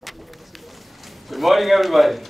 Good morning, everybody.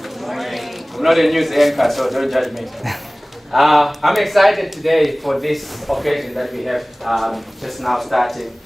Good morning. I'm not a news anchor, so don't judge me. I'm excited today for this occasion that we have just now starting.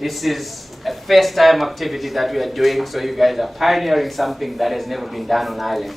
This is a first-time activity that we are doing, so you guys are pioneering something that has never been done on Ireland.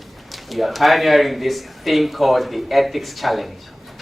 We are pioneering this thing called the Ethics Challenge.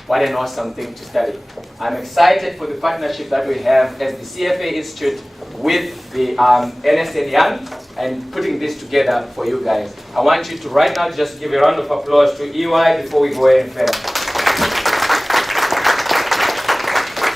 What an awesome thing to study. I'm excited for the partnership that we have as the CFA Institute with the Ernst & Young and putting this together for you guys. I want you to right now just give a round of applause to EY before we go any further.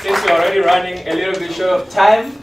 Since we're already running a little bit short of time,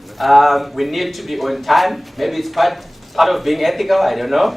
we need to be on time. Maybe it's part of being ethical, I don't know.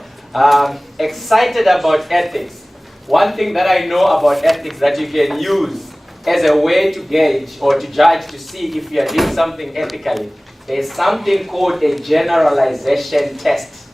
Excited about ethics. One thing that I know about ethics that you can use as a way to gauge or to judge to see if you are doing something ethically, there's something called a generalization test.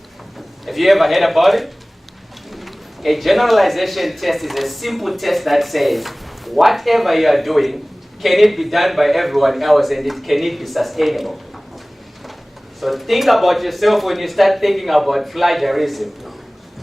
Have you ever heard about it? A generalization test is a simple test that says, whatever you are doing, can it be done by everyone else and can it be sustainable? So think about yourself when you start thinking about plagiarism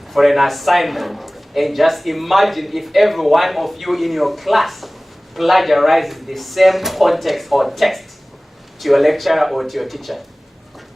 for an assignment. And just imagine if every one of you in your class plagiarizes the same context or text to your lecturer or to your teacher.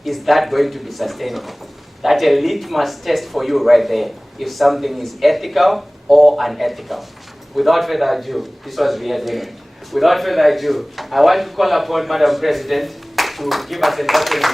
Is that going to be sustainable? That's a litmus test for you right there, if something is ethical or unethical. Without further ado, this was weird, didn't it? Without further ado, I want to call upon Madam President to give us an opening.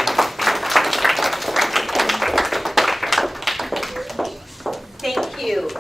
Thank you.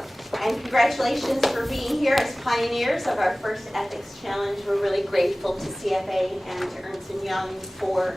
And congratulations for being here as pioneers of our first Ethics Challenge. We're really grateful to CFA and to Ernst & Young for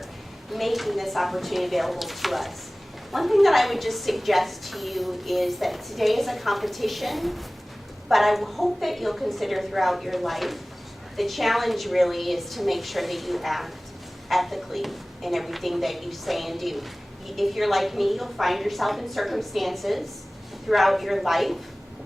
making this opportunity available to us. One thing that I would just suggest to you is that today is a competition, but I hope that you'll consider throughout your life, the challenge really is to make sure that you act ethically in everything that you say and do. If you're like me, you'll find yourself in circumstances throughout your life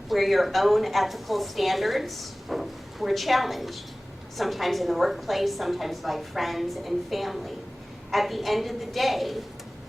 where your own ethical standards were challenged, sometimes in the workplace, sometimes by friends and family. At the end of the day,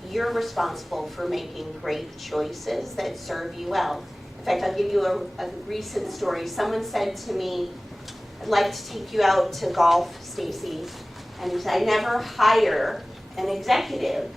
you're responsible for making great choices that serve you well. In fact, I'll give you a recent story. Someone said to me, I'd like to take you out to golf, Stacy. And he said, I never hire an executive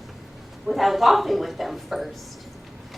without golfing with them first.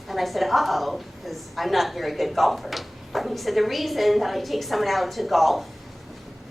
And I said, uh-oh, because I'm not a very good golfer. And he said, the reason that I take someone out to golf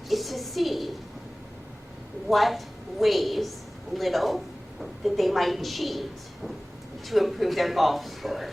is to see what ways, little, that they might cheat to improve their golf score.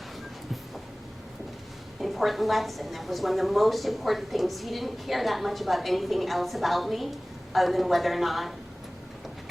Important lesson. That was one of the most important things. He didn't care that much about anything else about me other than whether or not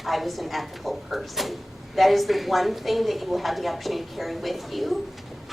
I was an ethical person. That is the one thing that you will have the opportunity to carry with you.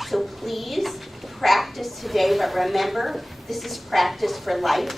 So please practice today, but remember, this is practice for life,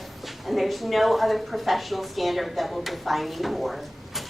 and there's no other professional standard that will define you more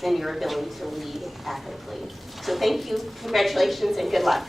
than your ability to lead ethically. So thank you, congratulations, and good luck.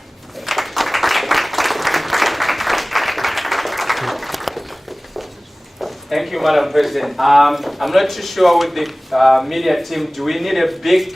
Thank you, Madam President. I'm not too sure with the media team, do we need a big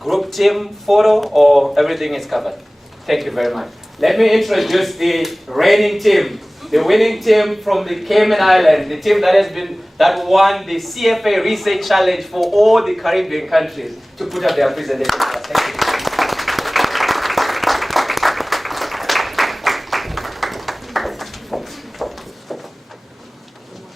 group team photo or everything is covered? Thank you very much. Let me introduce the reigning team, the winning team from the Cayman Islands, the team that won the CFA Research Challenge for all the Caribbean countries to put up their presentation. Thank you.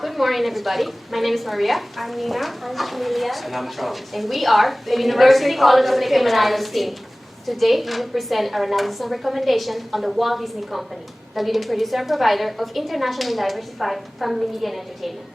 Good morning, everybody. My name is Maria. I'm Nina. I'm Julia. And I'm Charles. And we are the University College of the Cayman Islands team. Today, we will present our analysis and recommendation on the Walt Disney Company, the leading producer and provider of internationally diversified family media and entertainment.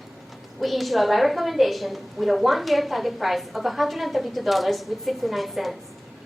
We issue a buy recommendation with a one-year target price of $132.69,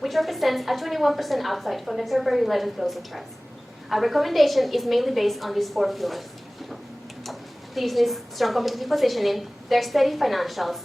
which represents a 21% upside from the February 11th closing price. Our recommendation is mainly based on these four pillars: Disney's strong competitive positioning, their steady financials,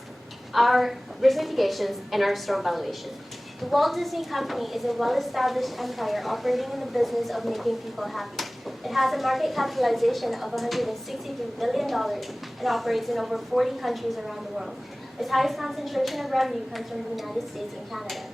our risk mitigations, and our strong valuation. The Walt Disney Company is a well-established empire operating in the business of making people happy. It has a market capitalization of $163 billion and operates in over 40 countries around the world. Its highest concentration of revenue comes from the United States and Canada.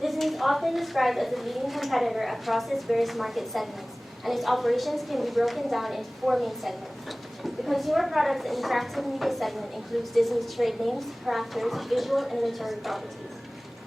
Disney is often described as a leading competitor across its various market segments, and its operations can be broken down into 4 main segments. The consumer products and interactive media segment includes Disney's trade names, characters, visual and literary properties.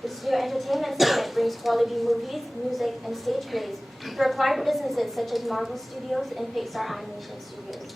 The studio entertainment segment brings quality movies, music, and stage plays for acquired businesses such as Marvel Studios and Pixar Animation Studios.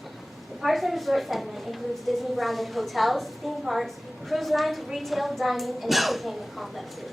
The parks and resort segment includes Disney-branded hotels, theme parks, cruise lines, retail, dining, and entertainment complexes.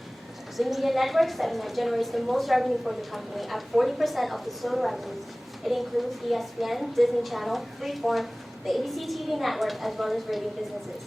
The media network segment generates the most revenue for the company at 40% of the total revenues. It includes ESPN, Disney Channel, Freeform, the ABC TV network, as well as radio businesses.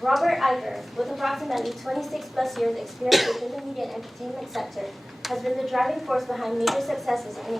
Robert Iger, with approximately 26 plus years experience within the media and entertainment sector, has been the driving force behind major successes and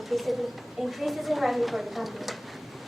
increases in revenue for the company.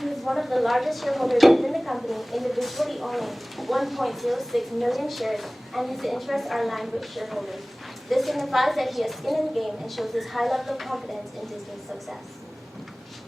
He is one of the largest shareholders within the company, individually owning 1.06 million shares, and his interests are aligned with shareholders. This signifies that he has skin in the game and shows his high level of confidence in Disney's success.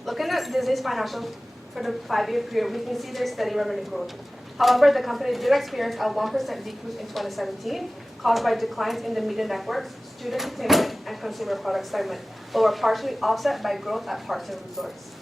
Looking at Disney's financials for the 5-year period, we can see their steady revenue growth. However, the company did experience a 1% decrease in 2017, caused by declines in the media networks, student entertainment, and consumer products segment, but were partially offset by growth at parks and resorts.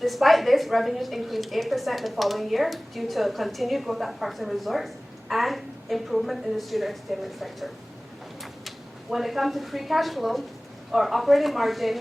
Despite this, revenues increased 8% the following year due to continued growth at parks and resorts and improvement in the student entertainment sector. When it comes to free cash flow, our operating margin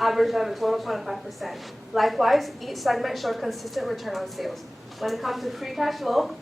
averaged at a total 25%. Likewise, each segment showed consistent return on sales. When it comes to free cash flow,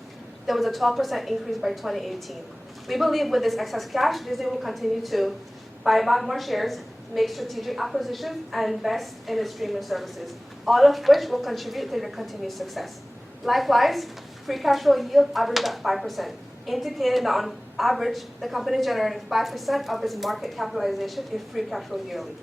there was a 12% increase by 2018. We believe with this excess cash, Disney will continue to buy back more shares, make strategic acquisitions, and invest in its streaming services, all of which will contribute to their continued success. Likewise, free cash flow yield averaged at 5%, indicating that on average, the company is generating 5% of its market capitalization in free cash flow yearly.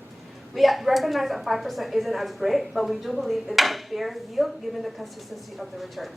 We recognize that 5% isn't as great, but we do believe it's a fair yield given the consistency of the return.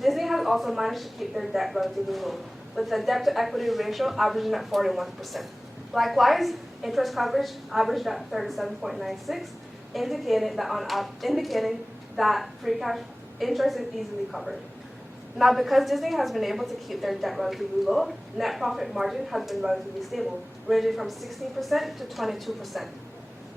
Disney has also managed to keep their debt relatively low, with the debt-to-equity ratio averaging at 41%. Likewise, interest coverage averaged at 37.96, indicating that free cash interest is easily covered. Now, because Disney has been able to keep their debt relatively low, net profit margin has been relatively stable, ranging from 16% to 22%.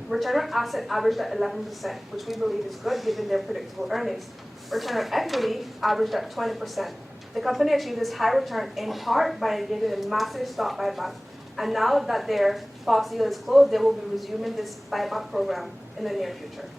Return on asset averaged at 11%, which we believe is good given their predictable earnings. Return on equity averaged at 20%. The company achieved this high return in part by engaging in massive stock buyback. And now that their Fox deal is closed, they will be resuming this buyback program in the near future.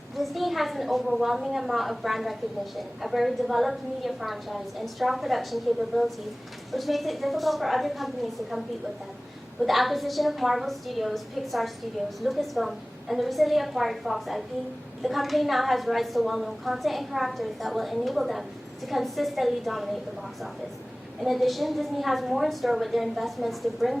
Disney has an overwhelming amount of brand recognition, a very developed media franchise, and strong production capabilities, which makes it difficult for other companies to compete with them. With the acquisition of Marvel Studios, Pixar Studios, Lucasfilm, and the recently acquired Fox IP, the company now has rights to well-known content and characters that will enable them to consistently dominate the box office. In addition, Disney has more in store with their investments to bring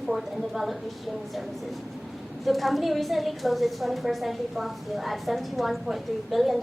forth and develop new streaming services. The company recently closed its 21st Century Fox deal at $71.3 billion,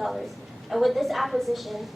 and with this acquisition,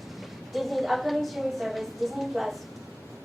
Disney's upcoming streaming service, Disney Plus,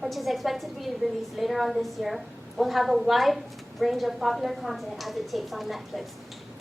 which is expected to be released later on this year, will have a wide range of popular content as it takes on Netflix.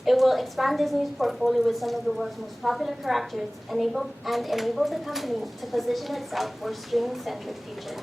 It will expand Disney's portfolio with some of the world's most popular characters and enable the company to position itself for a streaming-centric future.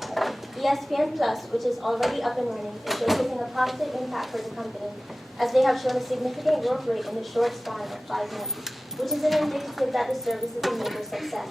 ESPN Plus, which is already up and running, is showcasing a positive impact for the company, as they have shown a significant growth rate in the short span of 5 months, which is an indicative that the service is a major success.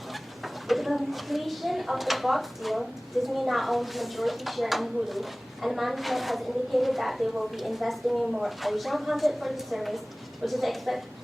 With the completion of the Fox deal, Disney now owns majority share in Hulu, and management has indicated that they will be investing in more original content for the service, which is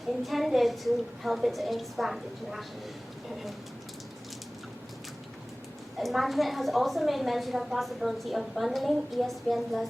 intended to help it to expand internationally. And management has also made mention of the possibility of bundling ESPN Plus,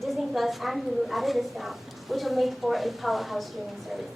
Disney Plus, and Hulu at a discount, which will make for a powerhouse streaming service.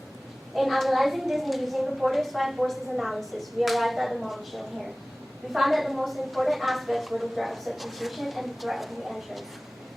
In analyzing Disney using the Porter's 5 forces analysis, we arrived at the model shown here. We found that the most important aspects were the threat of substitution and the threat of new entrants.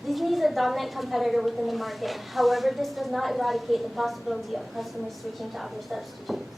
Disney is a dominant competitor within the market. However, this does not eradicate the possibility of customers switching to other substitutes.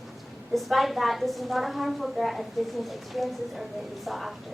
Despite that, this is not a harmful threat as Disney's experiences are greatly sought after.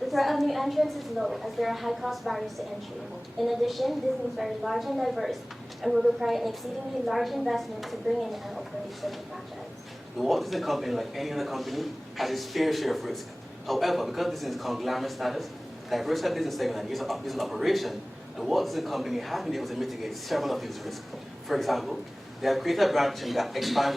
The threat of new entrants is low as there are high-cost barriers to entry. In addition, Disney is very large and diverse and will require an exceedingly large investment to bring in and operate such a franchise. The Walt Disney Company, like any other company, has its fair share of risk. However, because Disney's conglomerate status, diversified business segment and business operation the Walt Disney Company has been able to mitigate several of these risks. For example, they have created a brand chain that expands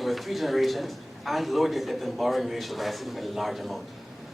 over 3 generations and lowered their debt and borrowing ratio by a significantly large amount.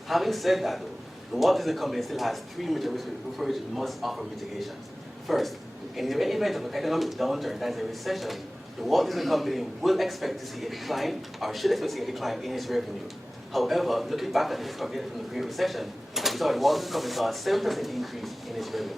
Having said that, though, the Walt Disney Company still has 3 major risks for which it must offer mitigations. First, in the event of an economic downturn, that is a recession, the Walt Disney Company will expect to see a decline, or should expect to see a decline in its revenue. However, looking back at the historical data from the Great Recession, we saw the Walt Disney Company saw a 7% increase in its revenue.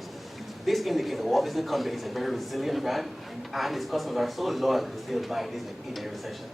This indicates the Walt Disney Company is a very resilient brand, and its customers are so loyal to still buy Disney in a recession.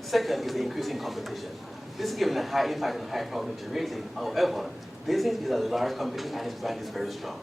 Second is the increasing competition. This is given a high impact and high probability rating. However, Disney is a large company and its brand is very strong.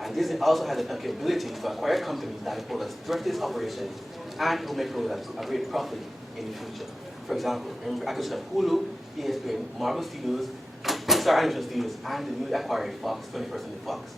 And Disney also has the capability to acquire companies that will direct its operations and will make sure that a great profit in the future. For example, in acquisition of Hulu, ESPN, Marvel Studios, Pixar Animation Studios, and the newly acquired Fox, 21st Century Fox.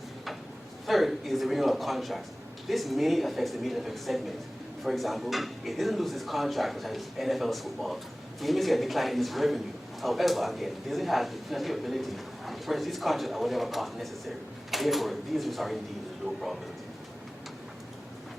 Third is the renewal of contracts. This mainly affects the media effects segment. For example, if Disney loses contract, such as NFL football, we may see a decline in its revenue. However, again, Disney has the financial ability to purchase these contracts at whatever cost necessary. Therefore, these risks are indeed low probability.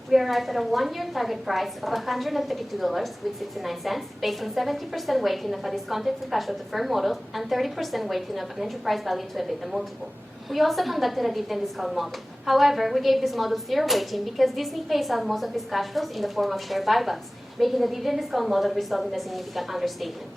We arrived at a 1-year target price of $132.69 based on 70% weighting of a discounted free cash flow to firm model and 30% weighting of an enterprise value to EBITDA multiple. We also conducted a dividend discount model. However, we gave this model 0 weighting because Disney pays out most of its cash flows in the form of share buybacks, making the dividend discount model result in a significant understatement.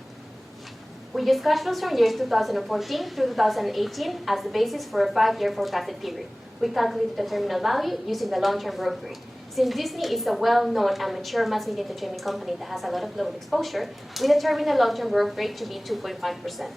We used cash flows from years 2014 through 2018 as the basis for a 5-year forecasted period. We calculated the terminal value using the long-term growth rate. Since Disney is a well-known and mature mass media entertainment company that has a lot of global exposure, we determined the long-term growth rate to be 2.5%.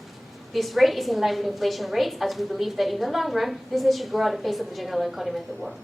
This rate is in line with inflation rates, as we believe that in the long run, Disney should grow at the pace of the general economy of the world.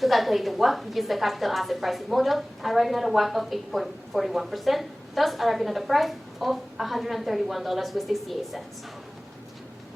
To calculate the WACC, we used the capital asset pricing model, arriving at a WACC of 8.41%, thus arriving at a price of $131.68.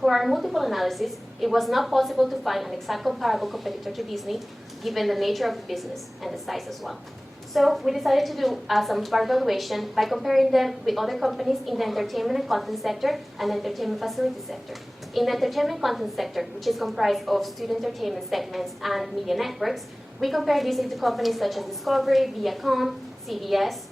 For our multiple analysis, it was not possible to find an exact comparable competitor to Disney, given the nature of the business and the size as well. So we decided to do some smart valuation by comparing them with other companies in the entertainment and content sector and the entertainment facility sector. In the entertainment content sector, which is comprised of student entertainment segments and media networks, we compared Disney to companies such as Discovery, Viacom, CBS.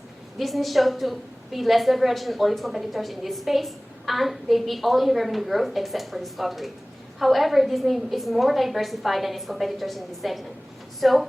Disney showed to be less leveraged than all its competitors in this space, and they beat all in revenue growth except for Discovery. However, Disney is more diversified than its competitors in this segment. So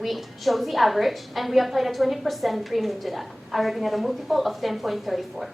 we chose the average, and we applied a 20% premium to that, arriving at a multiple of 10.34.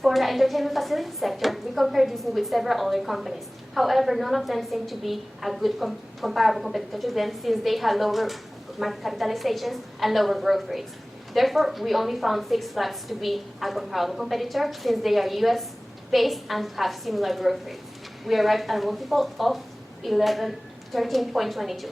For the entertainment facility sector, we compared Disney with several other companies. However, none of them seemed to be a good comparable competitor to them, since they had lower market capitalizations and lower growth rates. Therefore, we only found Six Flags to be a comparable competitor, since they are US-based and have similar growth rates. We arrived at a multiple of 13.22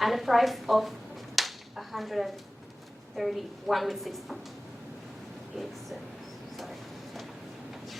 and a price of 131 with 60.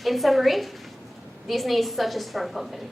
In summary, Disney is such a strong company.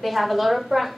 They have a lot of brand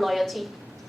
loyalty,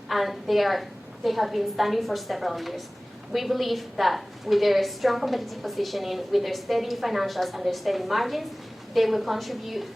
and they have been standing for several years. We believe that with their strong competitive positioning, with their steady financials and their steady margins, they will contribute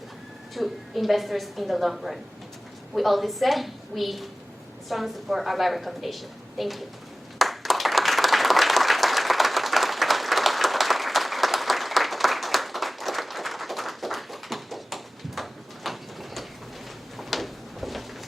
to investors in the long run. With all this said, we strongly support our buy recommendation. Thank you.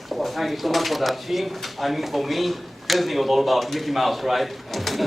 Well, thank you so much for that, team. I mean, for me, Disney was all about Mickey Mouse, right?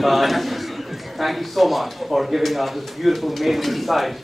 But thank you so much for giving us this beautiful, amazing insight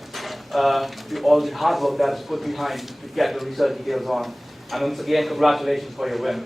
to all the hard work that is put behind to get the research details on. And once again, congratulations for your win.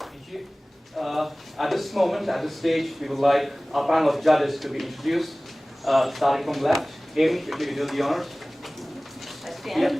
Thank you. At this moment, at this stage, we would like our panel of judges to be introduced, starting from left. Amy, if you could do the honors. Yep.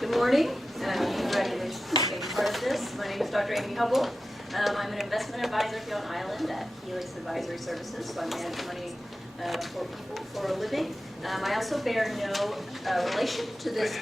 Good morning. Congratulations on being part of this. My name is Dr. Amy Hubble. I'm an investment advisor here on Island at Helix Advisory Services, so I manage money for people for a living. I also bear no relation to this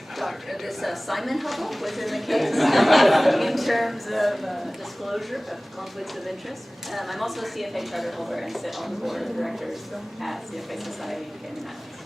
Simon Hubble within the case in terms of disclosure of conflicts of interest. I'm also a CFA charter holder and sit on the board of directors at CFA Society in Cayman Islands.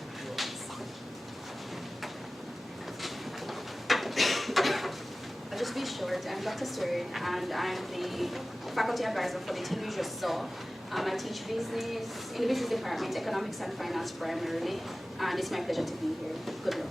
and I'm the faculty advisor for the team you just saw. I teach business in the business department, economics and finance primarily, and it's my pleasure to be here. Good luck.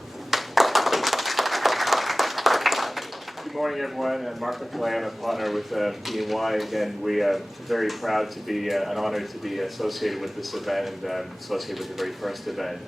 Good morning, everyone. I'm Mark McLean, a partner with E&Y. Again, we are very proud to be and honored to be associated with this event and associated with the very first event.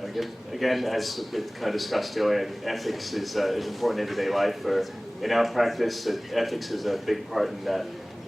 Again, as we kind of discussed earlier, ethics is important in everyday life. In our practice, ethics is a big part in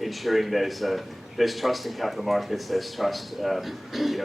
ensuring there's trust in capital markets, there's trust in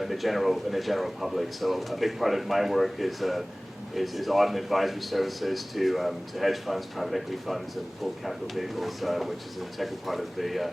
the general public. So a big part of my work is audit and advisory services to hedge funds, private equity funds, and pooled capital vehicles, which is an integral part of the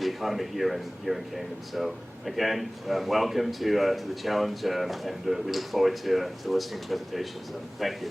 economy here in Cayman. So again, welcome to the challenge, and we look forward to listening to presentations. Thank you.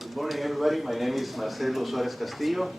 Good morning, everybody. My name is Marcelo Suarez Castillo.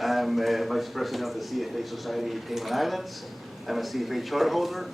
I'm Vice President of the CFA Society in Cayman Islands. I'm a CFA charter holder,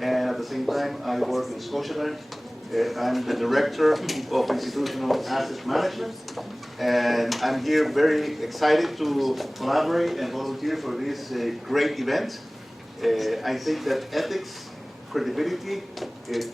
and at the same time, I work in Scotiabank. I'm the Director of Institutional Asset Management, and I'm here very excited to collaborate and volunteer for this great event. I think that ethics, credibility,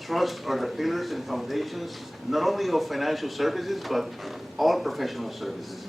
trust are the pillars and foundations, not only of financial services, but all professional services.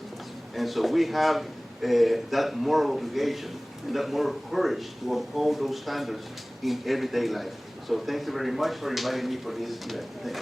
And so we have that moral obligation and that moral courage to uphold those standards in everyday life. So thank you very much for inviting me for this event. Thank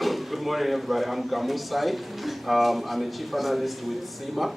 you. Good morning, everybody. I'm Gamu Sai. I'm a chief analyst with CIMA.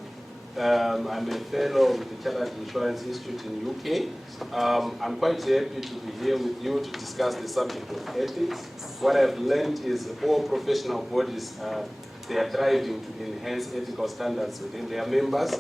I'm a fellow with the Chartered Insurance Institute in UK. I'm quite happy to be here with you to discuss the subject of ethics. What I've learned is all professional bodies, they are striving to enhance ethical standards within their members.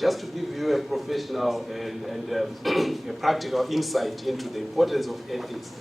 Just to give you a professional and a practical insight into the importance of ethics,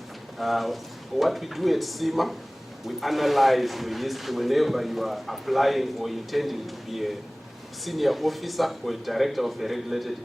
what we do at CIMA, we analyze your history whenever you are applying or intending to be a senior officer or a director of a regulated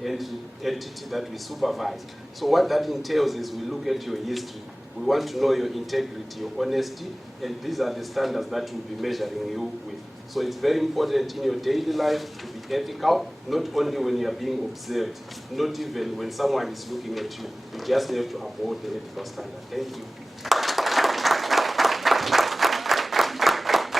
entity that we supervise. So what that entails is we look at your history. We want to know your integrity, your honesty, and these are the standards that we'll be measuring you with. So it's very important in your daily life to be ethical, not only when you are being observed, not even when someone is looking at you. You just have to uphold the ethical standard. Thank you.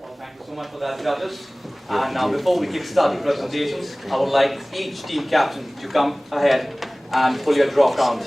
Well, thank you so much for that, judges. And now, before we kickstart the presentations, I would like each team captain to come ahead and pull your draw count.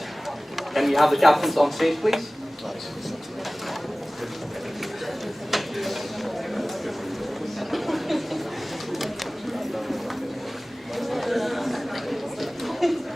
Can we have the captains on stage, please?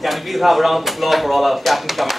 Can we please have a round of applause for all our captains coming?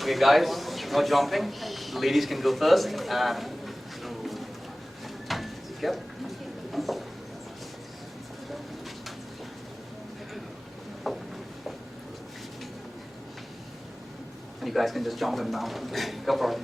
Okay, guys, no jumping. The ladies can go first. Yep. You guys can just jump in now. Go for it.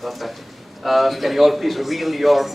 Perfect. Can you all please reveal your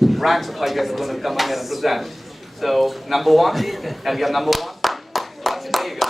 ranks of how you guys are going to come ahead and present? So, number one. Can we have number one? There you go.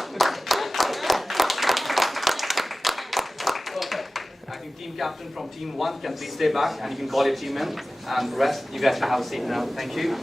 Perfect. I think team captain from team one can please stay back and you can call your team in. And the rest, you guys can have a seat now. Thank you.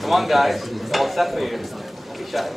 Come on, guys. It's all set for you. Don't be shy.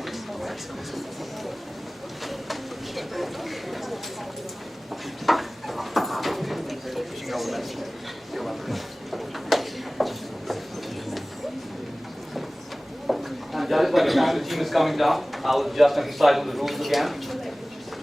And judges, by the time the team is coming down, I'll just emphasize the rules again.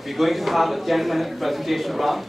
We're going to have a 10-minute presentation round,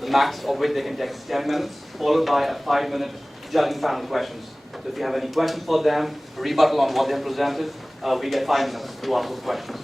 the max of which they can take 10 minutes, followed by a 5-minute judging panel questions. So if you have any questions for them, rebuttal on what they have presented, we get 5 minutes to ask those questions.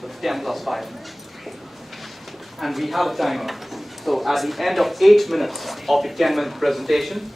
So 10 plus 5. And we have a timer. So at the end of 8 minutes of your 10-minute presentation,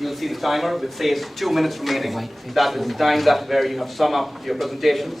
you'll see the timer which says 2 minutes remaining. That is the time that where you have sum up your presentation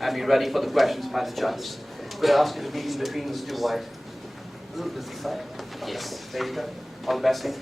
and be ready for the questions by the judges. Could I ask you to meet in between these two white? This side? Yes. There you go. All the best. Thing.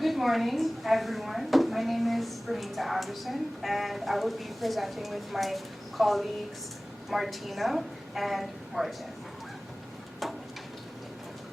Good morning, everyone. My name is Bernita Anderson, and I will be presenting with my colleagues Martina and Martin.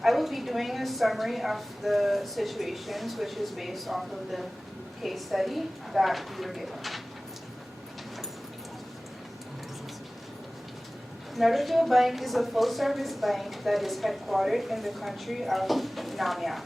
I will be doing a summary of the situations, which is based off of the case study that we were given. Netherfield Bank is a full-service bank that is headquartered in the country of Namibia.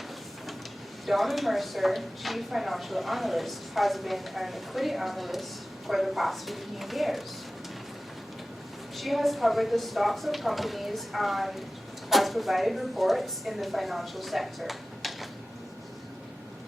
Donna Mercer, Chief Financial Analyst, has been an equity analyst for the past 15 years. She has covered the stocks of companies and has provided reports in the financial sector.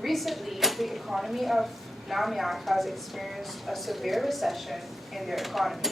Recently, the economy of Namibia has experienced a severe recession in their economy,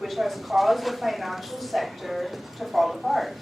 which has caused the financial sector to fall apart.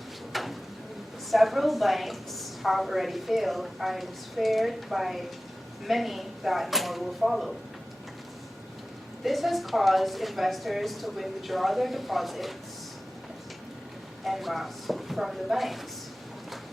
Several banks have already failed, and it is feared by many that more will follow. This has caused investors to withdraw their deposits en masse from the banks.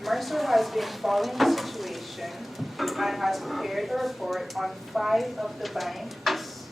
Mercer has been following the situation and has prepared a report on 5 of the banks.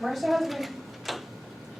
Mercer has been,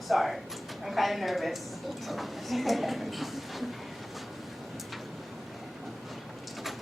sorry, I'm kind of nervous.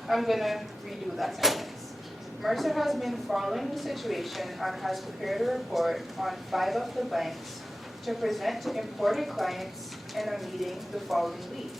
I'm gonna redo that sentence. Mercer has been following the situation and has prepared a report on 5 of the banks to present to important clients in a meeting the following week.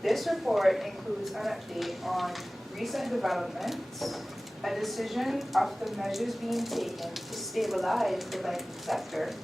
This report includes an update on recent developments, a decision of the measures being taken to stabilize the banking sector,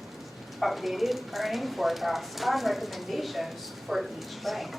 updated earning forecasts, and recommendations for each bank.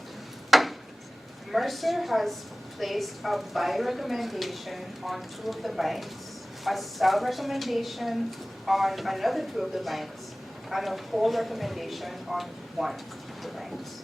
Mercer has placed a buy recommendation on 2 of the banks, a sell recommendation on another 2 of the banks, and a hold recommendation on 1 of the banks.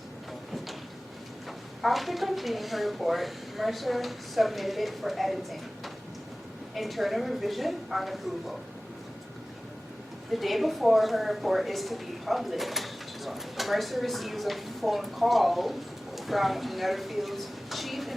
After completing her report, Mercer submitted it for editing, internal revision, and approval. The day before her report is to be published, Mercer receives a phone call from Netherfield's Chief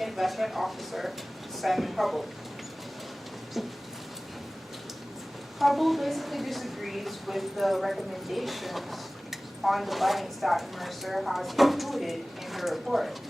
Investment Officer, Simon Hubble. Hubble basically disagrees with the recommendations on the banks that Mercer has included in her report.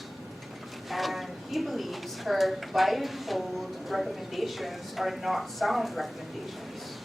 And he believes her buy and hold recommendations are not sound recommendations.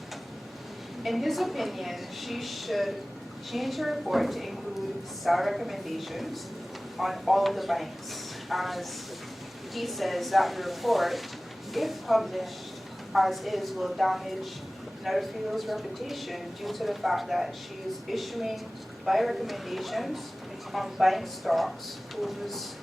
In his opinion, she should change her report to include sell recommendations on all of the banks, as he says that the report, if published as is, will damage Netherfield's reputation due to the fact that she is issuing buy recommendations on bank stocks whose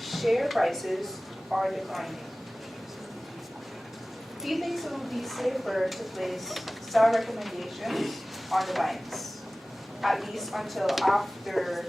share prices are declining. He thinks it would be safer to place sell recommendations on the banks, at least until after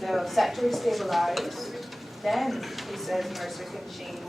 the sector is stabilized. Then, he says, Mercer can change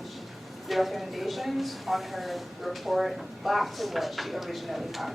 the recommendations on her report back to what she originally had.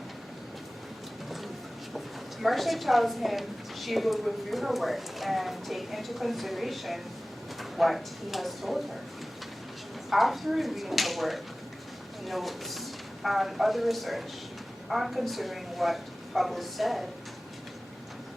Mercer tells him she will review her work and take into consideration what he has told her. After reviewing her work, notes, and other research, and considering what Hubble said,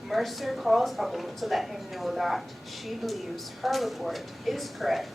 Mercer calls Hubble to let him know that she believes her report is correct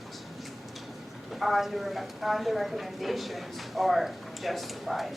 and the recommendations are justified,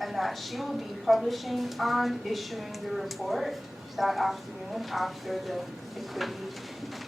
and that she will be publishing and issuing the report that afternoon after the equity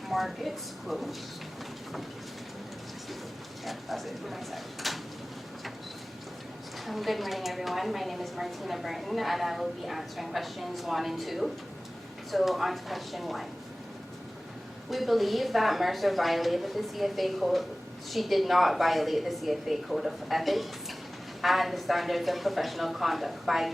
markets close. Yeah, that's it for my side. Good morning, everyone. My name is Martina Burton, and I will be answering questions 1 and 2. So on to question 1. We believe that Mercer violated the CFA code. She did not violate the CFA code of ethics and the standards of professional conduct by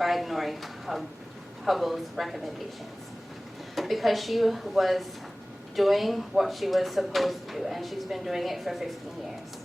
ignoring Hubble's recommendations. Because she was doing what she was supposed to do, and she's been doing it for 15 years.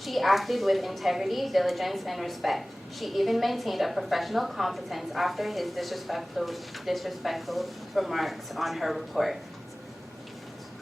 She acted with integrity, diligence, and respect. She even maintained a professional competence after his disrespectful remarks on her report.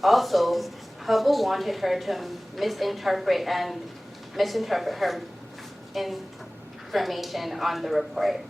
Also, Hubble wanted her to misinterpret her information on the report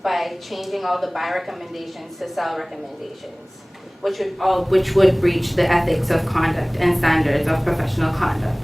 by changing all the buy recommendations to sell recommendations, which would breach the ethics of conduct and standards of professional conduct.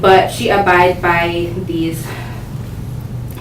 But she abided by these,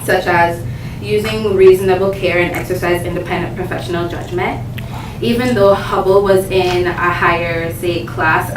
such as using reasonable care and exercise independent professional judgment. Even though Hubble was in a higher, say, class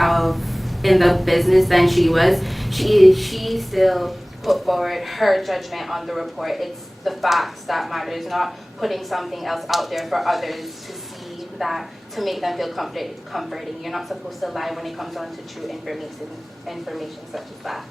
in the business than she was, she still put forward her judgment on the report. It's the facts that matters, not putting something else out there for others to see, that to make them feel comforting. You're not supposed to lie when it comes down to true information such as that.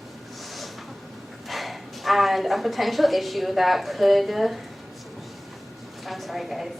And a potential issue that could, I'm sorry guys.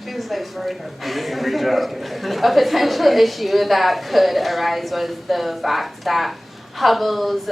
Feels like very A potential issue that could arise was the fact that Hubble's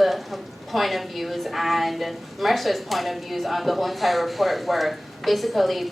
point of views and Mercer's point of views on the whole entire report were basically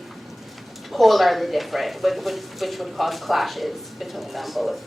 polarly different, which would cause clashes between them both.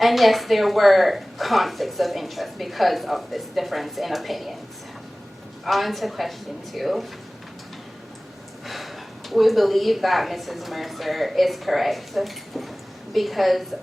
And yes, there were conflicts of interest because of this difference in opinions. On to question 2. We believe that Mrs. Mercer is correct because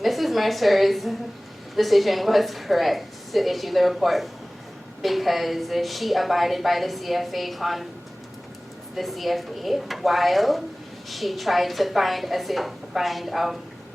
Mrs. Mercer's decision was correct to issue the report because she abided by the CFA while she tried to find a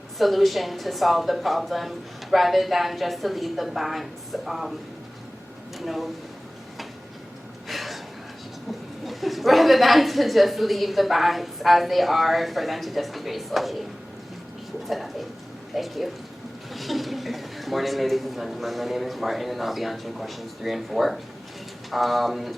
solution to solve the problem rather than just to leave the banks, rather than to just leave the banks as they are for them to just be gracefully. Thank you. Good morning, ladies and gentlemen. My name is Martin, and I'll be answering questions 3 and 4.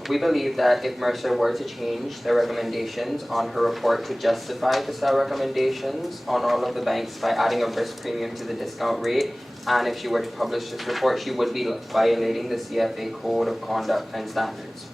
We believe that if Mercer were to change the recommendations on her report to justify the sell recommendations on all of the banks by adding a risk premium to the discount rate, and if she were to publish this report, she would be violating the CFA Code of Conduct and Standards.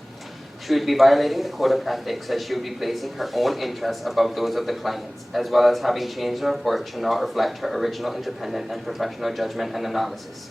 She would be violating the Code of Ethics as she would be placing her own interests above those of the clients, as well as having changed the report to not reflect her original independent and professional judgment and analysis.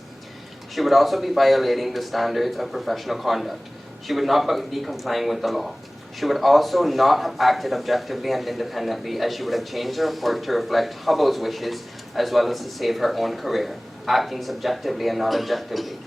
She would also be violating the standards of professional conduct. She would not be complying with the law. She would also not have acted objectively and independently, as she would have changed the report to reflect Hubble's wishes as well as to save her own career, acting subjectively and not objectively.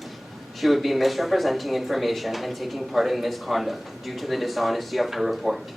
She would be misrepresenting information and taking part in misconduct due to the dishonesty of her report.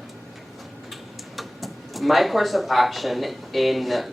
My course of action in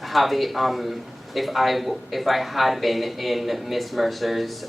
having, if I had been in Miss Mercer's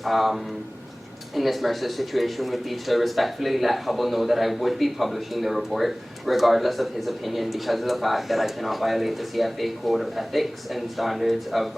situation would be to respectfully let Hubble know that I would be publishing the report, regardless of his opinion, because of the fact that I cannot violate the CFA Code of Ethics and Standards of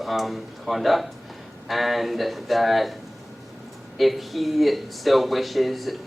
Conduct, and that if he still wishes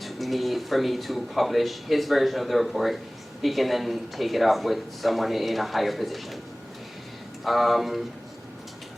for me to publish his version of the report, he can then take it up with someone in a higher position.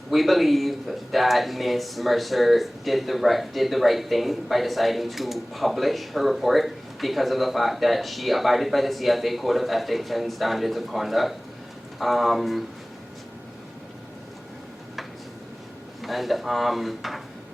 We believe that Ms. Mercer did the right thing by deciding to publish her report because of the fact that she abided by the CFA Code of Ethics and Standards of Conduct.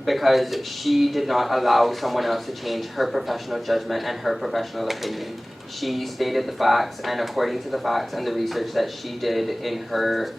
Because she did not allow someone else to change her professional judgment and her professional opinion. She stated the facts, and according to the facts and the research that she did in her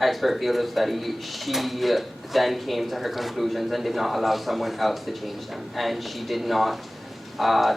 expert field of study, she then came to her conclusions and did not allow someone else to change them. And she did not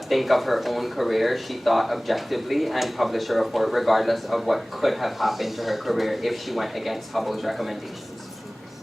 think of her own career. She thought objectively and published a report regardless of what could have happened to her career if she went against Hubble's recommendations.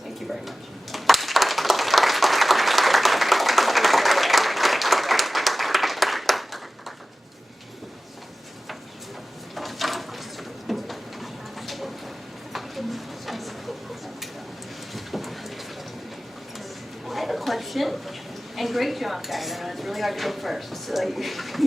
Thank you very much. question. And great job, guys. I know it's really hard to go first, so you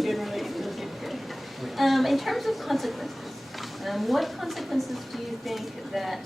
did really good. In terms of consequences, what consequences do you think that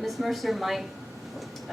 Ms. Mercer might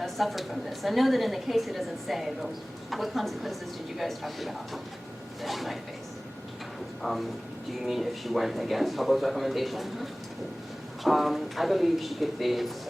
suffer from this? I know that in the case it doesn't say, but what consequences did you guys talk about that she might face? Do you mean if she went against Hubble's recommendation? I believe she could face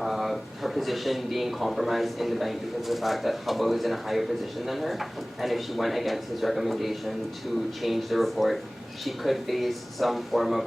her position being compromised in the bank because of the fact that Hubble is in a higher position than her, and if she went against his recommendation to change the report, she could face some form of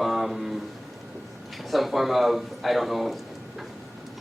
I don't know,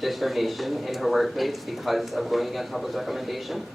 discrimination in her workplace because of going against Hubble's recommendation.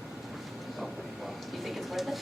So, Do you think it's worth it?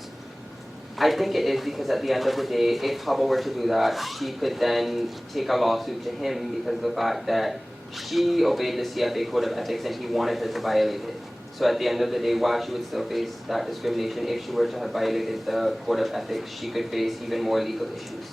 I think it is because at the end of the day, if Hubble were to do that, she could then take a lawsuit to him because of the fact that she obeyed the CFA Code of Ethics and he wanted her to violate it. So at the end of the day, while she would still face that discrimination, if she were to have violated the Code of Ethics, she could face even more legal issues.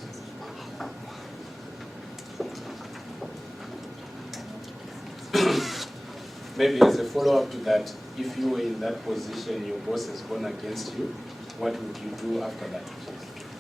Maybe as a follow-up to that, if you were in that position, your boss has gone against you, what would you do after that?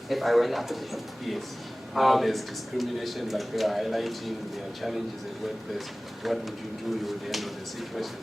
If I were in that position? Yes. Now there's discrimination, like we are highlighting, there are challenges at workplace. What would you do? You would handle the situation.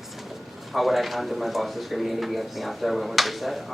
How would I handle my boss discriminating against me after I went what they said?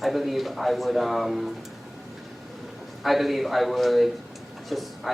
I believe I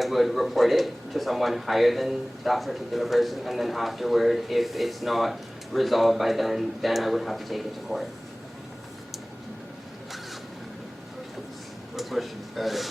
would report it to someone higher than that particular person, and then afterward, if it's not resolved by then I would have to take it to court. Good question.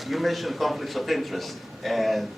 You mentioned conflicts of interest, and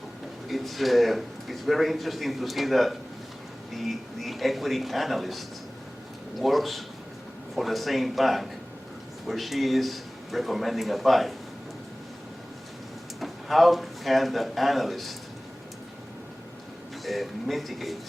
it's very interesting to see that the equity analyst works for the same bank where she is recommending a buy. How can the analyst mitigate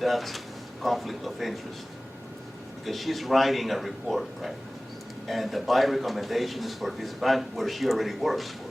that conflict of interest? Because she's writing a report, right? And the buy recommendation is for this bank where she already works for.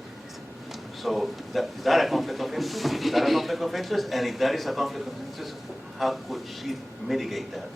So is that a conflict of interest? Is that a conflict of interest? And if that is a conflict of interest, how could she mitigate that?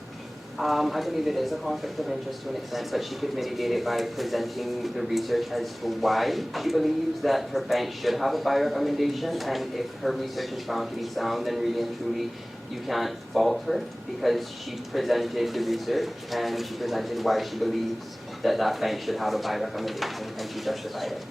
I believe it is a conflict of interest to an extent, but she could mitigate it by presenting the research as to why she believes that her bank should have a buy recommendation, and if her research is found to be sound, then really and truly you can't fault her because she presented the research and she presented why she believes that that bank should have a buy recommendation, and she justified it.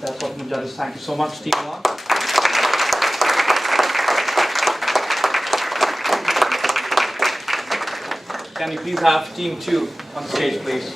That's all from the judges. Thank you so much, Team 1. Can we please have Team 2 on the stage, please?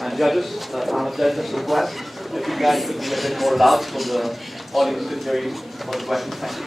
And judges, I'm a judge's request. If you guys could be a bit more loud so the audience could hear you for the questions. Thank you.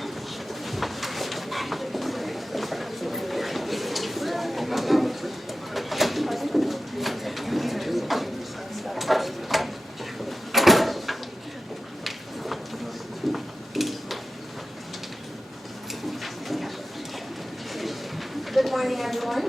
Good morning, everyone.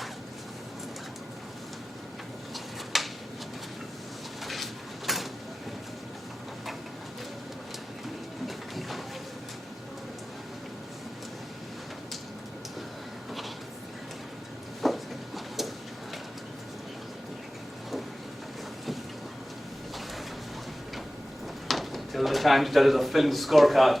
is the time judges are filling the scorecard.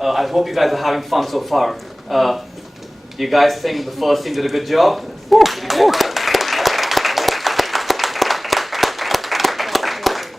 I hope you guys are having fun so far. Do you guys think the first team did a good job?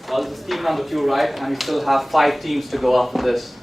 Well, this is team number 2, right? And we still have 5 teams to go after this.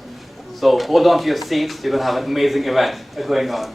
So hold on to your seats. You're going to have an amazing event going on.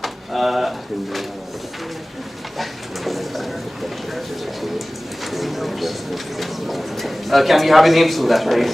Can we have your names for that, please?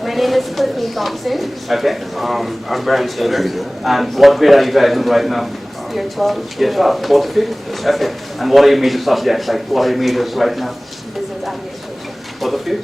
My name is Courtney Thompson. Okay. I'm Brian Taylor. And what grade are you guys in right now? Year 12. Year 12, both of you? Okay. And what are your major subjects? Like, what are your majors right now? Business administration. Both of you?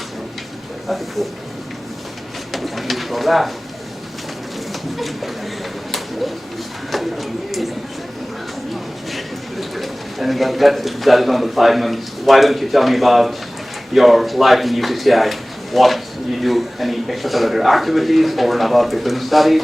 Okay, cool. Thank you for that. And that is on the 5 minutes. Why don't you tell me about your life in UCCI? What you do, any extracurricular activities over and above your business studies?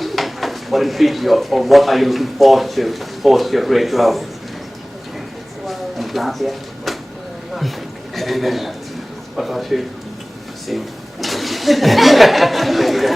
What intrigues you, or what are you looking forward to post your grade 12? Any plans yet? What about you? Same.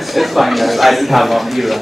It's fine, guys. I didn't have one either.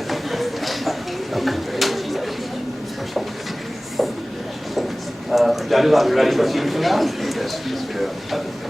Judges, are you ready for team 2 now? Yes.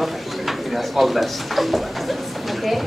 Okay. Yes, all the best. Okay.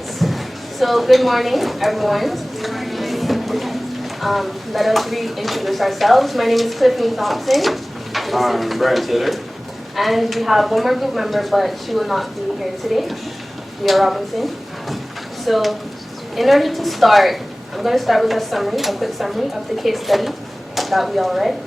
So good morning, everyone. Let us reintroduce ourselves. My name is Courtney Thompson. I'm Brian Taylor. And we have one more group member, but she will not be here today. Leah Robinson. So in order to start, I'm going to start with a quick summary of the case study that we all read.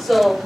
So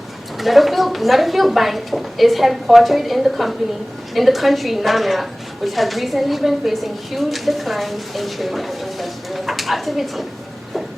Netherfield Bank is headquartered in the country Namibia, which has recently been facing huge declines in trade and industrial activity.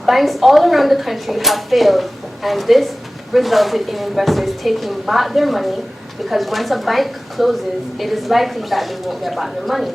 Banks all around the country have failed, and this resulted in investors taking back their money because once a bank closes, it is likely that they won't get back their money.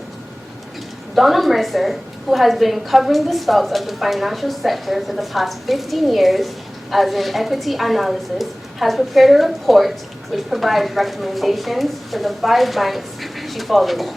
Donna Mercer, who has been covering the stocks of the financial sector for the past 15 years as an equity analysis, has prepared a report which provides recommendations for the 5 banks she follows.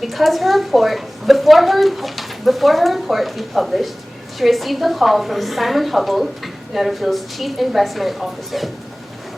Before her report be published, she received a call from Simon Hubble, Netherfield's Chief Investment Officer.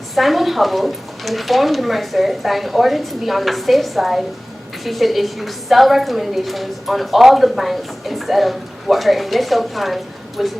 Simon Hubble informed Mercer that in order to be on the safe side, she should issue sell recommendations on all the banks instead of what her initial plan, which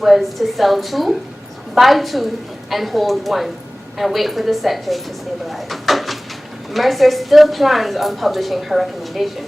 was to sell 2, buy 2, and hold 1, and wait for the sector to stabilize. Mercer still plans on publishing her recommendation.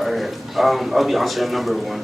Alright, I'll be answering number 1.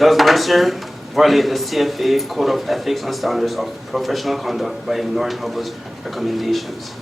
Does Mercer violate the CFA Code of Ethics and Standards of Professional Conduct by ignoring Hubble's recommendations?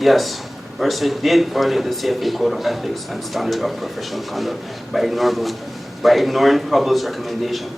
Yes, Mercer did violate the CFA Code of Ethics and Standards of Professional Conduct by ignoring Hubble's recommendation.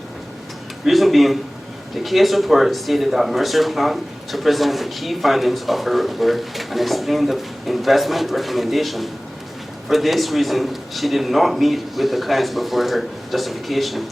Reason being, the case report stated that Mercer planned to present the key findings of her report and explain the investment recommendation. For this reason, she did not meet with the clients before her justification,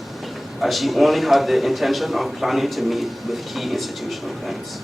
as she only had the intention of planning to meet with key institutional clients.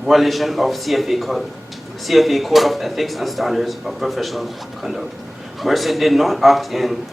Violation of CFA Code of Ethics and Standards of Professional Conduct. Mercer did not act in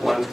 1.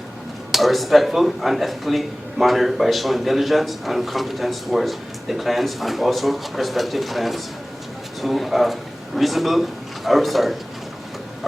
A respectful and ethically manner by showing diligence and competence towards the clients and also prospective clients. 2. A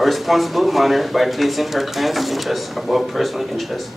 responsible manner by placing her clients' interests above personal interests.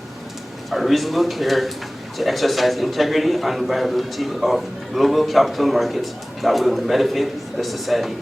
A reasonable care to exercise integrity and viability of global capital markets that will benefit the society.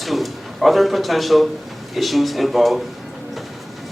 2. Other potential issues involve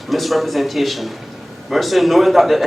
misrepresentation. Mercer, knowing that the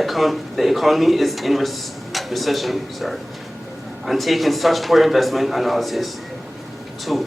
economy is in recession, and taking such poor investment analysis. 2.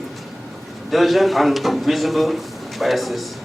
Diligent and reasonable biases.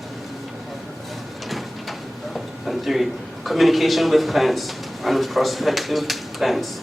And 3. Communication with clients and with prospective clients.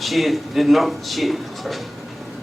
She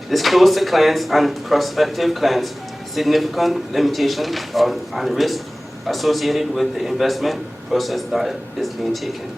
disclosed to clients and prospective clients significant limitations and risk associated with the investment process that is being taken.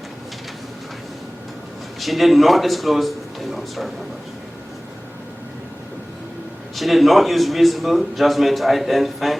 She did not disclose, She did not use reasonable judgment to identify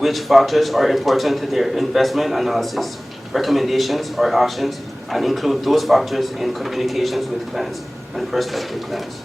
which factors are important to their investment analysis, recommendations, or actions, and include those factors in communications with clients and prospective clients.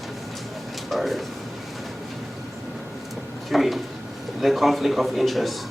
Alright. 3. The conflict of interest.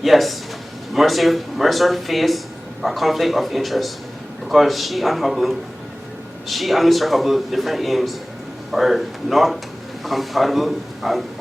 Yes, Mercer faced a conflict of interest because she and Mr. Hubble different aims are not compatible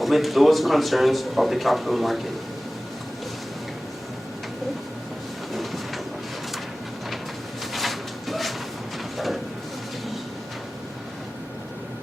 with those concerns of the capital market.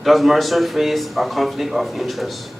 Does Mercer face a conflict of interest?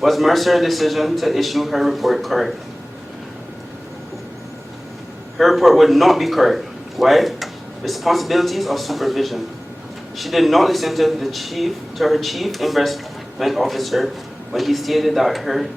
Was Mercer's decision to issue her report correct? Her report would not be correct. Why? Responsibilities of supervision. She did not listen to her chief investment officer when he stated that her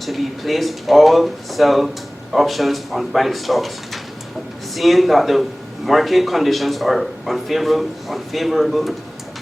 to be placed all sell options on bank stocks, seeing that the market conditions are unfavorable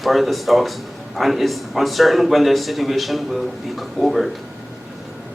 for the stocks and is uncertain when the situation will be over.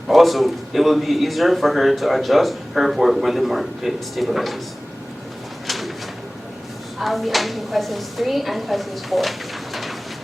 Also, it will be easier for her to adjust her report when the market stabilizes. I'll be answering questions 3 and questions 4.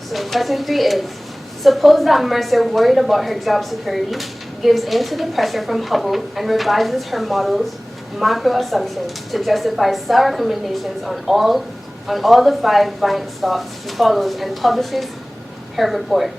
So question 3 is, suppose that Mercer, worried about her job security, gives in to the pressure from Hubble and revises her model's macro assumptions to justify sell recommendations on all the 5 bank stocks she follows and publishes her report.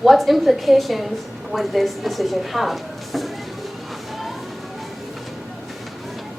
What implications would this decision have?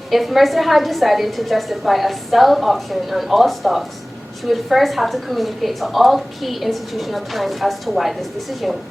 If Mercer had decided to justify a sell option on all stocks, she would first have to communicate to all key institutional clients as to why this decision.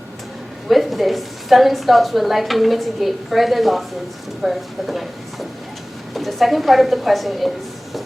With this, selling stocks will likely mitigate further losses for the clients. The second part of the question is,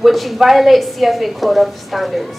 would she violate CFA Code of Standards?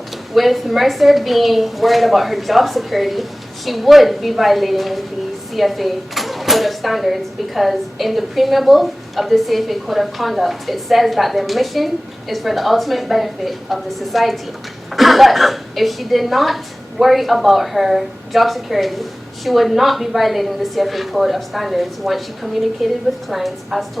With Mercer being worried about her job security, she would be violating the CFA Code of Standards because in the preamble of the CFA Code of Conduct, it says that their mission is for the ultimate benefit of the society. But if she did not worry about her job security, she would not be violating the CFA Code of Standards once she communicated with clients as to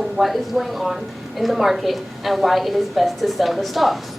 what is going on in the market and why it is best to sell the stocks.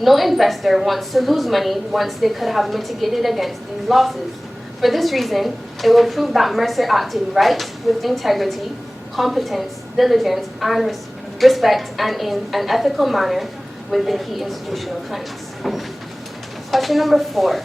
No investor wants to lose money once they could have mitigated against these losses. For this reason, it will prove that Mercer acted right with integrity, competence, diligence, and respect, and in an ethical manner with the key institutional clients. Question number 4.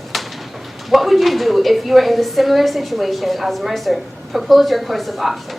What would you do if you were in the similar situation as Mercer? Propose your course of action.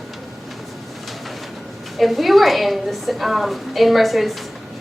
If we were in Mercer's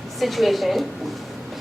situation,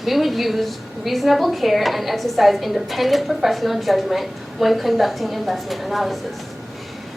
we would use reasonable care and exercise independent professional judgment when conducting investment analysis.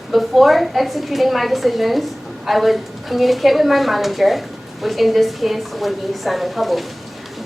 Before executing my decisions, I would communicate with my manager, which in this case would be Simon Hubble.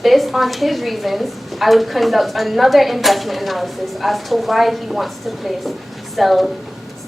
Based on his reasons, I would conduct another investment analysis as to why he wants to place sell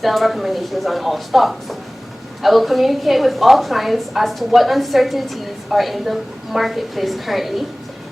recommendations on all stocks. I will communicate with all clients as to what uncertainties are in the marketplace currently,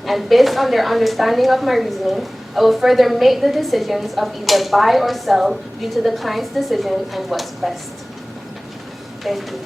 and based on their understanding of my reasoning, I will further make the decisions of either buy or sell due to the client's decision and what's best. Thank you.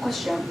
Question.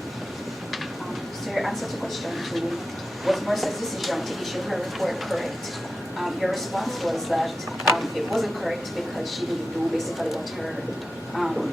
Sir, answer to question 2. Was Mercer's decision to issue her report correct? Your response was that it wasn't correct because she didn't do basically what her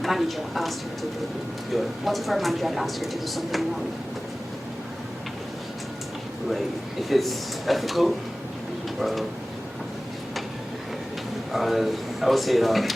manager asked her to do. Yeah. What if her manager had asked her to do something wrong? Like, if it's ethical, I would say that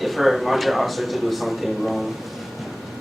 if her manager asked her to do something wrong,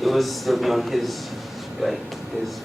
it would still be on his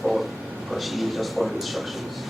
fault, because she just followed instructions.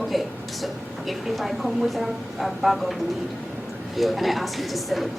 Okay, so if I come with a bag of weed, Yeah. and I ask you to sell it,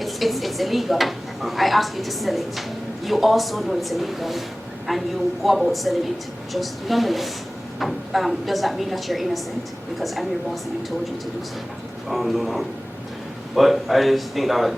it's illegal. I ask you to sell it. You also know it's illegal, and you go about selling it just nonetheless. Does that mean that you're innocent? Because I'm your boss and I told you to do so. No. But I just think that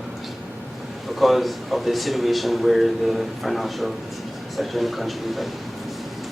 because of the situation where the financial sector in the country is like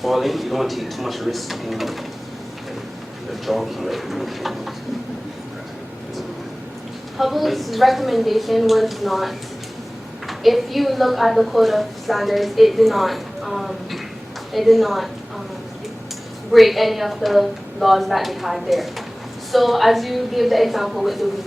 falling, you don't want to take too much risk in the jobs and Hubble's recommendation was not, if you look at the Code of Standards, it did not break any of the laws that they had there. So as you gave the example with the weed,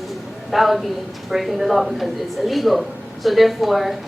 that would be breaking the law because it's illegal. So therefore,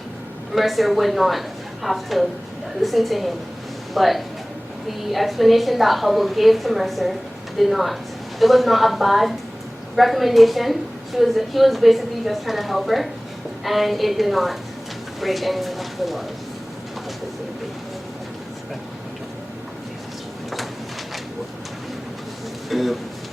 Mercer would not have to listen to him. But the explanation that Hubble gave to Mercer it was not a bad recommendation. He was basically just trying to help her, and it did not break any of the laws of the safety.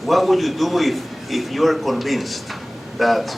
What would you do if you're convinced that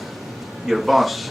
your boss,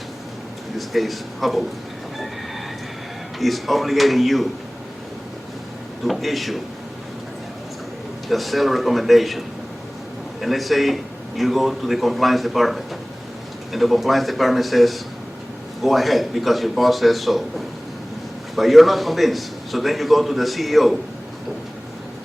in this case Hubble, is obligating you to issue the sale recommendation? And let's say you go to the compliance department, and the compliance department says, go ahead because your boss says so. But you're not convinced, so then you go to the CEO,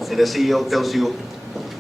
and the CEO tells you,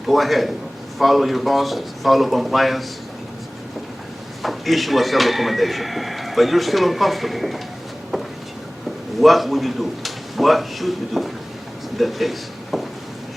go ahead, follow your boss, follow compliance, issue a sale recommendation. But you're still uncomfortable. What would you do? What should you do in that case?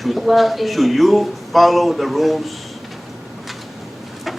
Should you follow the rules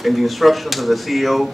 and the instructions of the CEO,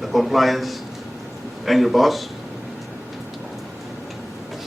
the compliance, and your boss?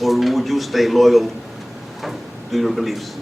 Or would you stay loyal to your beliefs?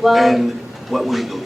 Well, and what would you do?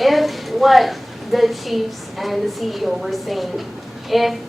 If what the chiefs and the CEO were saying, if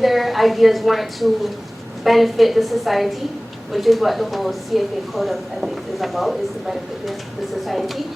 their ideas weren't to benefit the society, which is what the whole CFA Code of Ethics is about, is to benefit the society.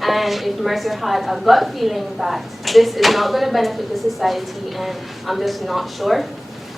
And if Mercer had a gut feeling that this is not going to benefit the society and I'm just not sure,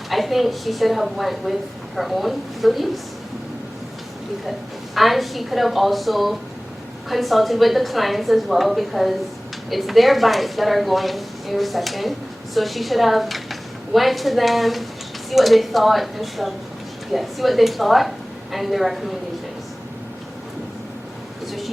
I think she should have went with her own beliefs. And she could have also consulted with the clients as well, because it's their banks that are going in recession. So she should have went to them, see what they thought and stuff. Yeah, see what they thought and their recommendations. So if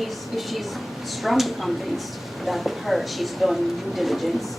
she's strongly convinced that she's done due diligence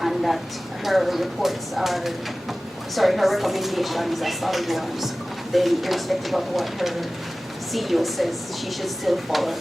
and that her recommendations are solid ones, then irrespective of what her CEO says, she should still follow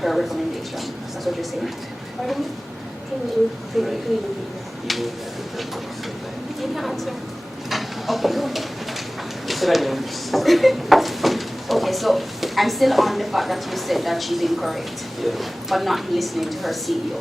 her recommendation. That's what you're saying? Pardon me? Can you repeat that? You can answer. Okay, so I'm still on the fact that you said that she's incorrect, but not listening to her CEO.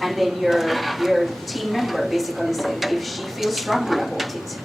And then your team member basically said if she feels strongly about it,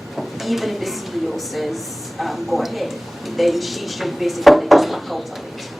even if the CEO says go ahead, then she should basically just back out of it.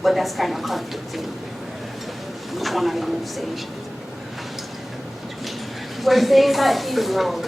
But that's kind of conflicting. Which one are you saying? We're saying that she's wrong.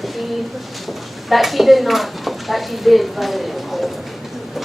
That she did violate the code.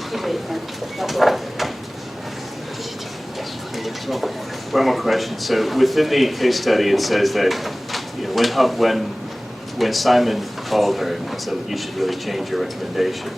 She did. That's what I'm saying. One more question. So within the case study, it says that when Simon called her and said you should really change your recommendation,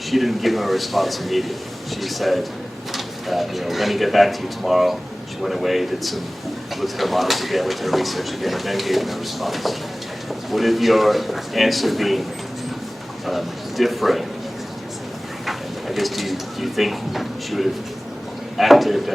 she didn't give him a response immediately. She said, we're going to get back to you tomorrow. She went away, looked at her models again, looked at her research again, and then gave him a response. Would have your answer been different? I guess do you think she would have acted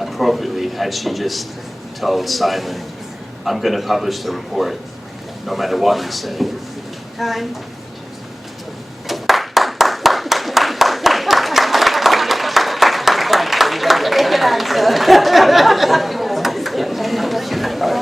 appropriately had she just told Simon, I'm going to publish the report no matter what you say? Time.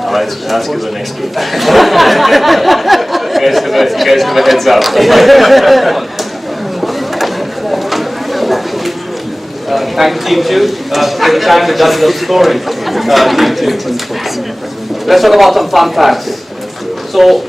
I'll ask you the next game. You guys have a heads up. Thank you, Team 2, for the time to judge the story. Team 2. Let's talk about some fun facts. So,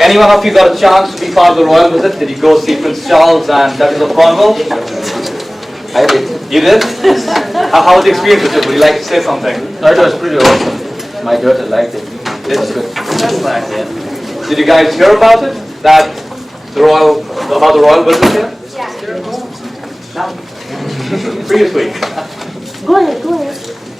any one of you got a chance to be part of the royal visit? Did you go see Prince Charles and Duchess of Cornwall? I did. You did? How was the experience with it? Would you like to say something? No, it was pretty awesome. My daughter liked it. It was good. That's nice. Yeah. Did you guys hear about it? About the royal business here? No. Previously. Go ahead.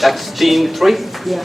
That's team 3? Yeah.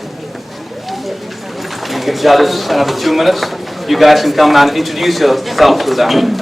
You give judges another 2 minutes. You guys can come and introduce yourself to them.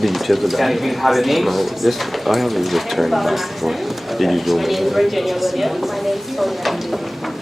Did you tilt it down? Can you have your name? No, this, I haven't just turned it on. Did you zoom My name is Virginia Williams. My name is Sonia.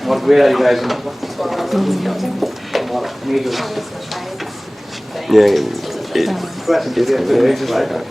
What grade are you guys in? What major? Yeah,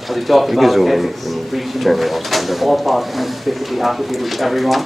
So they talked you can about zoom in ethics, when you preaching, turn it off. all parts, and it's basically applicable to everyone.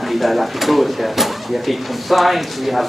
And you guys have to prove it here. We have people from science, we have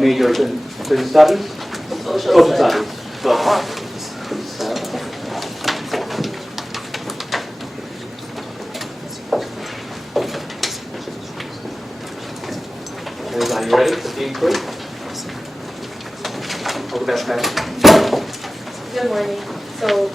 majors in business studies, social studies. Are you ready for team 3? All the best, guys. Good morning. So,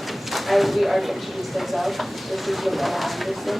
as we already introduced ourselves, this is Loretta Anderson,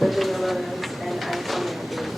Virginia Williams, and I'm Sonia Daly.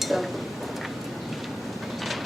So,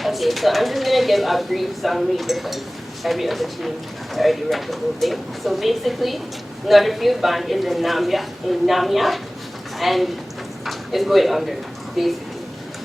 okay, so I'm just going to give a brief summary because every other team already read the whole thing. So basically, Nutterfield Bank is in Namia, and is going under, basically.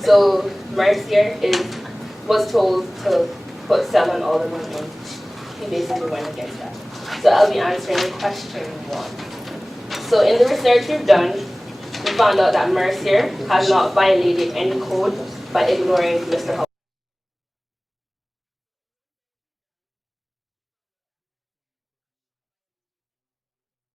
So Mercier was told to sell on all the money, and he basically went against that. So I'll be answering question 1. So in the research we've done, we found out that Mercier has not violated any code by ignoring Mr. Hubbard.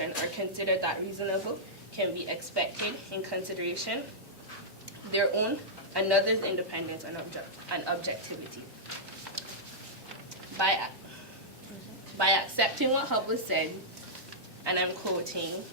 Are considered that reasonable can be expected in consideration their own, another's independence and objectivity. By accepting what Hubbard said, and I'm quoting,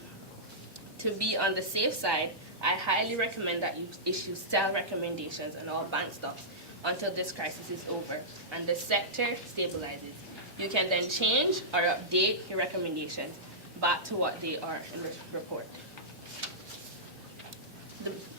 "To be on the safe side, I highly recommend that you issue sell recommendations on all bank stocks until this crisis is over and the sector stabilizes. You can then change or update your recommendations back to what they are in the report."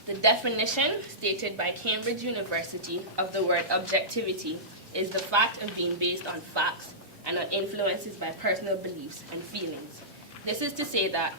The definition stated by Cambridge University of the word objectivity is the fact of being based on facts and on influences by personal beliefs and feelings. This is to say that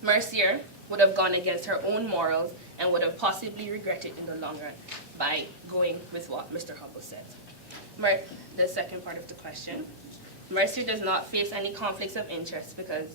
Mercier would have gone against her own morals and would have possibly regretted in the long run by going with what Mr. Hubble said. The second part of the question. Mercier does not face any conflicts of interest because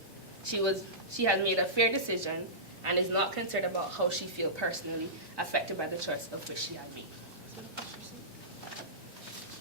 she has made a fair decision and is not concerned about how she feels personally affected by the choice of which she had made.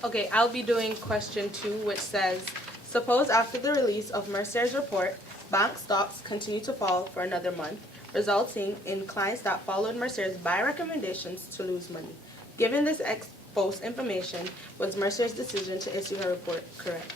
Okay, I'll be doing question 2, which says, suppose after the release of Mercier's report, bank stocks continue to fall for another month, resulting in clients that followed Mercier's buy recommendations to lose money. Given this ex post information, was Mercier's decision to issue her report correct?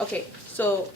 Okay, so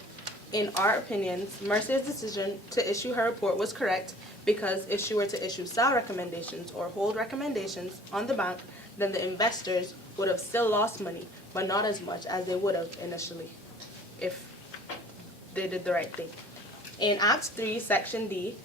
in our opinions, Mercier's decision to issue her report was correct because if she were to issue sell recommendations or hold recommendations on the bank, then the investors would have still lost money, but not as much as they would have initially if they did the right thing. In Act 3, Section D,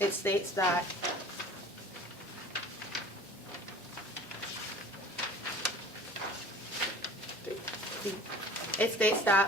it states that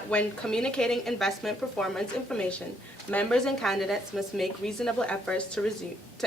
when communicating investment performance information, members and candidates must make reasonable efforts to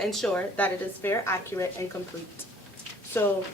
ensure that it is fair, accurate, and complete. So,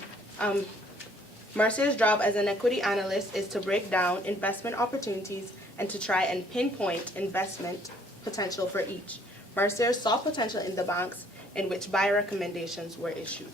Mercier's job as an equity analyst is to break down investment opportunities and to try and pinpoint investment potential for each. Mercier saw potential in the banks in which buy recommendations were issued.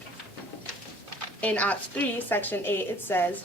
In Act 3, Section 8, it says,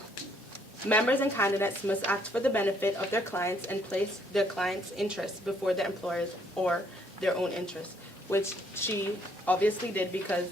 members and candidates must act for the benefit of their clients and place their clients' interests before their employers or their own interests, which she obviously did because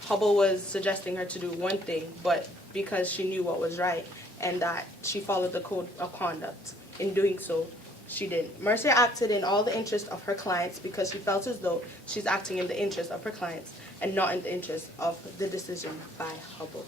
Hubble was suggesting her to do one thing, but because she knew what was right and that she followed the code of conduct. In doing so, she didn't. Mercer acted in all the interest of her clients because she felt as though she's acting in the interest of her clients and not in the interest of the decision by Hubble.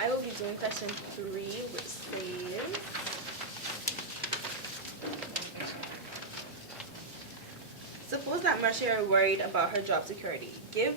I will be doing question 3, which says, suppose that Mercer are worried about her job security. Given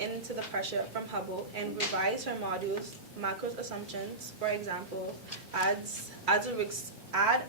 in to the pressure from Hubble and revise her macros assumptions, for example, add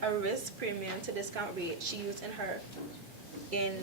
a risk premium to discount rate she used in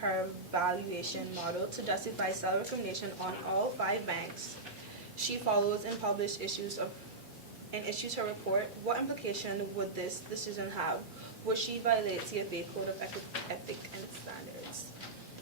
her valuation model to justify sell recommendation on all 5 banks she follows and issues her report. What implication would this decision have? Would she violate CFA Code of Ethics and Standards?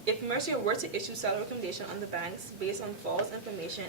If Mercer were to issue sell recommendation on the banks based on false information,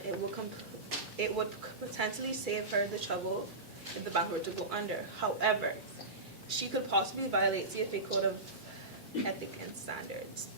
it would potentially save her the trouble if the bank were to go under. However, she could possibly violate CFA Code of Ethics and Standards.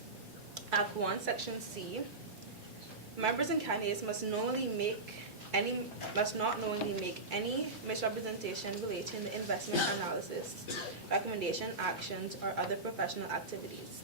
Act 1, Section C. Members and candidates must not knowingly make any misrepresentation relating to investment analysis, recommendation, actions, or other professional activities.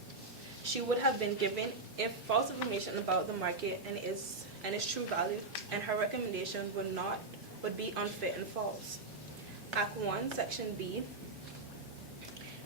She would have been given if false information about the market and its true value, and her recommendation would be unfit and false. Act 1, Section B.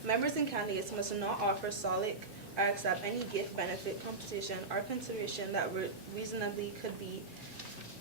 Members and candidates must not offer solid or accept any gift, benefit, compensation, or consideration that reasonably could be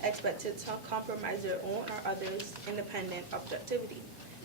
expected to compromise their own or others' independent objectivity.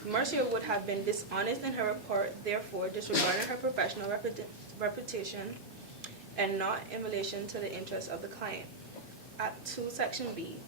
Mercer would have been dishonest in her report, therefore disregarding her professional reputation and not in relation to the interests of the client. Act 2, Section B.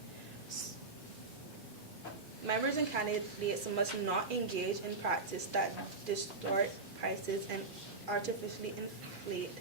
Members and candidates must not engage in practice that distort prices and artificially inflate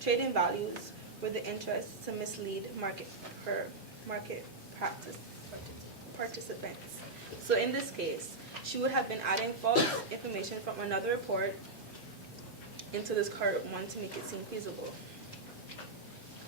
trading values with the interest to mislead market practice participants. So in this case, she would have been adding false information from another report into this current one to make it seem feasible.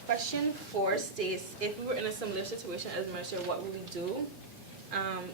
Question 4 states, if we were in a similar situation as Mercer, what would we do?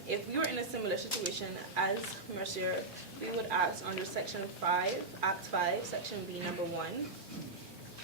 If we were in a similar situation as Mercer, we would act under Section 5, Act 5, Section B, number 1.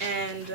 And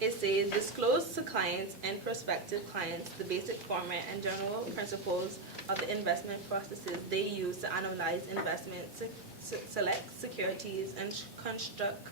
it says, disclose to clients and prospective clients the basic format and general principles of the investment processes they use to analyze investments, select securities, and construct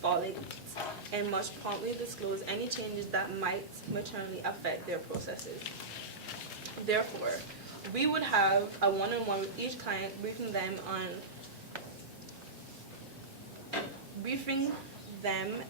portfolios, and must promptly disclose any changes that might materially affect their processes. Therefore, we would have a one-on-one with each client, briefing them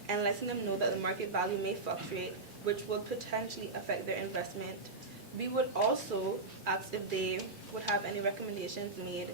and letting them know that the market value may fluctuate, which would potentially affect their investment. We would also ask if they would have any recommendations made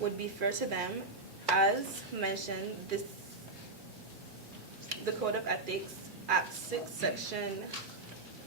would be fair to them. As mentioned, the Code of Ethics, Act 6, Section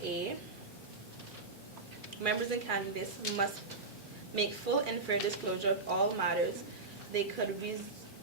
A, members and candidates must make full and fair disclosure of all matters they could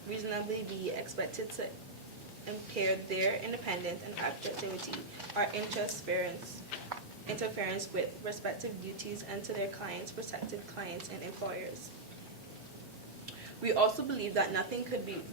reasonably be expected to impair their independence and objectivity or interference with respective duties and to their clients, prospective clients, and employers. We also believe that nothing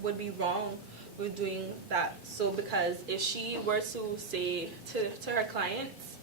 would be wrong with doing that. So because if she were to say to her clients,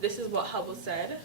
this is what Hubble said,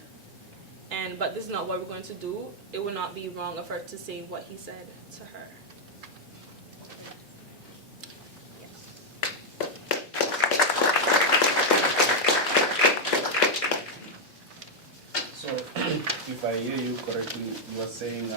but this is not what we're going to do, it would not be wrong of her to say what he said to her. So, if I hear you correctly, you are saying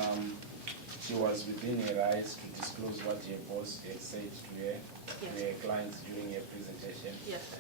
she was within her rights to disclose what her boss had said to her, to her clients during her presentation,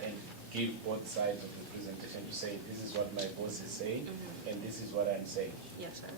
and give both sides of the presentation to say, this is what my boss is saying, and this is what I'm saying. Yes, sir.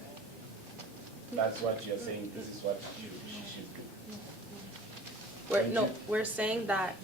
That's what you're saying, this is what she should do. We're saying that,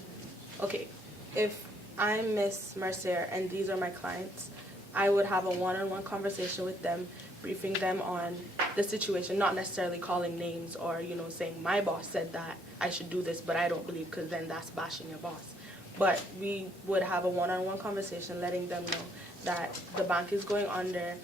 okay, if I'm Miss Mercer and these are my clients, I would have a one-on-one conversation with them, briefing them on the situation, not necessarily calling names or, saying my boss said that I should do this, but I don't believe, because then that's bashing your boss. But we would have a one-on-one conversation letting them know that the bank is going under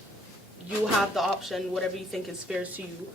you have the option, whatever you think is fair to you,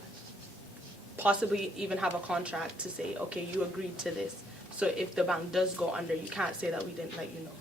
possibly even have a contract to say, okay, you agreed to this. So if the bank does go under, you can't say that we didn't let you know,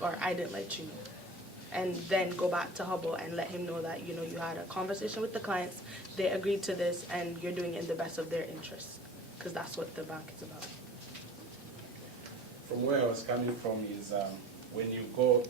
or I didn't let you know. And then go back to Hubble and let him know that, you know, you had a conversation with the clients, they agreed to this, and you're doing it in the best of their interests, because that's what the bank is about. From where I was coming from is when you go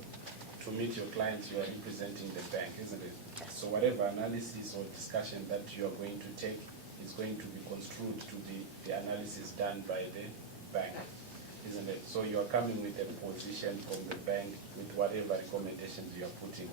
to meet your clients, you are representing the bank, isn't it? So whatever analysis or discussion that you are going to take is going to be construed to the analysis done by the bank, isn't it? So you are coming with a position from the bank with whatever recommendations you are putting.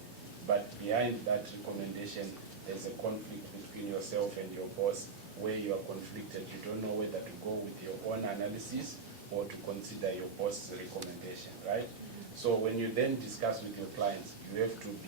But behind that recommendation, there's a conflict between yourself and your boss where you are conflicted. You don't know whether to go with your own analysis or to consider your boss's recommendation, right? So when you then discuss with your clients, you have to be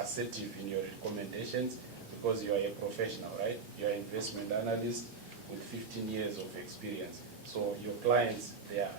assertive in your recommendations because you are a professional, right? You are an investment analyst with 15 years of experience. So your clients, they are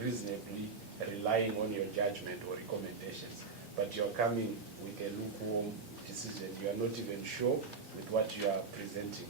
reasonably relying on your judgment or recommendations. But you're coming with a lukewarm decision. You are not even sure with what you are presenting.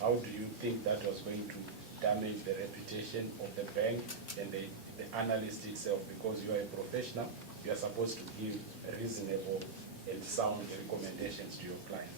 How do you think that was going to damage the reputation of the bank and the analyst itself? Because you are a professional, you are supposed to give reasonable and sound recommendations to your client.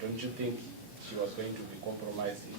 Don't you think she was going to be compromising?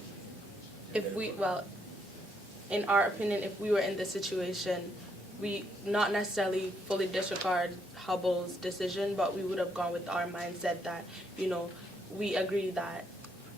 In our opinion, if we were in this situation, we not necessarily fully disregard Hubble's decision, but we would have gone with our mindset that, you know, we agree that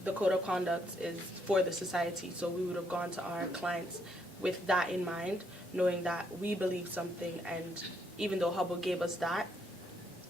the code of conduct is for the society. So we would have gone to our clients with that in mind, knowing that we believe something, and even though Hubble gave us that,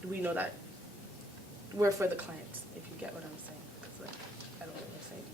we know that we're for the clients, if you get what I'm saying. 'Cause, like, I don't know what I'm saying.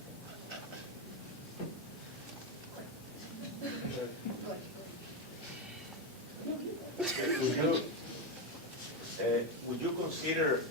Would you consider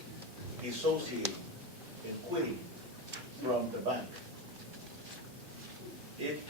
dissociating and quitting from the bank if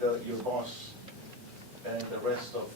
your boss and the rest of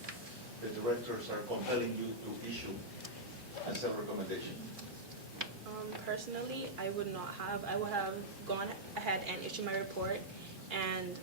the directors are compelling you to issue a self-recommendation? Personally, I would not have. I would have gone ahead and issued my report, and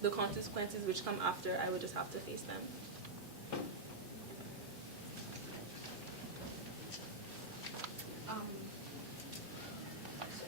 the consequences which come after, I would just have to face them.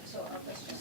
So our question.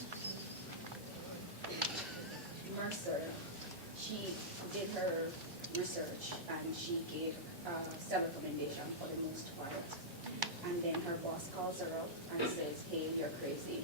Mercer, she did her research and she gave a recommendation for the most part. And then her boss calls her up and says, hey, you're crazy.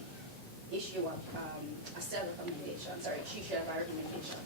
Issue a cell recommendation. Sorry, she should have a recommendation.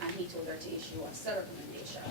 And he told her to issue a cell recommendation.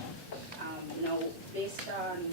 Now, based on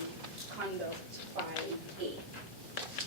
Conduct 5A,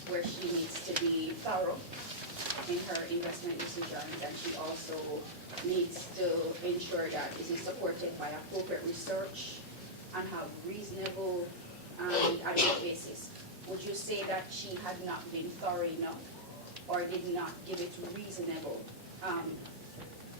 where she needs to be thorough in her investment decisions, and she also needs to ensure that it is supported by appropriate research and have reasonable and adequate basis. Would you say that she had not been thorough enough or did not give it reasonable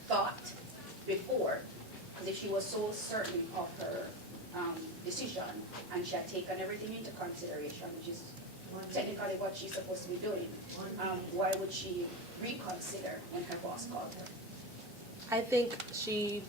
thought before? Because if she was so certain of her decision and she had taken everything into consideration, which is technically what she's supposed to be doing, why would she reconsider when her boss called her? I think she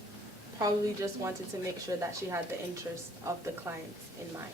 probably just wanted to make sure that she had the interest of the clients in mind,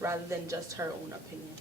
rather than just her own opinion.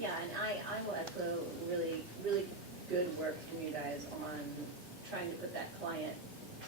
Yeah, and I will echo really, really good work from you guys on trying to put that client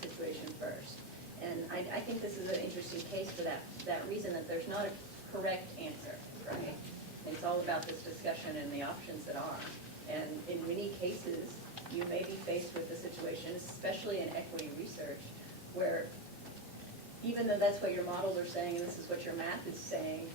situation first. And I think this is an interesting case for that reason, that there's not a correct answer, right? It's all about this discussion and the options that are. And in many cases, you may be faced with a situation, especially in equity research, where even though that's what your models are saying and this is what your math is saying,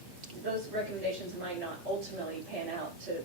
those recommendations might not ultimately pan out to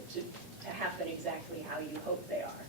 happen exactly how you hope they are,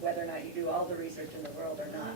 whether or not you do all the research in the world or not.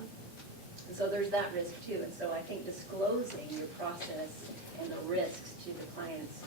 And so there's that risk too. And so I think disclosing your process and the risks to the clients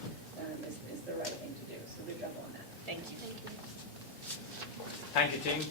is the right thing to do. So good job on that. Thank you. Thank you, team.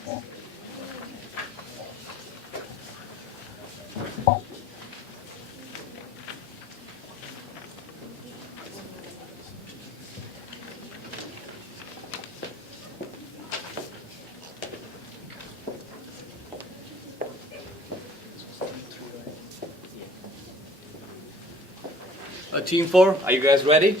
Team 4, are you guys ready?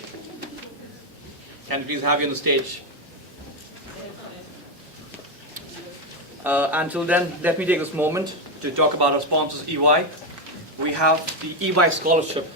Can we please have you on the stage? Until then, let me take this moment to talk about our sponsors, EY. We have the EY Scholarship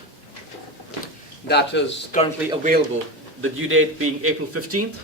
that is currently available, the due date being April 15th.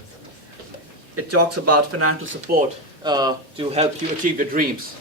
It talks about financial support to help you achieve your dreams.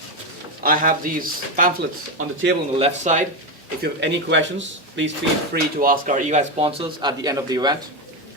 I have these pamphlets on the table on the left side. If you have any questions, please feel free to ask our EY sponsors at the end of the event.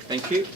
Thank you.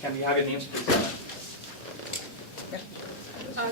Can we have your names, please?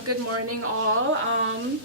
Good morning, all.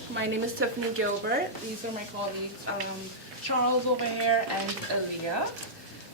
My name is Tiffany Gilbert. These are my colleagues, Charles over here and Aaliyah.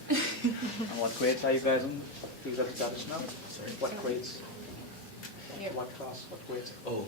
And what grades are you guys in? Please let us judge now. Sorry? What grades? Yeah. What class? What grades? Oh,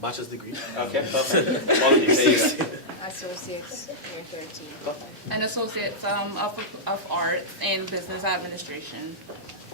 bachelor's degree. Okay, perfect. Apologies, there you go. Associates, year 13. And associates of art in business administration.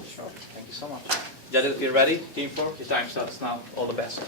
Sure. Thank you so much. Judges, if you're ready, Team 4, your time starts now. All the best.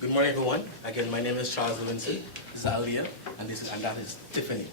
Good morning, everyone. Again, my name is Charles Levinson. This is Aaliyah, and that is Tiffany.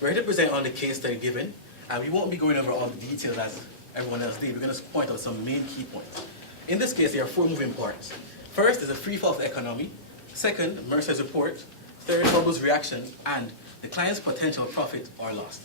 We're here to present on the case study given, and we won't be going over all the details as everyone else did. We're going to point out some main key points. In this case, there are 4 moving parts. First is a free fall of the economy. Second, Mercer's report. Third, Hubble's reaction, and the client's potential profit or loss.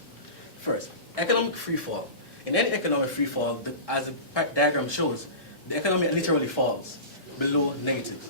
First, economic free fall. In any economic free fall, as the diagram shows, the economy literally falls below negative.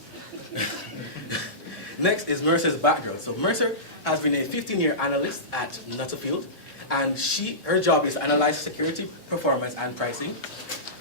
Next is Mercer's background. So Mercer has been a 15-year analyst at Nutterfield, and her job is to analyze security, performance, and pricing,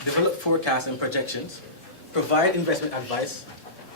develop forecasts and projections, provide investment advice,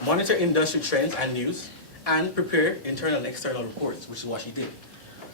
monitor industry trends and news, and prepare internal and external reports, which is what she did.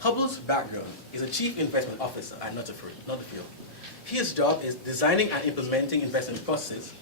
Hubble's background is a chief investment officer at Nutterfield. His job is designing and implementing investment processes,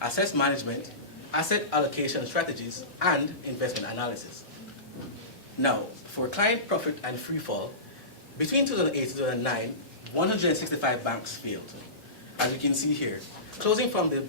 asset management, asset allocation strategies, and investment analysis. Now, for client profit and free fall, between 2008 and 2009, 165 banks failed. As you can see here, closing from in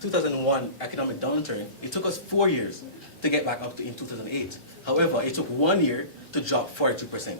2001 economic downturn, it took us 4 years to get back up to in 2008. However, it took 1 year to drop 42%.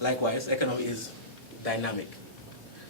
Likewise, economy is dynamic.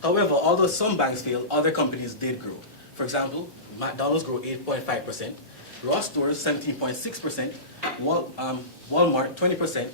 However, although some banks failed, other companies did grow. For example, McDonald's grew 8.5%, Ross Stores 17.6%, Walmart 20%,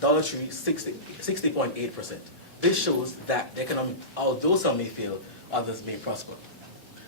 Dollar Tree 60.8%. This shows that the economy, although some may fail, others may prosper.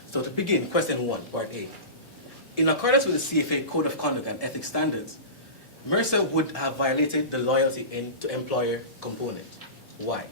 So to begin, question 1, part A. In accordance with the CFA Code of Conduct and Ethics Standards, Mercer would have violated the loyalty to employer component. Why?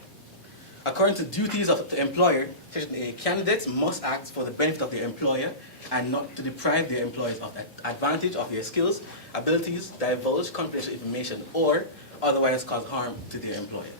According to duties of the employer, Section A, candidates must act for the benefit of their employer and not to deprive their employees of the advantage of their skills, abilities, divulge confidential information, or otherwise cause harm to their employer.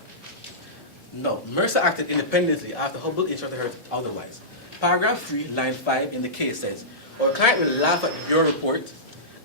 No, Mercer acted independently after Hubble instructed her otherwise. Paragraph 3, line 5 in the case says, our client will laugh at your report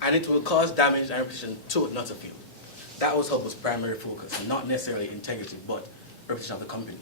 and it will cause damage and reputation to Nutterfield. That was Hubble's primary focus, not necessarily integrity, but reputation of the company.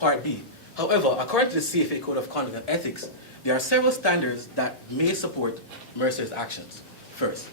Part B. However, according to the CFA Code of Conduct and Ethics, there are several standards that may support Mercer's actions. First,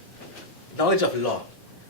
knowledge of law.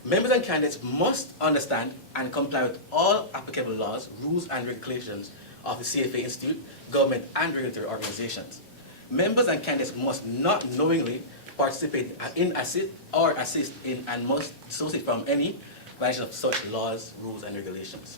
Members and candidates must understand and comply with all applicable laws, rules, and regulations of the CFA Institute, government, and regulatory organizations. Members and candidates must not knowingly participate in, assist in, and must dissociate from any violation of such laws, rules, and regulations.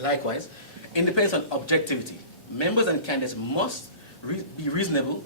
Likewise, independence and objectivity. Members and candidates must be reasonable,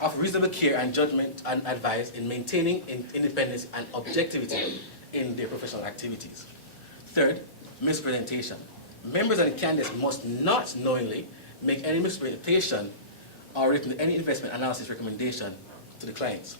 of reasonable care and judgment and advice in maintaining independence and objectivity in their professional activities. Third, misrepresentation. Members and candidates must not knowingly make any misrepresentation or written any investment analysis recommendation to the clients.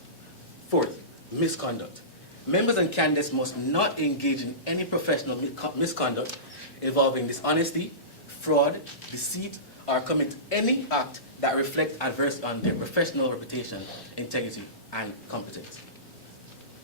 Fourth, misconduct. Members and candidates must not engage in any professional misconduct involving dishonesty, fraud, deceit, or commit any act that reflects adversely on their professional reputation, integrity, and competence.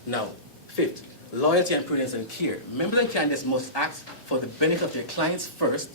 Now, fifth, loyalty and prudence and care. Members and candidates must act for the benefit of their clients first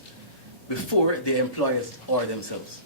before their employers or themselves.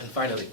And finally,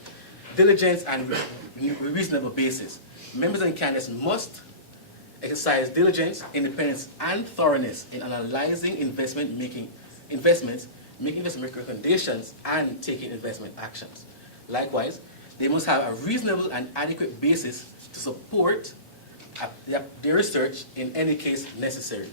diligence and reasonable basis. Members and candidates must exercise diligence, independence, and thoroughness in analyzing making investment recommendations, and taking investment actions. Likewise, they must have a reasonable and adequate basis to support their research in any case necessary.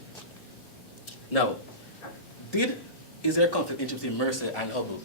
Now, is there a conflict of interest between Mercer and Hubble?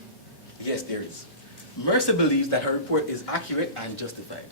Yes, there is. Mercer believes that her report is accurate and justified.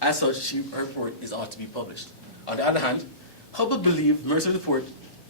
As such, her report ought to be published. On the other hand, Hubble believes Mercer's report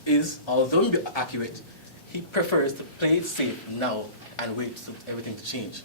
is, although accurate, he prefers to play it safe now and wait for everything to change.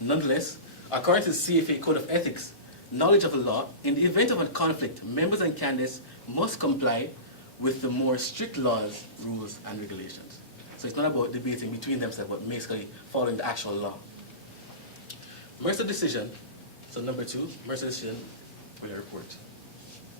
Nonetheless, according to the CFA Code of Ethics, knowledge of the law, in the event of a conflict, members and candidates must comply with the more strict laws, rules, and regulations. So it's not about debating between themselves, but basically following the actual law. Mercer decision, so number 2, Mercer decision for the report.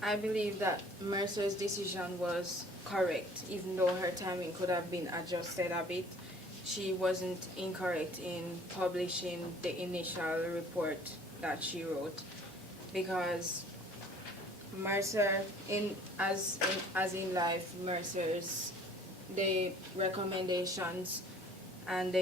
I believe that Mercer's decision was correct, even though her timing could have been adjusted a bit. She wasn't incorrect in publishing the initial report that she wrote, because Mercer, as in life, Mercer's the recommendations and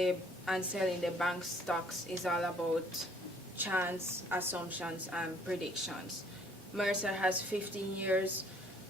selling the bank stocks is all about chance, assumptions, and predictions. Mercer has 15 years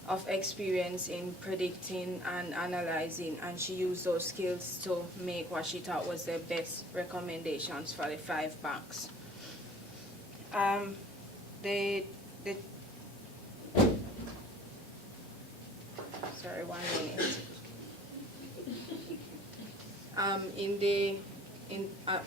of experience in predicting and analyzing, and she used those skills to make what she thought was the best recommendations for the 5 banks. Sorry, 1 minute.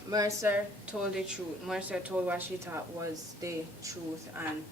Mercer told the truth. Mercer told what she thought was the truth, and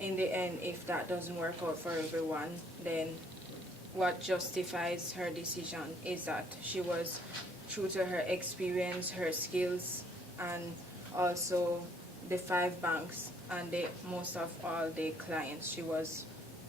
in the end, if that doesn't work out for everyone, then what justifies her decision is that she was true to her experience, her skills, and also the 5 banks and most of all the clients. She was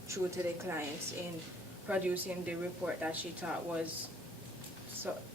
true to the clients in producing the report that she thought was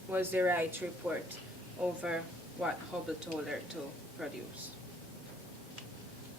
the right report over what Hubble told her to produce.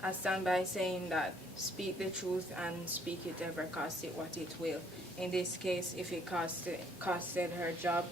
I stand by saying that speak the truth and speak it ever, cost it what it will. In this case, if it costed her job,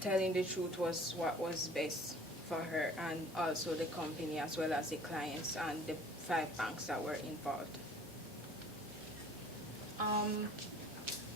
telling the truth was what was best for her and also the company, as well as the clients and the 5 banks that were involved.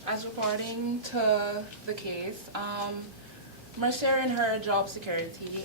As according to the case, Mercer in her job security,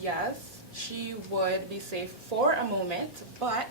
yes, she would be safe for a moment, but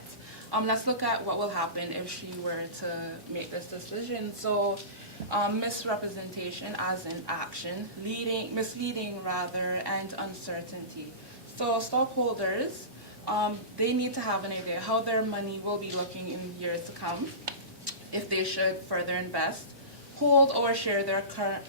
let's look at what will happen if she were to make this decision. So misrepresentation as in action, misleading rather, and uncertainty. So stockholders, they need to have an idea how their money will be looking in years to come, if they should further invest, hold or share their current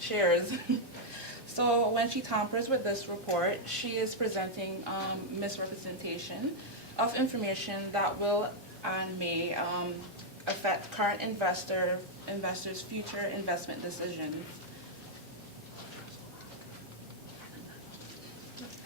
shares. So when she tampers with this report, she is presenting misrepresentation of information that will and may affect current investors' future investment decisions.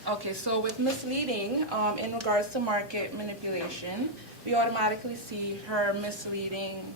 Okay, so with misleading, in regards to market manipulation, we automatically see her misleading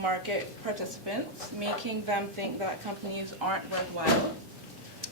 market participants, making them think that companies aren't worthwhile.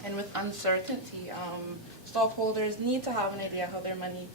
And with uncertainty, stockholders need to have an idea how their money,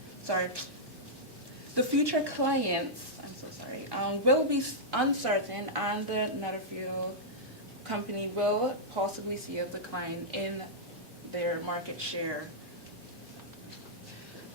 the future clients, will be uncertain, and the Netherfield company will possibly see a decline in their market share.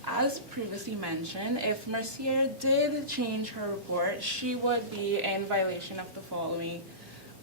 As previously mentioned, if Mercier did change her report, she would be in violation of the following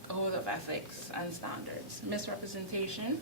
code of ethics and standards: misrepresentation,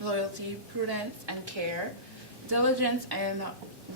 loyalty, prudence and care, diligence and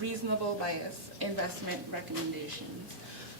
reasonable bias, investment recommendations.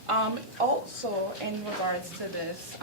Also, in regards to this,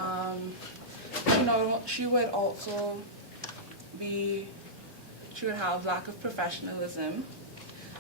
she would also she would have lack of professionalism.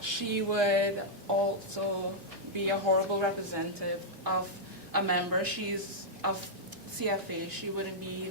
She would also be a horrible representative of a member. She's of CFA. She wouldn't be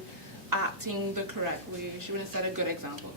acting the correct way. She wouldn't set a good example.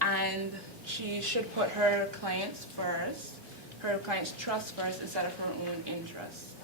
And she should put her clients first, her clients' trust first instead of her own interests.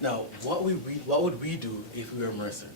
Now, what would we do if we were Mercer?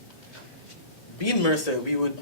Being Mercer, we would,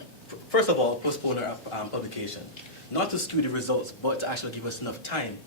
first of all, postpone our publication. Not to skew the results, but to actually give us enough time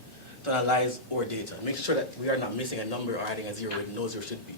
to analyze our data. Make sure that we are not missing a number or adding a zero where no zero should be.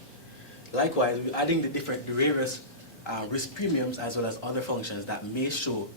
Likewise, we're adding the various risk premiums as well as other functions that may show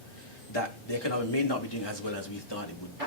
that the economy may not be doing as well as we thought it would be.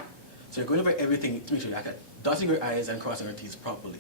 So you're going over everything to make sure you're dotting your I's and crossing your T's properly.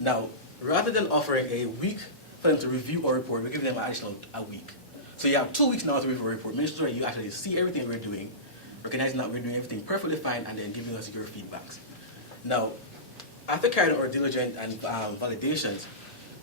Now, rather than offering a week for them to review our report, we're giving them an additional a week. So you have 2 weeks now to review our report. Make sure you actually see everything we're doing, recognizing that we're doing everything perfectly fine, and then giving us your feedbacks. Now, after carrying out our diligent and validations,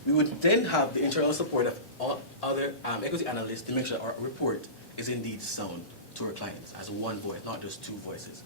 we would then have the internal support of all other equity analysts to make sure our report is indeed sound to our clients as one voice, not just 2 voices.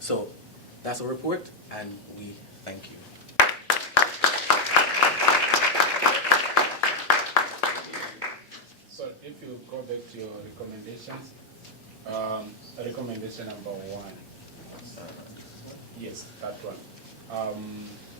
So that's our report, and we thank you. So if you go back to your recommendations, recommendation number 1. Yes, that one.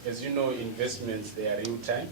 As you know, investments, they are real time.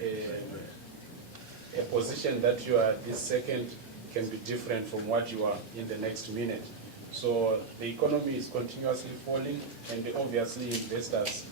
A position that you are this second can be different from what you are in the next minute. So the economy is continuously falling, and obviously investors,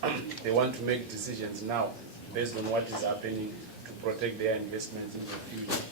they want to make decisions now based on what is happening to protect their investments in the future.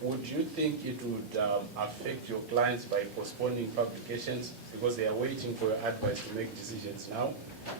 Would you think it would affect your clients by postponing publications because they are waiting for your advice to make decisions now,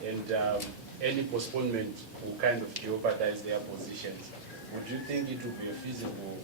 and any postponement will kind of jeopardize their positions? Would you think it would be a feasible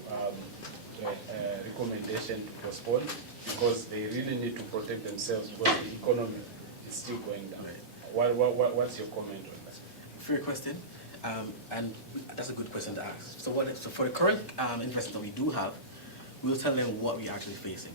recommendation to postpone because they really need to protect themselves because the economy is still going down? What's your comment on that? Fair question. And that's a good question to ask. So for the current investors that we do have, we'll tell them what we're actually facing.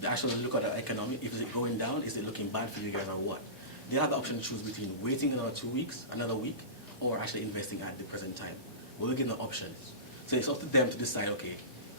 They actually look at the economy. If it's going down, is it looking bad for you guys or what? They have the option to choose between waiting another 2 weeks, another week, or actually investing at the present time. We'll give them options. So it's up to them to decide, okay,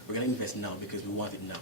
we're going to invest now because we want it now.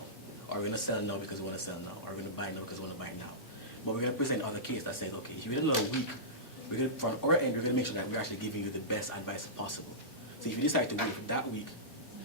Or we're going to sell now because we want to sell now. Or we're going to buy now because we want to buy now. But we're going to present other case that says, okay, if you wait another week, we're going to, from our end, we're going to make sure that we're actually giving you the best advice possible. So if you decide to wait for that week,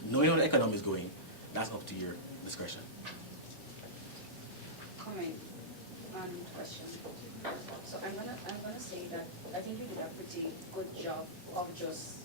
knowing how the economy is going, that's up to your discretion. Comment on question. So I'm gonna say that I think you did a pretty good job of just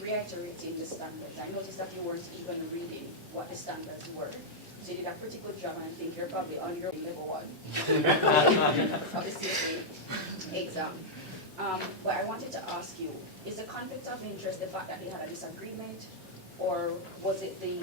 reiterating the standards. I noticed that you weren't even reading what the standards were. So you did a pretty good job, and I think you're probably on your level 1 of the CFA exam. But I wanted to ask you, is the conflict of interest the fact that they had a disagreement, or was it the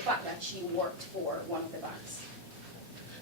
fact that she worked for one of the banks?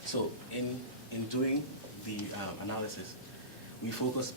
So in doing the analysis, we focused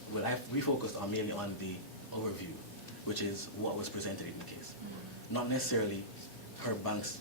on mainly on the overview, which is what was presented in the case, not necessarily her bank's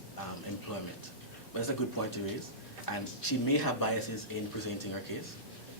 employment. But it's a good point to raise, and she may have biases in presenting her case,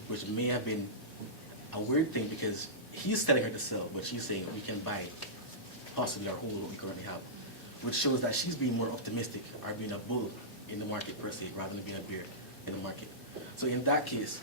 which may have been a weird thing because he's telling her to sell, but she's saying we can buy possibly or hold what we currently have, which shows that she's being more optimistic or being a bull in the market per se, rather than being a bear in the market. So in that case,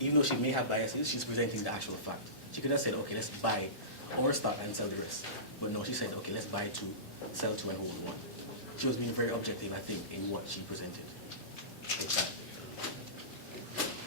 even though she may have biases, she's presenting the actual fact. She could have said, okay, let's buy our stock and sell the rest. But no, she said, okay, let's buy 2, sell 2, and hold 1. She was being very objective, I think, in what she presented. Exactly.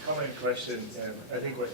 Comment question. I think what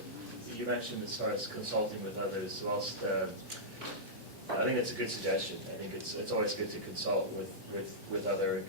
you mentioned as far as consulting with others, whilst I think it's a good suggestion. I think it's always good to consult with other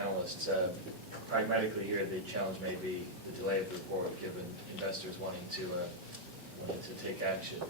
analysts. Pragmatically here, the challenge may be the delay of the report given investors wanting to take action.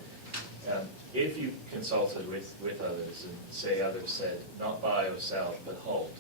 If you consulted with others and say others said not buy or sell but hold,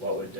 what would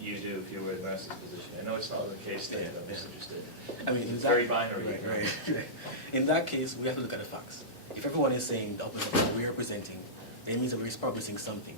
you do if you were in Mercer's position? I know it's not the case there, but I'm just interested. I mean, it's very binary. Right. In that case, we have to look at the facts. If everyone is saying the opposite of what we are presenting, then it means that we're probably saying something.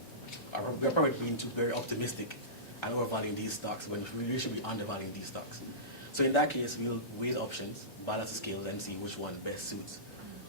Or we're probably being too very optimistic and overvaluing these stocks when we really should be undervaluing these stocks. So in that case, we'll weigh the options, balance the scales, and see which one best suits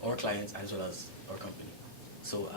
our clients as well as our company. So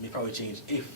may probably change if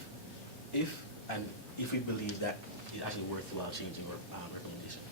we believe that it's actually worthwhile changing our recommendation.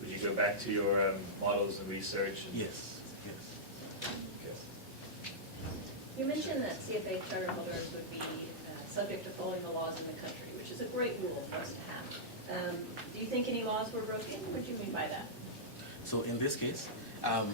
Would you go back to your models and research? Yes. Okay. You mentioned that CFA charter holders would be subject to following the laws in the country, which is a great rule for us to have. Do you think any laws were broken? What do you mean by that? So in this case, I'm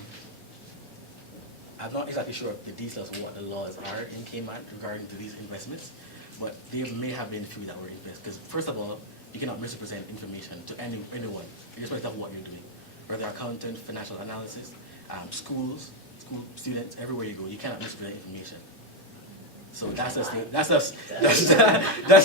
not exactly sure of the details of what the laws are in Cayman regarding to these investments, but there may have been a few that were invested. Because first of all, you cannot misrepresent information to anyone, irrespective of what you're doing. Whether accountant, financial analysis, school students, everywhere you go, you cannot misrepresent information. So that's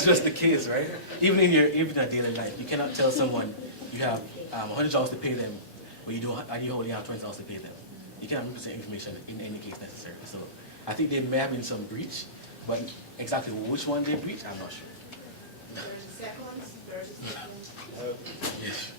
just the case, right? Even in your daily life, you cannot tell someone you have $100 to pay them, but you only have $20 to pay them. You cannot misrepresent information in any case necessary. So I think there may have been some breach, but exactly which one they breached, I'm not sure.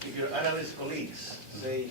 If your analyst colleagues say,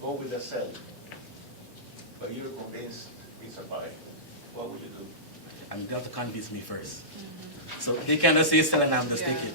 go with the sell, but you're convinced it's a buy, what would you do? And they have to convince me first. So they cannot say sell and I'm just taking.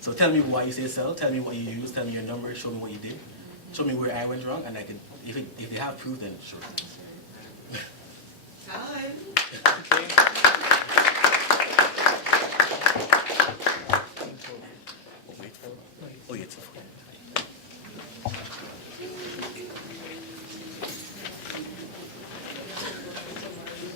So tell me why you say sell, tell me what you use, tell me your numbers, show me what you did, show me where I went wrong, and I can, if they have proof, then sure. Time. Oh, yes.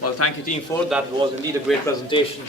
Well, thank you, Team 4. That was indeed a great presentation.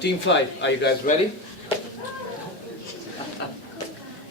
Team 5, are you guys ready?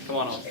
Come on up.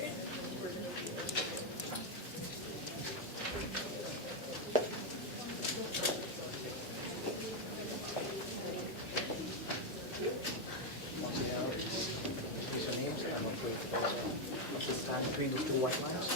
Between those two white lines.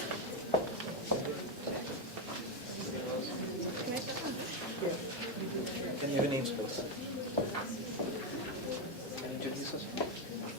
Can you have your names, please? Can you introduce us?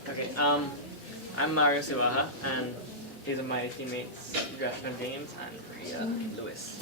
Okay, I'm Mario Sivaha, and these are my teammates, Grafton James and Maria Lewis.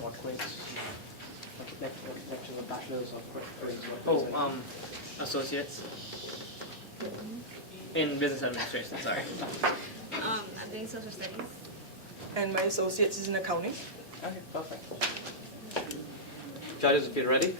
What grades? What lectures or bachelor's or grades? Oh, associates in business administration, sorry. I'm doing social studies. And my associates is in accounting. Okay, perfect. Judges, if you're ready,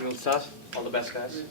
we'll start. All the best, guys.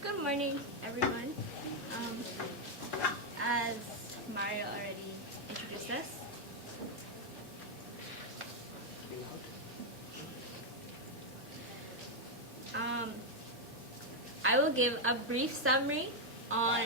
Good morning, everyone. As Mario already introduced us, I will give a brief summary on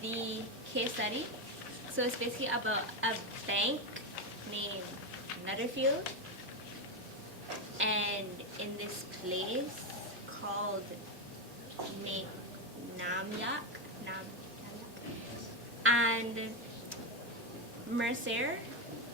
the case study. So it's basically about a bank named Netherfield, and in this place called Namyak, and Mercer,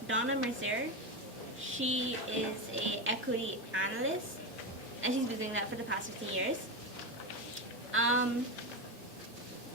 Donna Mercer, she is an equity analyst, and she's been doing that for the past 15 years.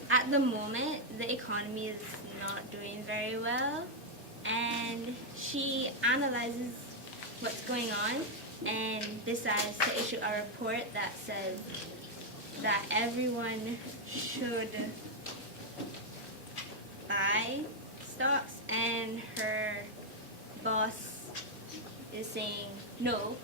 At the moment, the economy is not doing very well, and she analyzes what's going on and decides to issue a report that says that everyone should buy stocks, and her boss is saying no,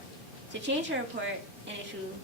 to change her report and issue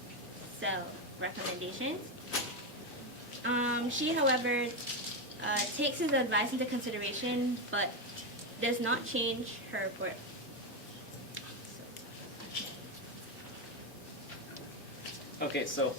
sell recommendations. She, however, takes his advice into consideration, but does not change her report. Okay, so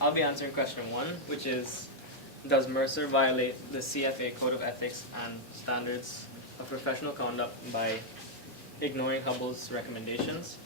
I'll be answering question 1, which is, does Mercer violate the CFA Code of Ethics and Standards of Professional Conduct by ignoring Hubble's recommendations?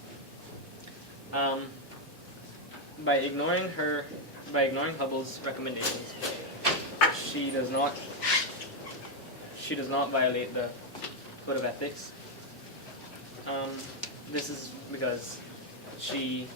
By ignoring Hubble's recommendations, she does not violate the Code of Ethics. This is because she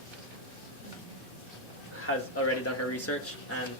has already done her research and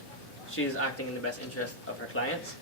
she is acting in the best interest of her clients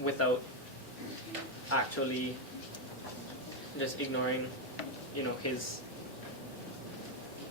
without actually just ignoring, his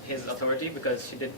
authority, because she did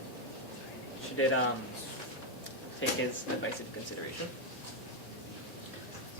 take his advice into consideration.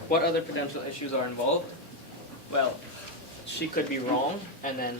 What other potential issues are involved? Well, she could be wrong and then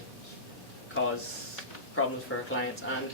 cause problems for her clients and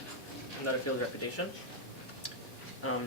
another field's reputation.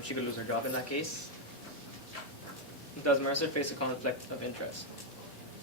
She could lose her job in that case. Does Mercer face a conflict of interest?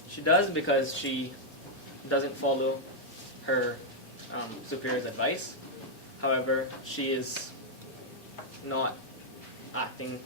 She does, because she doesn't follow her superior's advice. However, she is not acting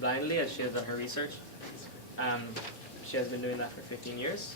blindly, as she has done her research. She has been doing that for 15 years.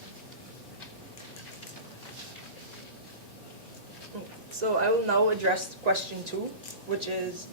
So I will now address question 2, which is,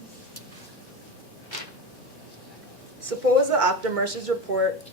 suppose that after Mercer's report,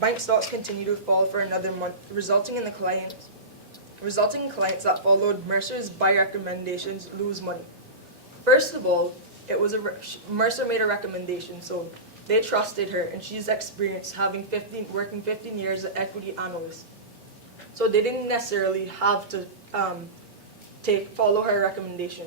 bank stocks continue to fall for another month, resulting in clients that followed Mercer's buy recommendations lose money. First of all, Mercer made a recommendation, so they trusted her, and she's experienced working 15 years as an equity analyst. So they didn't necessarily have to follow her recommendation.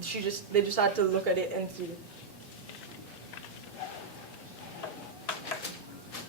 They just had to look at it and see.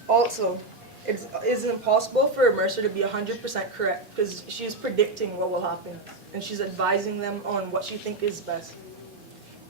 Also, it's impossible for Mercer to be 100% correct, because she's predicting what will happen, and she's advising them on what she thinks is best.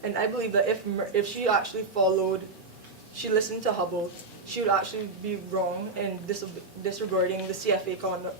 And I believe that if she actually listened to Hubble, she would actually be wrong in disregarding the CFA conduct,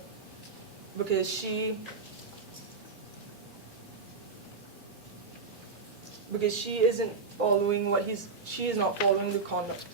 because she isn't following she is not following the conduct.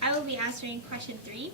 I will be answering question 3.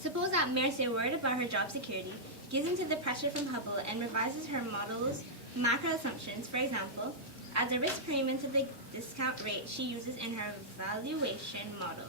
Suppose that Mercer, worried about her job security, gives into the pressure from Hubble and revises her model's macro assumptions. For example, as a risk premium to the discount rate she uses in her valuation model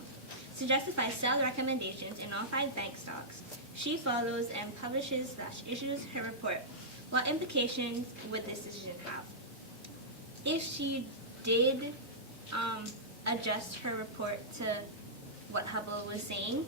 to justify sell recommendations in all 5 bank stocks. She follows and publishes/issues her report. What implications would this decision have? If she did adjust her report to what Hubble was saying,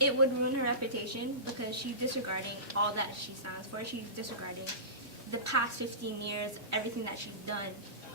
it would ruin her reputation, because she's disregarding all that she stands for. She's disregarding the past 15 years, everything that she's done,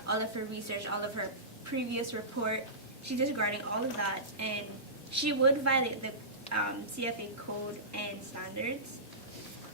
all of her research, all of her previous report. She's disregarding all of that, and she would violate the CFA code and standards,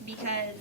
because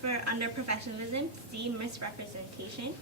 for under professionalism, see misrepresentation.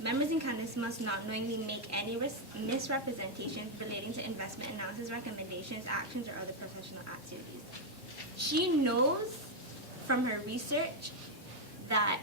Members and candidates must not knowingly make any misrepresentations relating to investment analysis, recommendations, actions, or other professional activities. She knows from her research that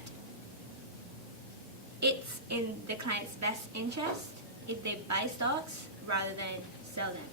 it's in the client's best interest if they buy stocks rather than sell them.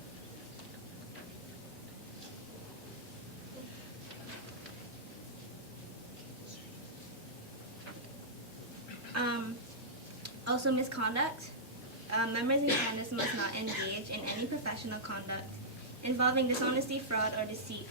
Also, misconduct. Members and candidates must not engage in any professional conduct involving dishonesty, fraud, or deceit,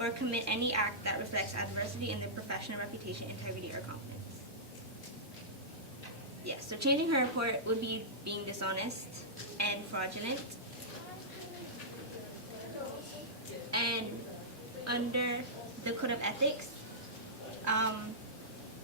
or commit any act that reflects adversity in their professional reputation, integrity, or competence. Yes, so changing her report would be being dishonest and fraudulent. And under the Code of Ethics,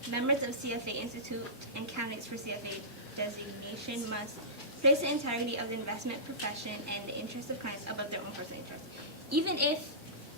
members of CFA Institute and candidates for CFA designation must place the integrity of the investment profession and the interests of clients above their own personal interests. Even if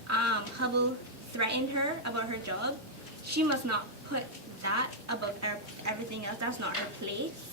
Hubble threatened her about her job, she must not put that above everything else. That's not her place.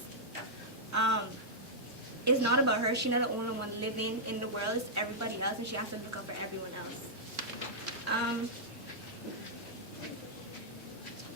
It's not about her. She's not the only one living in the world. It's everybody else, and she has to look out for everyone else.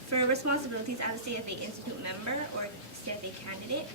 For responsibilities as a CFA Institute member or CFA candidate,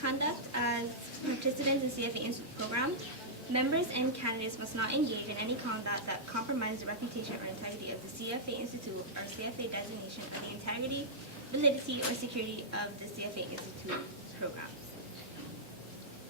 conduct as participants in CFA Institute programs, members and candidates must not engage in any conduct that compromises the reputation or integrity of the CFA Institute or CFA designation or the integrity, validity, or security of the CFA Institute programs,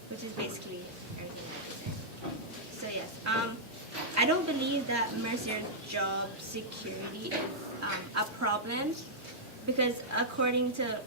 which is basically everything that they say. So yes, I don't believe that Mercer's job security is a problem, because according to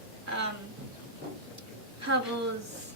Hubble's,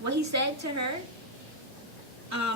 what he said to her,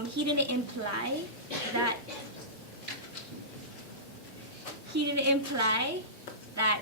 he didn't imply that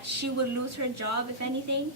she would lose her job. If anything,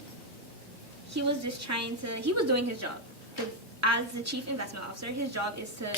he was just he was doing his job. As the chief investment officer, his job is to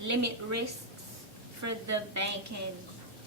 limit risks for the bank and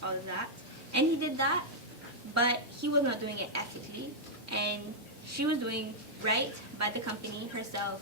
all of that. And he did that, but he was not doing it ethically. And she was doing right by the company, herself,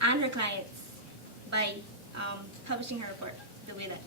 and her clients by publishing her report the way that it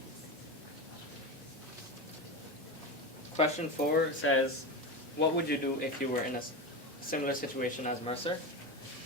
is. Question 4 says, what would you do if you were in a similar situation as Mercer?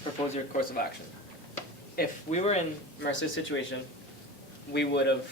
Propose your course of action. If we were in Mercer's situation, we would have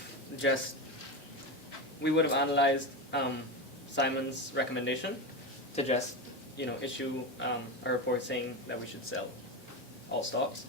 analyzed Simon's recommendation to just, issue a report saying that we should sell all stocks,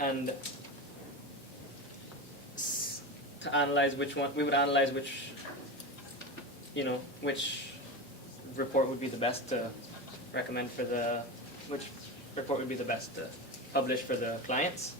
and to analyze which one we would analyze which report would be the best to recommend for which report would be the best to publish for the clients.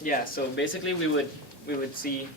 Yeah, so basically we would see,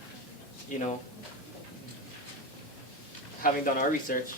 having done our research,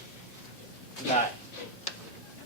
that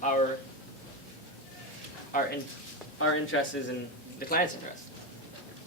our interest is in the client's interest.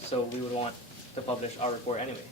So we would want to publish our report anyway.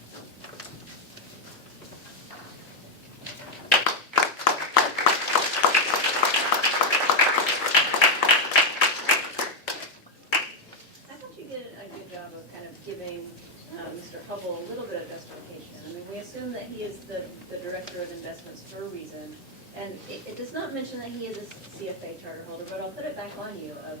Giving Mr. Hubble a little bit of justification. I mean, we assume that he is the director of investments for a reason, and it does not mention that he is a CFA charter holder, but I'll put it back on you of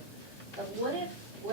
what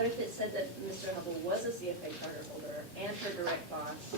if it said that Mr. Hubble was a CFA charter holder and her direct boss?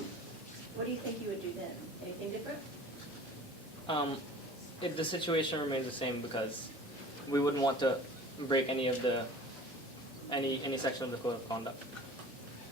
What do you think you would do then? Anything different? If the situation remains the same, because we wouldn't want to break any section of the code of conduct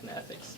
and ethics.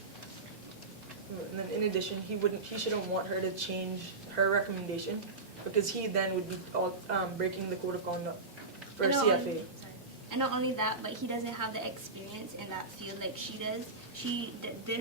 And then in addition, he shouldn't want her to change her recommendation, because he then would be breaking the code of conduct for CFA. And not only that, but he doesn't have the experience in that field like she does.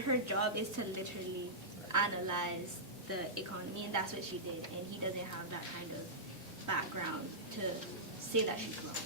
Her job is to literally analyze the economy, and that's what she did. And he doesn't have that kind of background to say that she's wrong.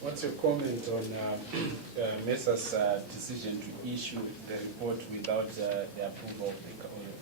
What's your comment on Mercer's decision to issue the report without the approval of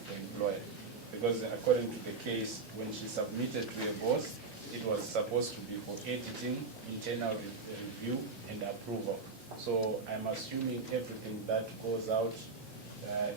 the employer? Because according to the case, when she submitted to a boss, it was supposed to be for editing, internal review, and approval. So I'm assuming everything that goes out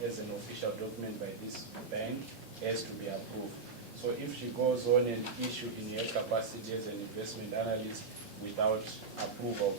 as an official document by this bank has to be approved. So if she goes on and issue in her capacity as an investment analyst without approval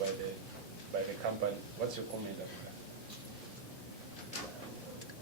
by the company, what's your comment on that?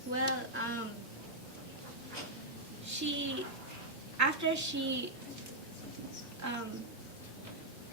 Well, after she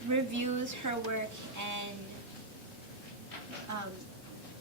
reviews her work and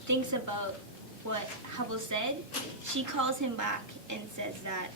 thinks about what Hubble said, she calls him back and says that,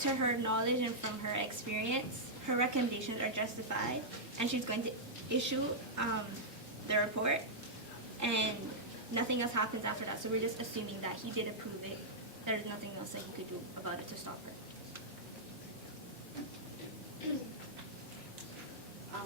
to her knowledge and from her experience, her recommendations are justified, and she's going to issue the report, and nothing else happens after that. So we're just assuming that he did approve it. There's nothing else that he could do about it to stop her.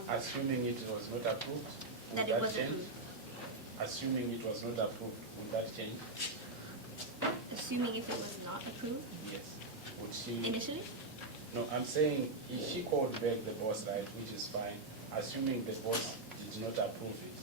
Assuming it was not approved, That it was approved. Assuming it was not approved, would that change? Assuming if it was not approved? Yes. Would she? Initially? No, I'm saying if she called back the boss, right, which is fine, assuming the boss did not approve it,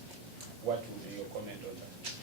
what would be your comment on that?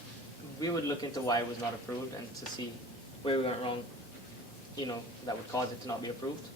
We would look into why it was not approved and to see where we went wrong, that would cause it to not be approved,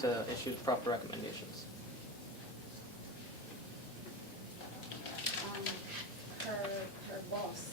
to issue proper recommendations. Her boss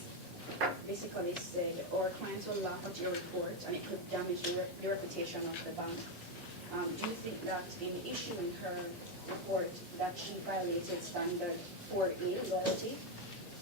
basically said, our clients will laugh at your report and it could damage the reputation of the bank. Do you think that in issuing her report that she violated standard 4A, loyalty,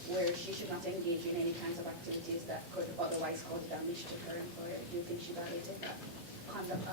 where she should not engage in any kinds of activities that could otherwise cause damage to her employer? Do you think she violated that conduct,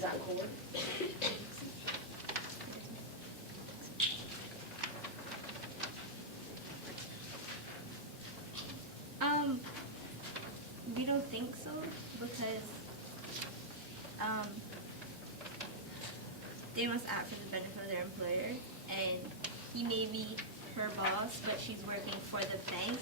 that code? We don't think so because they must act for the benefit of their employer, and he may be her boss, but she's working for the bank.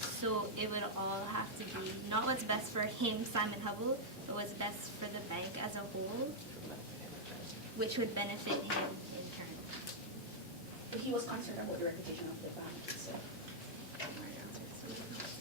So it would all have to be not what's best for him, Simon Hubble, but what's best for the bank as a whole, which would benefit him in turn. But he was concerned about the reputation of the bank, so.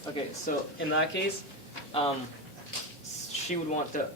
Okay, so in that case, she would want to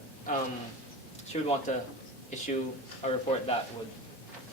issue a report that would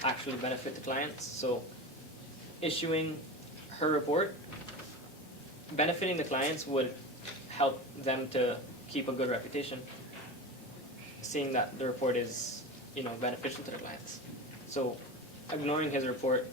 actually benefit the clients. So issuing her report, benefiting the clients would help them to keep a good reputation, seeing that the report is, beneficial to the clients. So ignoring his report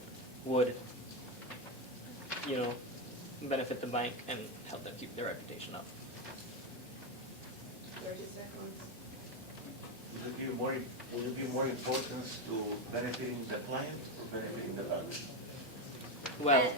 would, benefit the bank and help them keep their reputation up. 30 seconds. Would it be more importance to benefiting the client or benefiting the bank? Well,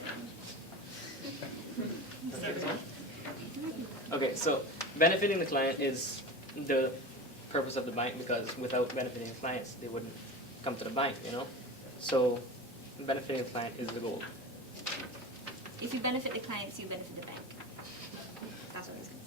okay, so benefiting the client is the purpose of the bank, because without benefiting the clients, they wouldn't come to the bank, So benefiting the client is the goal. If you benefit the clients, you benefit the bank. That's what I was going to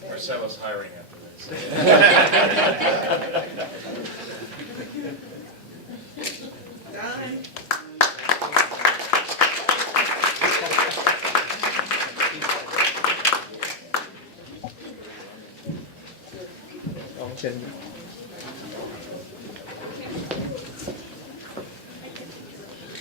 say. Marcella's hiring after this.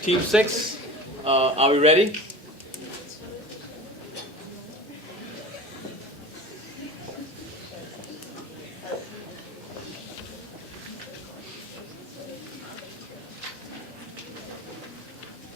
Team 6, are we ready?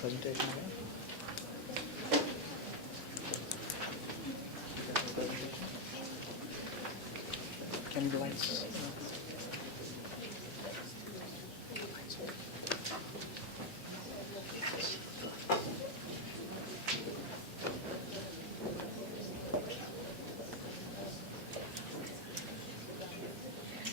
Presentation. Can you do lights?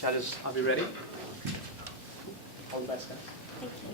Judges, are we ready? All the best, guys. Thank you.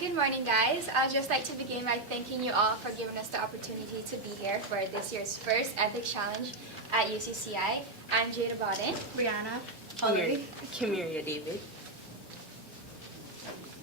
Good morning, guys. I'd just like to begin by thanking you all for giving us the opportunity to be here for this year's first Ethics Challenge at UCCI. I'm Jada Bodden. Brianna. Kamiria David.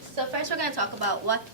So first we're going to talk about what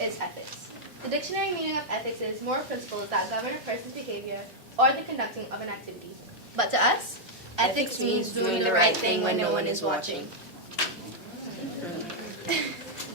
is ethics. The dictionary meaning of ethics is moral principles that govern a person's behavior or the conducting of an activity. But to us, ethics means doing the right thing when no one is watching.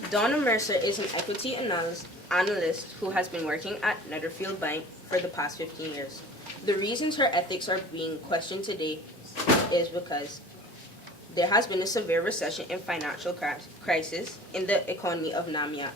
Donna Mercer is an equity analyst who has been working at Netherfield Bank for the past 15 years. The reasons her ethics are being questioned today is because there has been a severe recession and financial crisis in the economy of Namiak.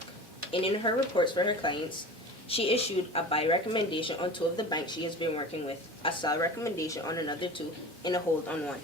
And in her reports for her clients, She issued a buy recommendation on 2 of the banks she has been working with, a sell recommendation on another 2, and a hold on 1.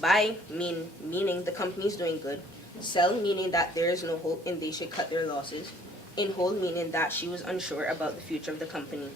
Buy meaning the company is doing good, sell meaning that there is no hope and they should cut their losses, and hold meaning that she was unsure about the future of the company.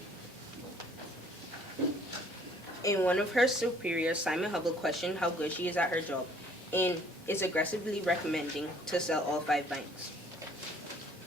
And one of her superiors, Simon Hubble, questioned how good she is at her job and is aggressively recommending to sell all 5 banks.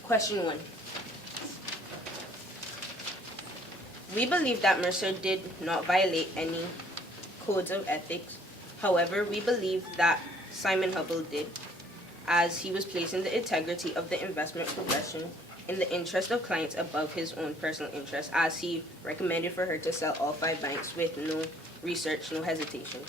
Question 1. We believe that Mercer did not violate any codes of ethics. However, we believe that Simon Hubble did, as he was placing the integrity of the investment profession in the interest of clients above his own personal interest, as he recommended for her to sell all 5 banks with no research, no hesitation,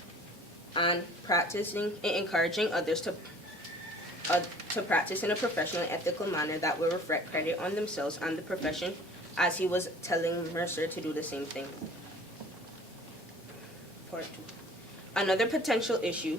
and practicing and encouraging others to practice in a professional and ethical manner that will reflect credit on themselves and the profession, as he was telling Mercer to do the same thing. Part 2. Another potential issue,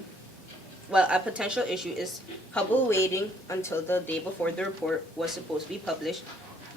a potential issue is Hubble waiting until the day before the report was supposed to be published,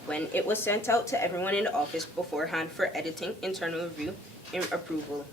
when it was sent out to everyone in the office beforehand for editing, internal review, and approval.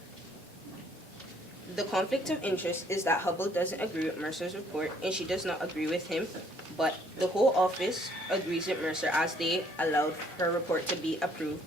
The conflict of interest is that Hubble doesn't agree with Mercer's report, and she does not agree with him, but the whole office agrees with Mercer, as they allowed her report to be approved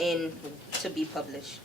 and to be published.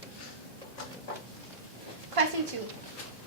Question 2.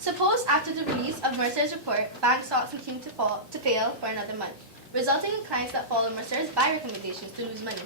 Suppose after the release of Mercer's report, bank stocks continue to fail for another month, resulting in clients that follow Mercer's buy recommendations to lose money.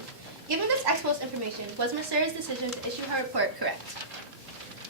Given this ex post information, was Mercer's decision to issue her report correct?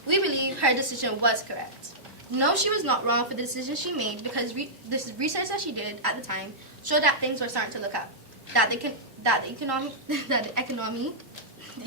We believe her decision was correct. No, she was not wrong for the decision she made, because this research that she did at the time showed that things were starting to look up, that the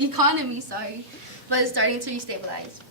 economy was starting to restabilize.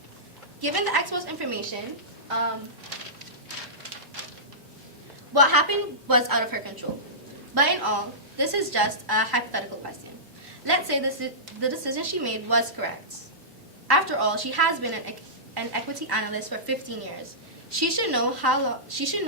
Given the ex post information, what happened was out of her control. But in all, this is just a hypothetical question. Let's say the decision she made was correct. After all, she has been an equity analyst for 15 years. She should know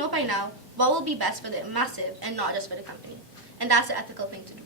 by now what will be best for the massive and not just for the company. And that's the ethical thing to do.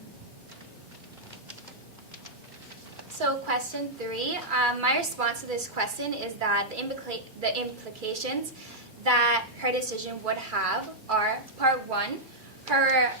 So question 3, my response to this question is that the implications that her decision would have are, part 1, her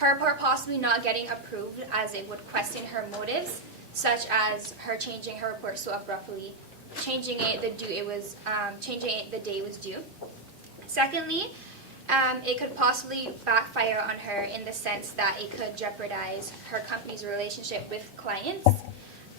report possibly not getting approved, as it would question her motives, such as her changing her report so abruptly, changing it the day it was due. Secondly, it could possibly backfire on her in the sense that it could jeopardize her company's relationship with clients,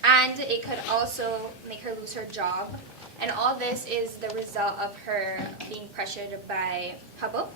and it could also make her lose her job. And all this is the result of her being pressured by Hubble.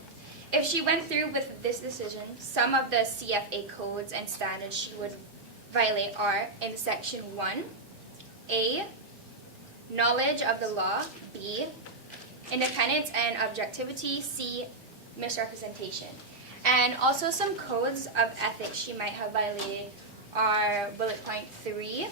If she went through with this decision, some of the CFA codes and standards she would violate are in section 1, A, knowledge of the law, B, independence and objectivity, C, misrepresentation. And also some codes of ethics she might have violated are bullet point 3,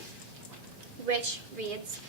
which reads,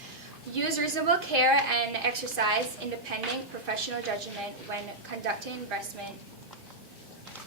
use reasonable care and exercise independent professional judgment when conducting investment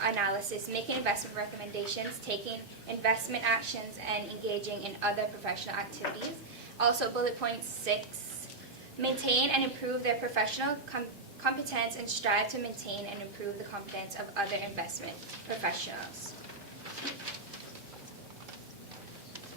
analysis, making investment recommendations, taking investment actions, and engaging in other professional activities. Also, bullet point 6, maintain and improve their professional competence and strive to maintain and improve the competence of other investment professionals.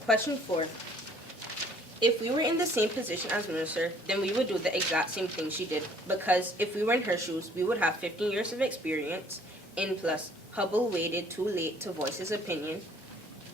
Question 4. If we were in the same position as Mercer, then we would do the exact same thing she did, because if we were in her shoes, we would have 15 years of experience, and plus, Hubble waited too late to voice his opinion.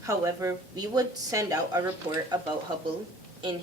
However, we would send out a report about Hubble in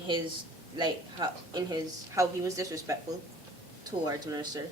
how he was disrespectful towards Mercer,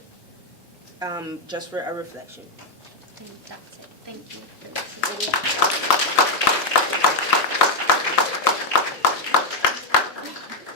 just for a reflection. That's it. Thank you.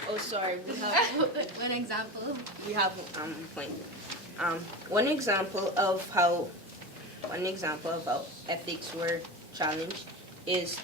Oh, sorry. We have an example. We have point. One example of how ethics were challenged is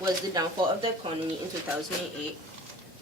was the downfall of the economy in 2008,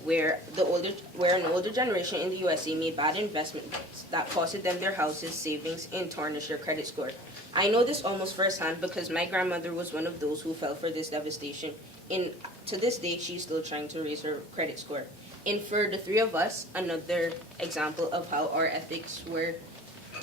where an older generation in the USA made bad investments that costed them their houses, savings, and tarnished their credit score. I know this almost firsthand because my grandmother was one of those who fell for this devastation, and to this day, she's still trying to raise her credit score. And for the three of us, another example of how our ethics were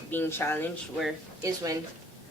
being challenged is when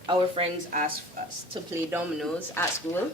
our friends asked us to play dominoes at school,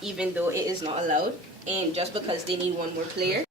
even though it is not allowed, and just because they need one more player,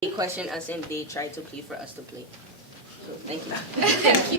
they questioned us and they tried to play for us to play. So thank you. Thank you.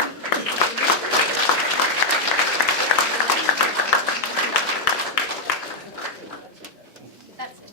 That's it.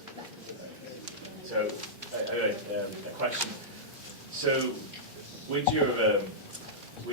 So, a question. So, would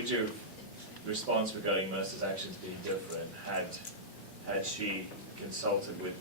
your response regarding Mercer's actions be different had she consulted with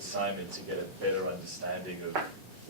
Simon to get a better understanding of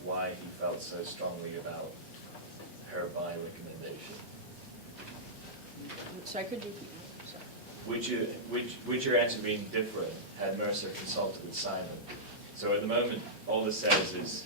why he felt so strongly about her buy recommendation? So I could do. Would your answer be different had Mercer consulted with Simon? So at the moment, all this says is,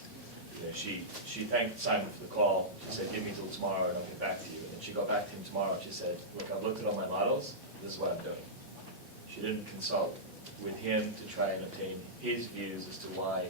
she thanked Simon for the call. She said, "Give me till tomorrow and I'll get back to you." And then she got back to him tomorrow and she said, "Look, I've looked at all my models. This is what I'm doing." She didn't consult with him to try and obtain his views as to why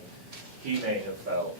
he may have felt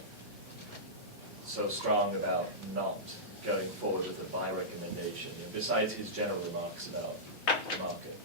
so strong about not going forward with a buy recommendation, besides his general remarks about the market.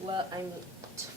Well,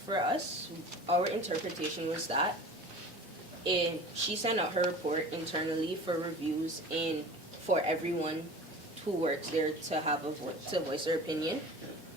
for us, our interpretation was that she sent out her report internally for reviews and for everyone who works there to have to voice their opinion.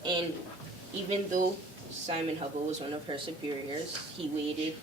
And even though Simon Hubble was one of her superiors, he waited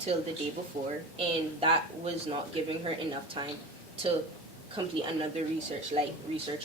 till the day before, and that was not giving her enough time to complete another research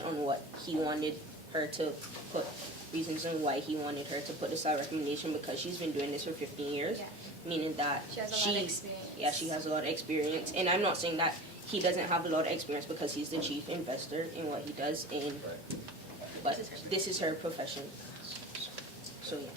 on what he wanted her to put, reasons on why he wanted her to put a side recommendation, because she's been doing this for 15 years, meaning that She has a lot of experience. Yeah, she has a lot of experience, and I'm not saying that he doesn't have a lot of experience because he's the chief investor in what he does, but this is her profession. So yeah.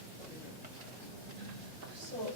So,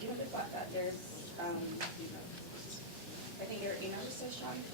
given the fact that there's, I think you're in a recession,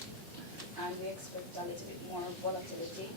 and we expect a little bit more volatility,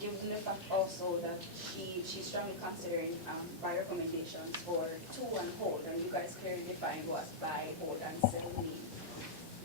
given the fact also that she's strongly considering buy recommendations for to and hold, and you guys clearly define what buy, hold, and sell mean.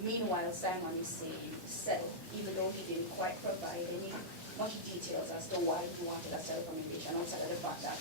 Meanwhile, Simon is saying sell, even though he didn't quite provide any much details as to why he wanted a sell recommendation, outside of the fact that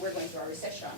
we're going through a recession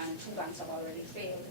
and 2 banks have already failed.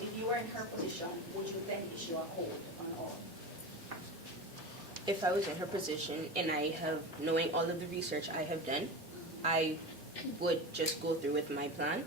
If you were in her position, would you then issue a hold on all? If I was in her position and knowing all of the research I have done, I would just go through with my plan,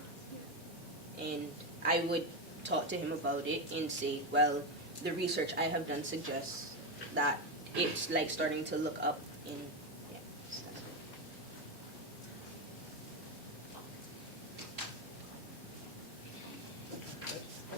and I would talk to him about it and say, well, the research I have done suggests that it's like starting to look up in, yeah.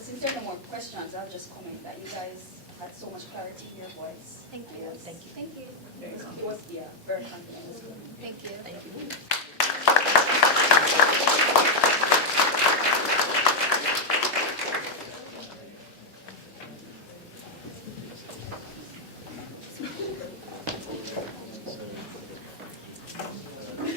Since there are no more questions, I'll just comment that you guys had so much clarity in your voice. Thank you. Thank you. Thank you. It was, yeah, very confident as well. Thank you. Thank you.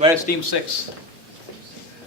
Where's team 6?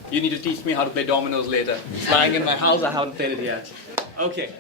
You need to teach me how to play dominoes later. It's lying in my house, I haven't played it yet. Okay.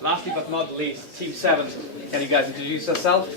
Lastly but not least, team 7. Can you guys introduce yourself?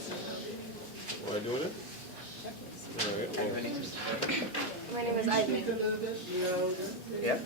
Am I doing it? My name is Agneta. Yeah.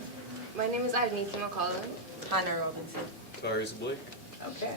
My name is Agneta McCollum. Hannah Robinson. Tyrese Blake. Okay.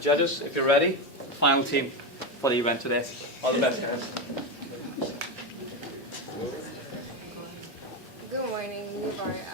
Judges, if you're ready, final team for the event today. All the best, guys. Good morning.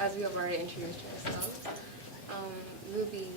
As we have already introduced ourselves, we'll be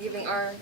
giving our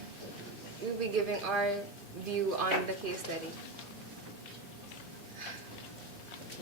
view on the case study.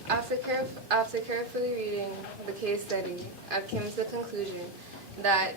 After carefully reading the case study, I came to the conclusion that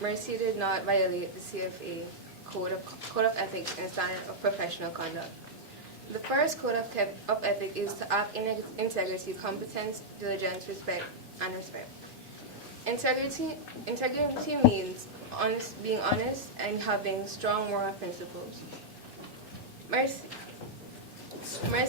Mercy did not violate the CFA Code of Ethics and Standard of Professional Conduct. The first Code of Ethics is to act in integrity, competence, diligence, respect, and respect. Integrity means being honest and having strong moral principles. Mercy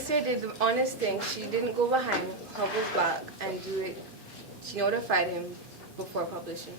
did the honest thing. She didn't go behind Hubble's back and do it. She notified him before publishing.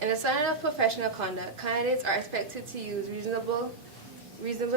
In the standard of professional conduct, candidates are expected to use reasonable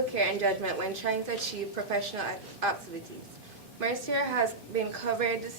care and judgment when trying to achieve professional activities. Mercier has been covering the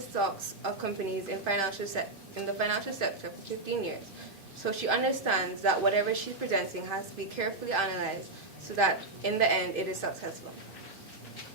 stocks of companies in the financial sector for 15 years, so she understands that whatever she's presenting has to be carefully analyzed so that in the end it is successful.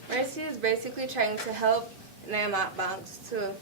Mercier is basically trying to help NAMAC banks to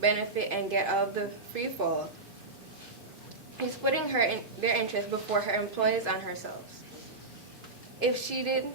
benefit and get out of the free fall. He's putting their interests before her employees and herself. If she did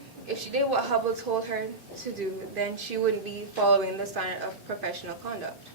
what Hubble told her to do, then she wouldn't be following the standard of professional conduct.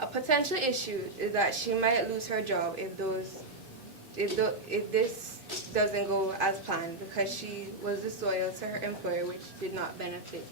A potential issue is that she might lose her job if this doesn't go as planned, because she was disloyal to her employer, which might not benefit.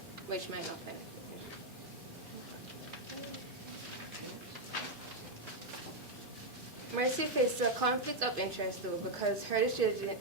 Mercy faced a conflict of interest, though, because her decision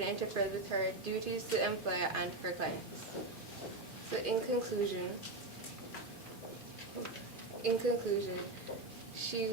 interferes with her duties to the employer and her clients. So in conclusion, she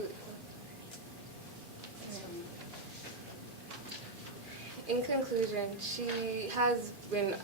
has been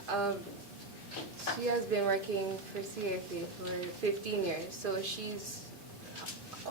working for CFA for 15 years, so she's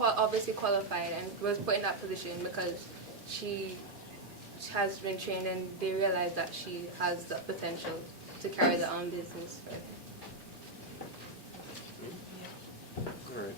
obviously qualified and was put in that position because she has been trained and they realize that she has the potential to carry the own business further. All right.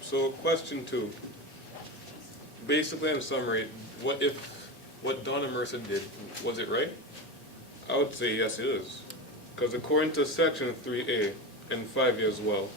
So question 2. Basically, in summary, what Donna Mercer did, was it right? I would say yes, it is. Because according to Section 3A and 5A as well,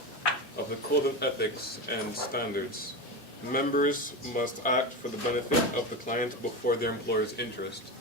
of the Code of Ethics and Standards, members must act for the benefit of the client before their employer's interest.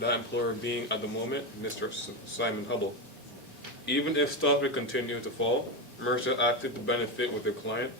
That employer being, at the moment, Mr. Simon Hubble. Even if stocks would continue to fall, Mercer acted to benefit with their client.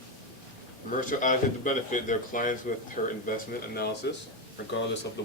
Mercer acted to benefit their clients with her investment analysis, regardless of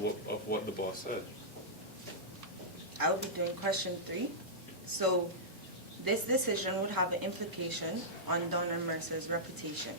what the boss said. I will be doing question 3. So, this decision would have an implication on Donna Mercer's reputation,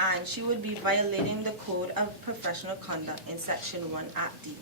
and she would be violating the Code of Professional Conduct in Section 1 at D,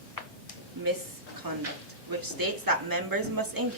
misconduct, which states that members must not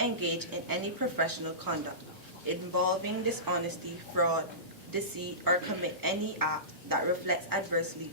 engage in any professional conduct involving dishonesty, fraud, deceit, or commit any act that reflects adversely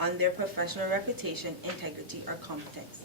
on their professional reputation, integrity, or competence.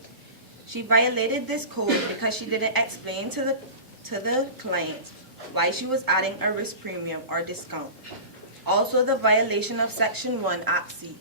She violated this code because she didn't explain to the client why she was adding a risk premium or discount. Also, the violation of Section 1 at C,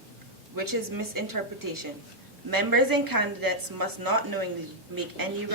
which is misinterpretation. Members and candidates must not knowingly make any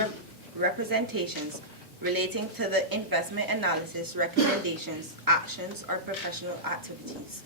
representations relating to the investment analysis, recommendations, actions, or professional activities.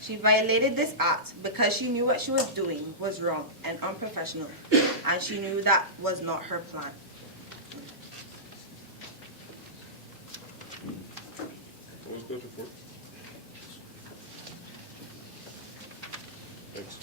She violated this act because she knew what she was doing was wrong and unprofessional, and she knew that was not her plan. What was question 4? Thanks.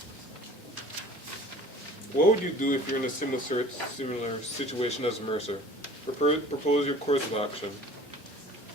What would you do if you're in a similar situation as Mercer? Propose your course of action.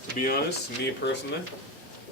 To be honest, me personally,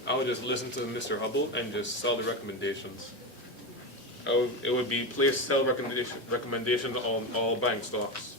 I would just listen to Mr. Hubble and just sell the recommendations. It would be sell recommendations on all bank stocks.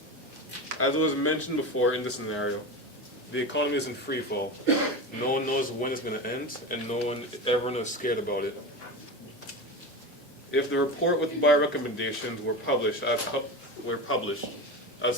As was mentioned before in this scenario, the economy is in free fall. No one knows when it's going to end, and no one everyone is scared about it. If the report with buy recommendations were published, as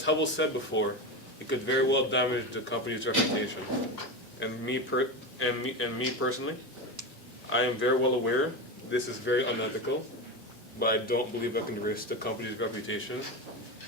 Hubble said before, it could very well damage the company's reputation. And me personally, I am very well aware this is very unethical, but I don't believe I can risk the company's reputation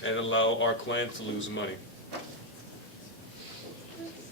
and allow our clients to lose money.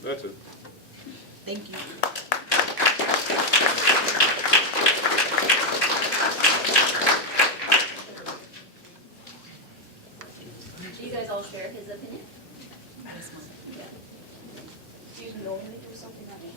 That's it. Thank you. Do you guys all share his opinion? Yes, ma'am. Yeah. Do you normally do something like that?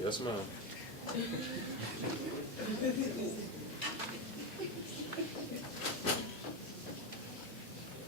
Yes, ma'am.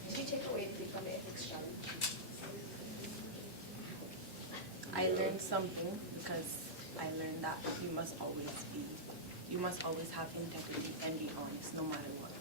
Did you take away anything from the ethics challenge? I learned something because I learned that you must always have integrity and be honest no matter what.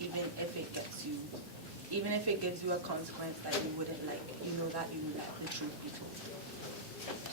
Even if it gives you a consequence that you wouldn't like, you know that you let the truth be told.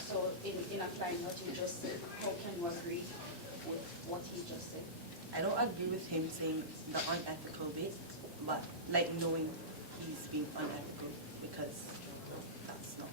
So in applying what you just said, how can you agree with what he just said? I don't agree with him saying the unethical bit, but like knowing he's being unethical because that's not.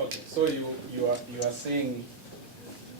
Okay, so you are saying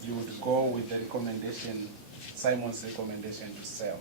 you would go with the recommendation, Simon's recommendation to sell.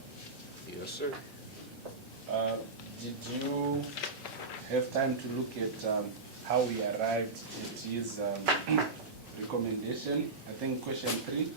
Yes, sir. Did you have time to look at how we arrived at his recommendation? I think question 3,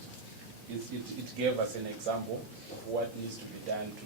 it gave us an example of what needs to be done to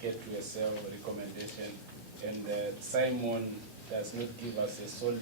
get to a sell recommendation, and Simon does not give us a solid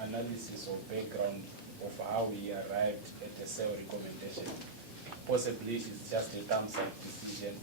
analysis or background of how we arrived at a sell recommendation. Possibly it's just a thumbs up decision.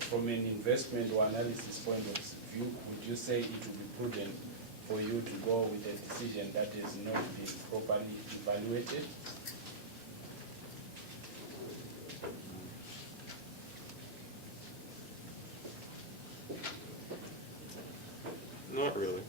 From an investment or analysis point of view, would you say it would be prudent for you to go with a decision that has not been properly evaluated? Not really.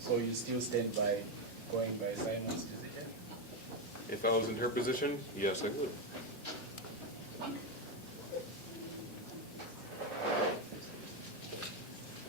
So you still stand by going by Simon's decision? If I was in her position, yes, I would.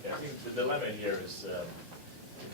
Yeah, I think the dilemma here is the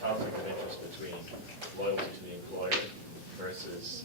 conflict of interest between loyalty to the employer versus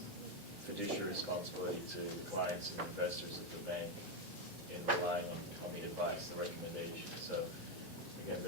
fiduciary responsibility to clients and investors of the bank in relying on the advice, the recommendation. So again,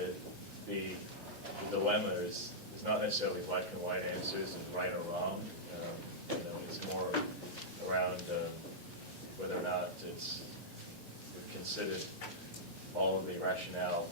the dilemma is not necessarily black and white answers and right or wrong. It's more around whether or not we've considered all of the rationale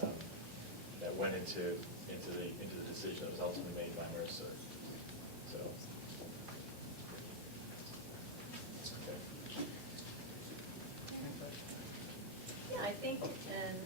that went into the decision that was ultimately made by Mercer. So, okay. Yeah, I think, and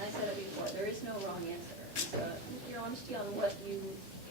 I said it before, there is no wrong answer. So your honesty on what you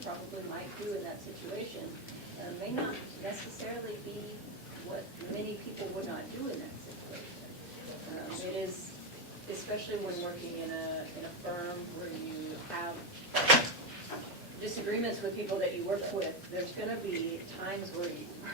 probably might do in that situation may not necessarily be what many people would not do in that situation. It is, especially when working in a firm where you have disagreements with people that you work with, there's going to be times where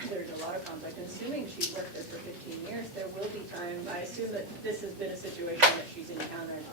there's a lot of conflict. And assuming she's worked there for 15 years, there will be times, I assume that this has been a situation that she's encountered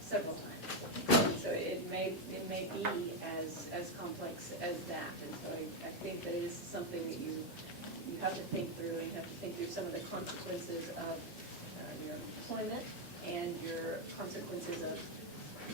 several times. So it may be as complex as that. And so I think that it is something that you have to think through, and you have to think through some of the consequences of your employment and your consequences of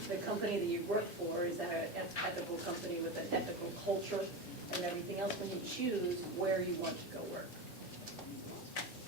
the company that you work for. Is that an ethical company with an ethical culture and everything else when you choose where you want to go work?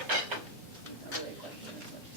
Not really a question as much.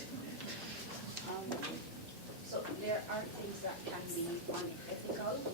So there are things that can be unethical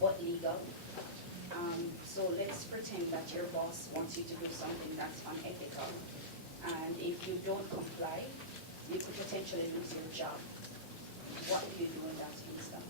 but legal. So let's pretend that your boss wants you to do something that's unethical. And if you don't comply, you could potentially lose your job. What do you do in that instance?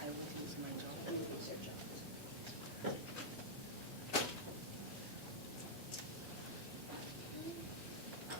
I would lose my job. You lose your job.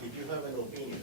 If you have an opinion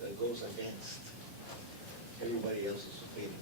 that goes against everybody else's opinion,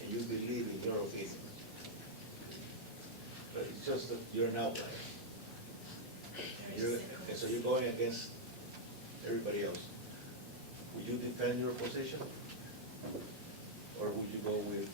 and you believe in your opinion, but it's just that you're an outlier. And so you're going against everybody else. Would you defend your position? Or would you go with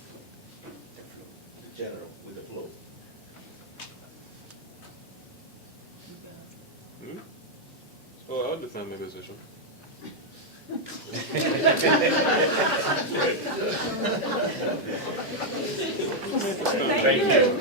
the general, with the flow? Oh, I would defend my position. Thank you.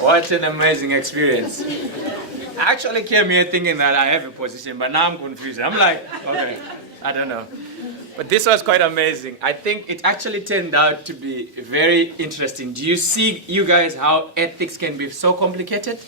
What an amazing experience. I actually came here thinking that I have a position, but now I'm confused. I'm like, okay, I don't know. But this was quite amazing. I think it actually turned out to be very interesting. Do you see, you guys, how ethics can be so complicated?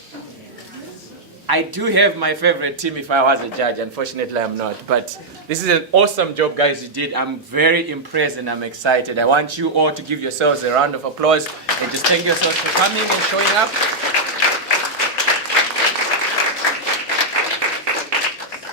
I do have my favorite team if I was a judge. Unfortunately, I'm not. But this is an awesome job, guys, you did. I'm very impressed and I'm excited. I want you all to give yourselves a round of applause and just thank yourselves for coming and showing up.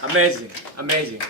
Amazing, amazing.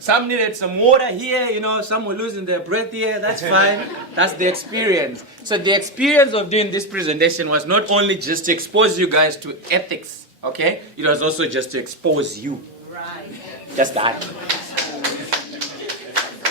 Some needed some water here, you know, some were losing their breath here. That's fine. That's the experience. So the experience of doing this presentation was not only just to expose you guys to ethics, okay? It was also just to expose you. Right. Just that.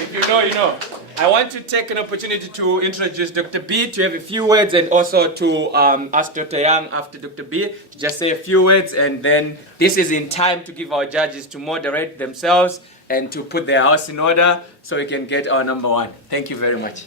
If you know, you know. I want to take an opportunity to introduce Dr. B to have a few words and also to ask Dr. Young after Dr. B to just say a few words, and then this is in time to give our judges to moderate themselves and to put their house in order so we can get our number one. Thank you very much.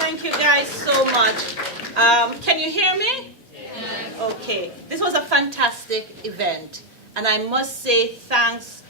Thank you guys so much. Can you hear me? Yeah. Okay. This was a fantastic event. And I must say thanks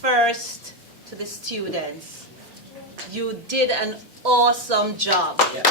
first to the students. You did an awesome job. Yeah.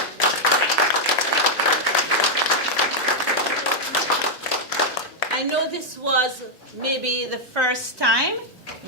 I know this was maybe the first time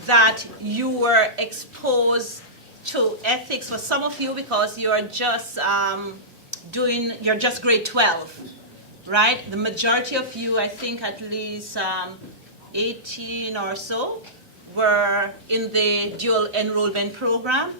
that you were exposed to ethics for some of you because you're just you're just grade 12, right? The majority of you, I think at least 18 or so, were in the dual enrollment program.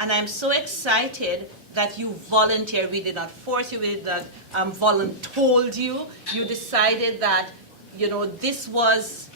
And I'm so excited that you volunteered. We did not force you, we did not voluntold you. You decided that, you know, this was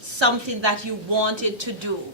something that you wanted to do.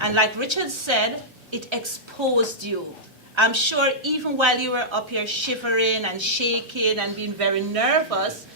And like Richard said, it exposed you. I'm sure even while you were up here shivering and shaking and being very nervous,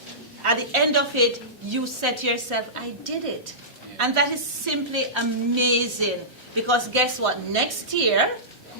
at the end of it, you said to yourself, I did it. And that is simply amazing. Because guess what? Next year,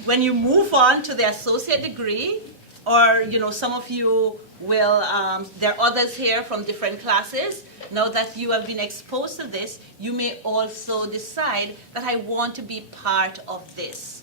when you move on to the associate degree, or, you know, some of you will, there are others here from different classes. Now that you have been exposed to this, you may also decide that I want to be part of this.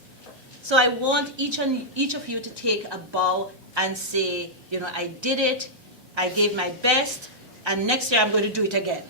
So I want each of you to take a bow and say, you know, I did it, I gave my best, and next year I'm going to do it again.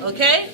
Okay?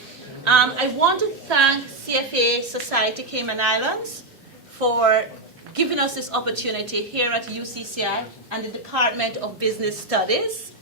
I want to thank CFA Society Cayman Islands for giving us this opportunity here at UCCI and the Department of Business Studies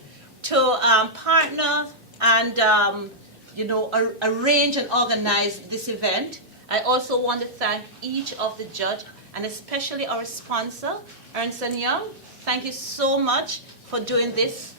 to partner and you know, arrange and organize this event. I also want to thank each of the judges and especially our sponsor, Ernst & Young. Thank you so much for doing this,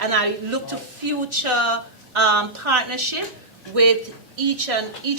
and I look to future partnership with each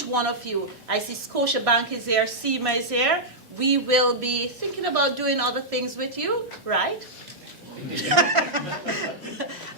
one of you. I see Scotiabank is here, SEMA is here. We will be thinking about doing other things with you, right?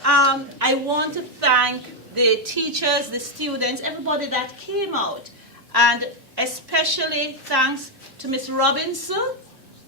I want to thank the teachers, the students, everybody that came out. And especially thanks to Ms. Robinson,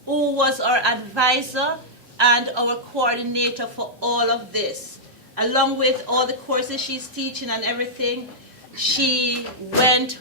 who was our advisor and our coordinator for all of this. along with all the courses she's teaching and everything, she went,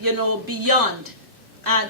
beyond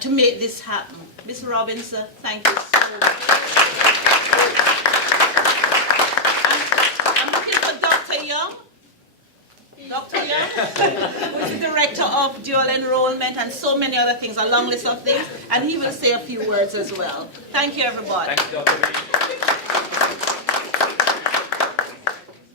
to make this happen. Ms. Robinson, thank you so much. I'm looking for Dr. Young. Dr. Young, who is the director of dual enrollment and so many other things, a long list of things, and he will say a few words as well. Thank you, everybody. Thank you, Dr.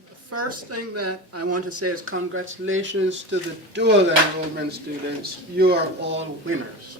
The first thing that I want to say is congratulations to the dual enrollment students. You are all winners.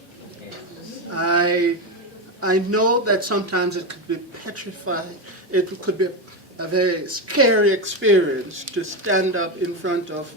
I know that sometimes it could be petrifying. It could be a very scary experience to stand up in front of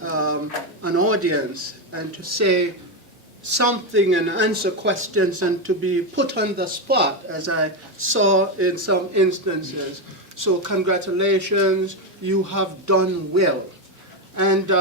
an audience and to say something and answer questions and to be put on the spot, as I saw in some instances. So congratulations, you have done well. And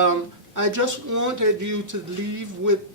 I just wanted you to leave with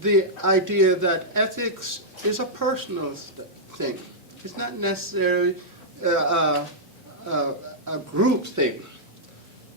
the idea that ethics is a personal thing. It's not necessarily a group thing.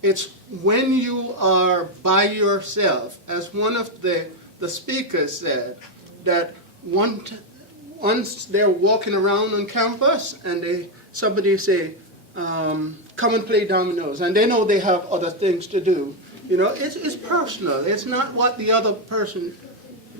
It's when you are by yourself, as one of the speakers said, that once they're walking around on campus and somebody say, come and play dominoes, and they know they have other things to do. It's personal. It's not what the other person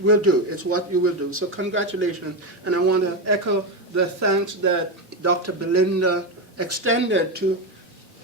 will do. It's what you will do. So congratulations. And I want to echo the thanks that Dr. Belinda extended to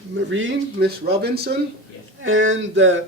Maureen, Miss Robinson, and the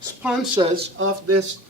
sponsors of this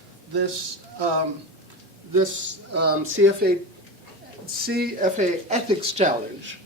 CFA Ethics Challenge.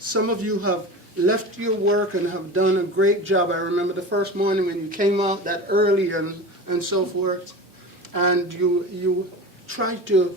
Some of you have left your work and have done a great job. I remember the first morning when you came out that early and so forth, and you tried to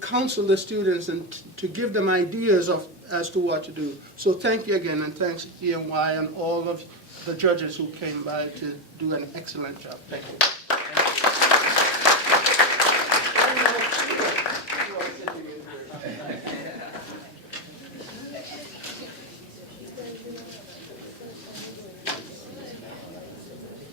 counsel the students and to give them ideas as to what to do. So thank you again, and thanks to CNY and all of the judges who came by to do an excellent job. Thank you.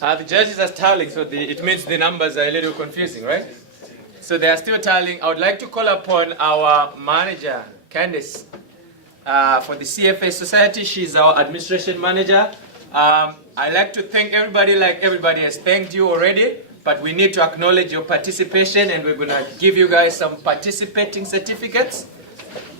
The judges are tallying, so it means the numbers are a little confusing, right? So they are still tallying. I would like to call upon our manager, Candice, for the CFA Society. She's our administration manager. I'd like to thank everybody like everybody has thanked you already, but we need to acknowledge your participation, and we're going to give you guys some participating certificates.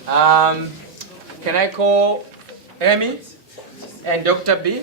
Can I call Amy and Dr. B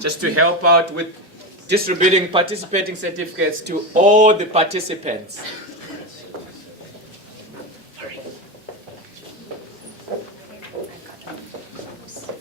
just to help out with distributing participating certificates to all the participants?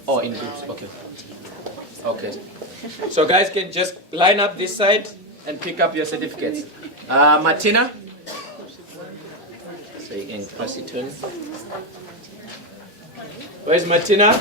Oh, in groups, okay. Okay. So guys can just line up this side and pick up your certificates. Martina? So you can pass it to me. Where's Martina?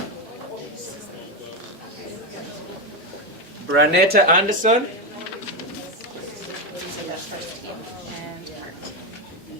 Branetta Anderson?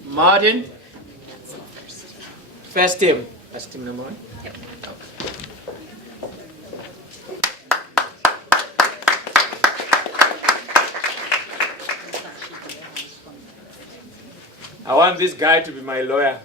Martin? First team. First team number one? Yep. I want this guy to be my lawyer.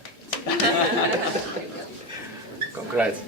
Congrats.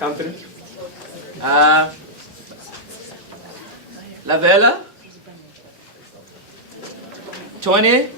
Come through. Lavella? Tony?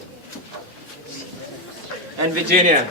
And Virginia?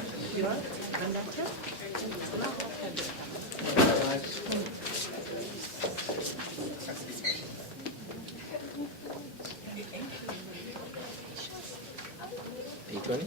Tony?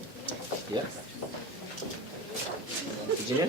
Yeah. Virginia?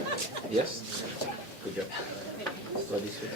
Yes. Good job. Go this way.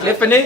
Tiffany?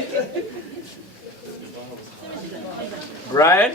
Brian?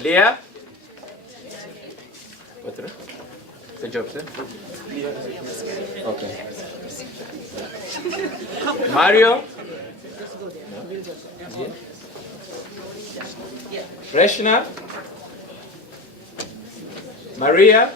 Leah? What the? Good job, sir. Okay. Mario? Reshna? Maria?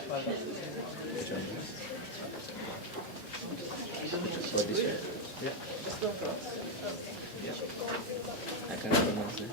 For this one? Yeah. I can't pronounce it.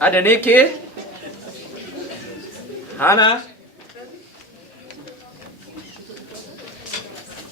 Adeniki? Hannah?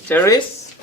Therese?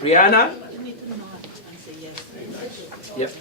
Brianna? Yep.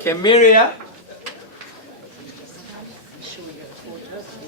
Kemiria?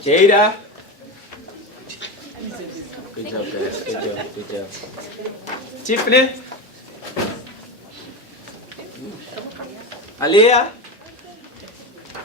Jada? Good job, guys. Good job. Good job. Tiffany? Aliyah?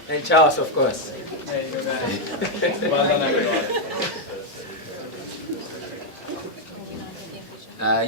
And Charles, of course. Well done, everyone.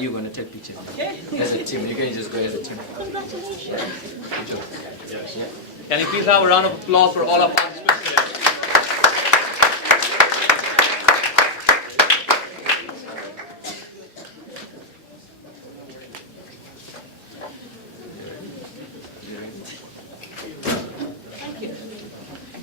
You're going to take pictures. As a team. You can just go as a team. Congratulations. Good job. Yeah. Can you please have a round of applause for all our participants today?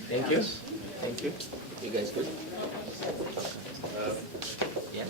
Thank you. Thank you. You guys good? Yeah?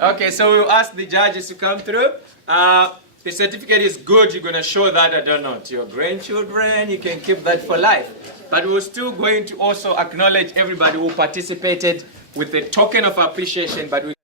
Okay, so we'll ask the judges to come through. The certificate is good. You're going to show that, I don't know, to your grandchildren. You can keep that for life. But we're still going to also acknowledge everybody who participated with a token of appreciation. But we do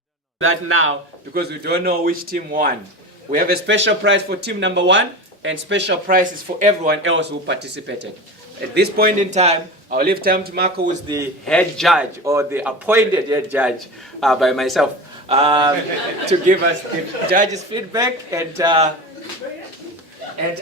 that now because we don't know which team won. We have a special prize for team number 1 and special prizes for everyone else who participated. At this point in time, I'll leave time to Marco, who's the head judge or the appointed head judge by myself, to give us the judges' feedback and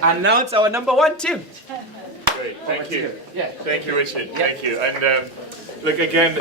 announce our number 1 team. Great, thank you. Yeah. Thank you, Richard. Thank you. And look, again,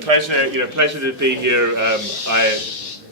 pleasure to be here.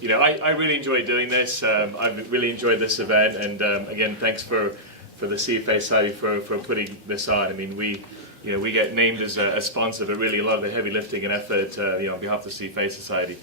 I really enjoy doing this. I've really enjoyed this event, and again, thanks for the CFA Society for putting this on. I mean, we get named as a sponsor, but really a lot of the heavy lifting and effort, on behalf of the CFA Society.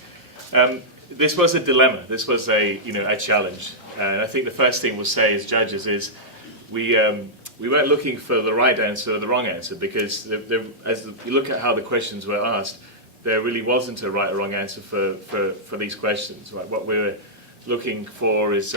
This was a dilemma. This was a challenge. And I think the first thing we'll say as judges is we weren't looking for the right answer or the wrong answer, because as you look at how the questions were asked, there really wasn't a right or wrong answer for these questions. Right? What we were looking for is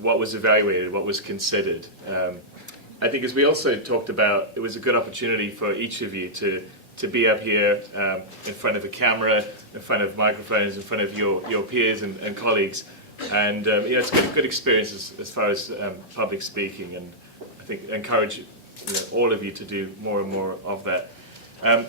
what was evaluated, what was considered. I think, as we also talked about, it was a good opportunity for each of you to be up here in front of a camera, in front of microphones, in front of your peers and colleagues. And it's a good experience as far as public speaking, and I think encourage all of you to do more and more of that.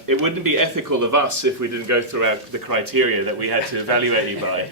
It wouldn't be ethical of us if we didn't go through the criteria that we had to evaluate you by.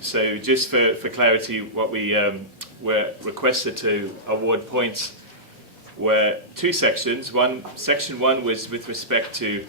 So just for clarity, what we were requested to award points were 2 sections. Section 1 was with respect to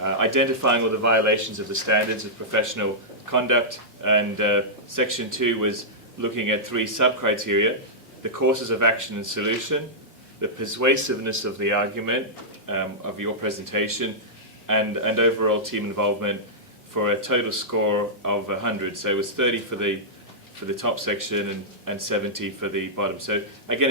identifying all the violations of the standards of professional conduct, and Section 2 was looking at 3 sub-criteria: the courses of action and solution, the persuasiveness of the argument, of your presentation, and overall team involvement, for a total score of 100. So it was 30 for the top section and 70 for the bottom. So again,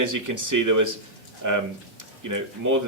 as you can see, there was more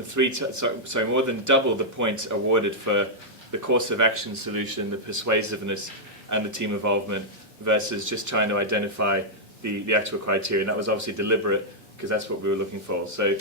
than double the points awarded for the course of action solution, the persuasiveness, and the team involvement, versus just trying to identify the actual criteria. And that was obviously deliberate, because that's what we were looking for. So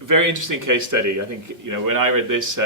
very interesting case study. I think when I read this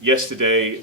yesterday,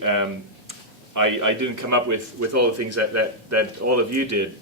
I didn't come up with all the things that all of you did.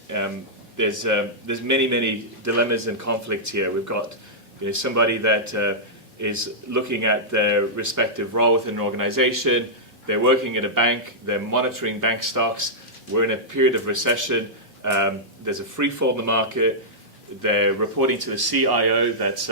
There's many dilemmas and conflicts here. We've got somebody that is looking at their respective role within an organization. They're working at a bank. They're monitoring bank stocks. We're in a period of recession. There's a free fall in the market. They're reporting to a CIO that's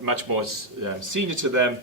much more senior to them.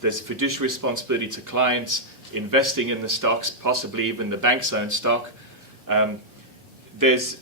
There's fiduciary responsibility to clients. investing in the stocks, possibly even the bank's own stock. There's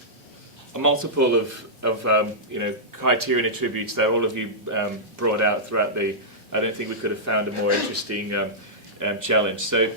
a multiple of criteria and attributes that all of you brought out throughout the. I don't think we could have found a more interesting challenge. So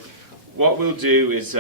what we'll do is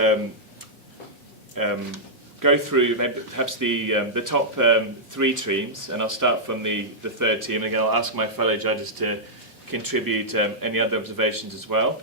go through maybe perhaps the top 3 teams, and I'll start from the third team. Again, I'll ask my fellow judges to contribute any other observations as well.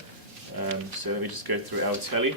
So let me just go through our tally.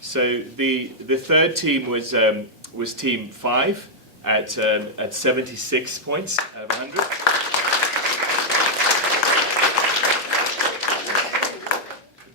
So the third team was team 5 at 76 points out of 100.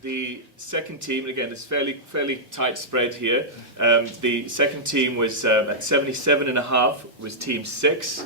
The second team, and again, it's fairly tight spread here. The second team was at 77.5, was team 6.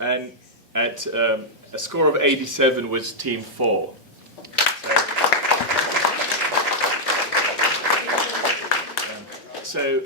And at a score of 87 was team 4. So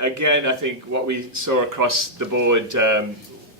again, I think what we saw across the board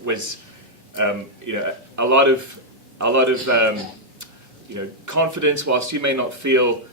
was a lot of confidence. Whilst you may not feel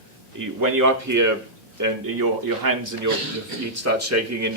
when you're up here and your hands and your feet start shaking and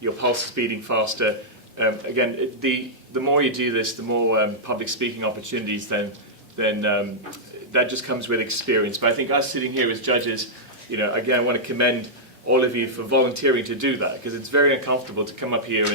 your pulse is beating faster. Again, the more you do this, the more public speaking opportunities. Then that just comes with experience. But I think us sitting here as judges, again, I want to commend all of you for volunteering to do that, because it's very uncomfortable to come up here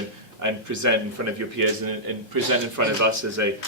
and present in front of your peers and present in front of us as a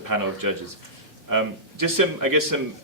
panel of judges. Just some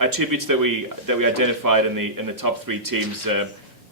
attributes that we identified in the top 3 teams,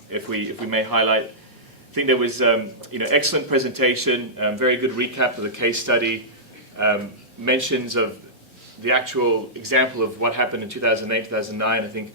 if we may highlight. I think there was excellent presentation, very good recap of the case study, mentions of the actual example of what happened in 2008, 2009. I think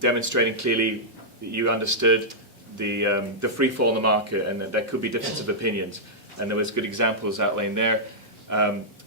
demonstrating clearly that you understood the free fall in the market and that there could be difference of opinions, and there was good examples outlined there.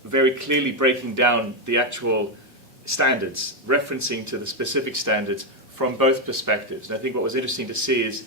Very clearly breaking down the actual standards, referencing to the specific standards from both perspectives. And I think what was interesting to see is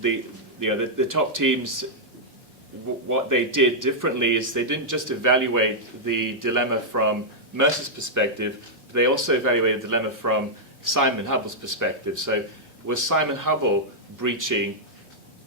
the top teams, what they did differently is they didn't just evaluate the dilemma from Mercer's perspective, but they also evaluated the dilemma from Simon Hubbell's perspective. So was Simon Hubbell breaching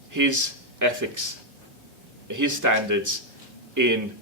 his ethics, his standards in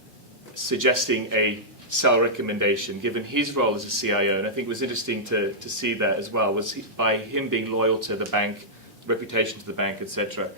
suggesting a sell recommendation, given his role as a CIO? And I think it was interesting to see that as well, was by him being loyal to the bank, reputation to the bank, etc.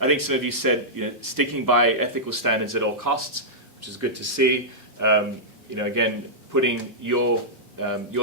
I think some of you said, sticking by ethical standards at all costs, which is good to see. Again, putting your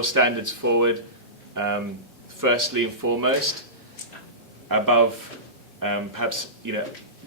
standards forward firstly and foremost, above perhaps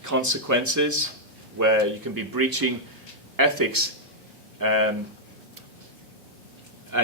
consequences where you can be breaching ethics and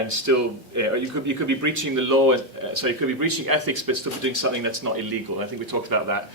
still you could be breaching the law. So you could be breaching ethics, but still be doing something that's not illegal. I think we talked about that.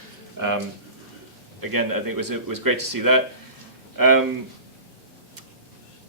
Again, I think it was great to see that.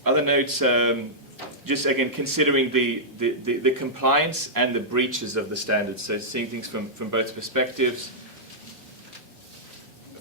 Other notes. Just again considering the compliance and the breaches of the standards, so seeing things from both perspectives.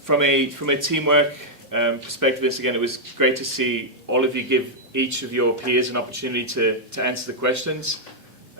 From a teamwork perspective, again, it was great to see all of you give each of your peers an opportunity to answer the questions.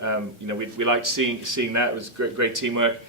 We liked seeing that. It was great teamwork,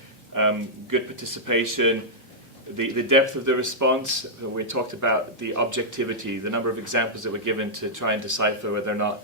good participation, the depth of the response. We talked about the objectivity, the number of examples that were given to try and decipher whether or not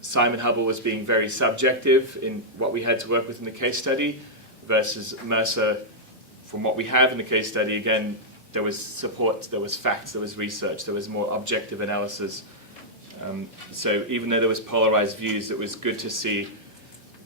Simon Hubbell was being very subjective in what we had to work with in the case study, versus Mercer, from what we have in the case study, again, there was support, there was facts, there was research, there was more objective analysis. So even though there was polarized views, it was good to see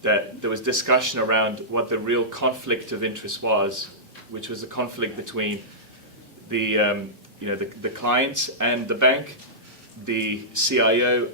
that there was discussion around what the real conflict of interest was, which was a conflict between the clients and the bank, the CIO,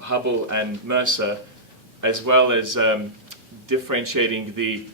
Hubbell and Mercer, as well as differentiating the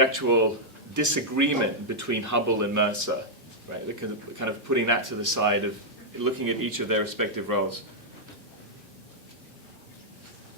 actual disagreement between Hubbell and Mercer, right? Kind of putting that to the side of looking at each of their respective roles.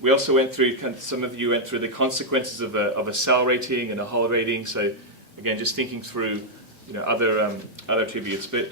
We also went through, some of you went through the consequences of a sell rating and a hold rating. So again, just thinking through other attributes. But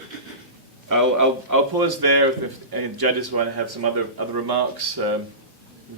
I'll pause there if any judges want to have some other remarks.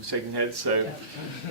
Shaking heads. So,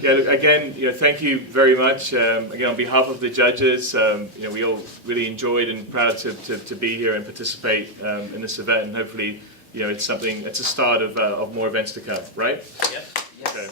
yeah. Again, thank you very much. Again, on behalf of the judges, we all really enjoyed and proud to be here and participate in this event. And hopefully, it's a start of more events to come. Right? Yes. Okay.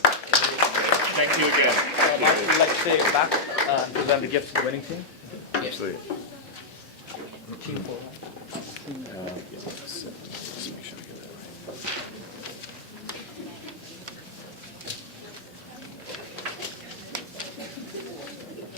Thank you again. Mark, would you like to stay back and present the gift to the winning team? Absolutely. Team 4. Just make sure I get that right.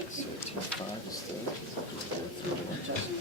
So team 5 is the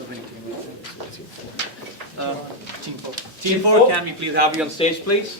winning team. Team 4. Team 4, can we please have you on stage, please?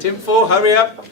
Team 4, hurry up.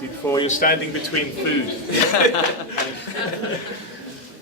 Team 4, you're standing between food.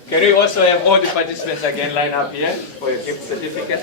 Can we also have all the participants again line up here for your gift certificate?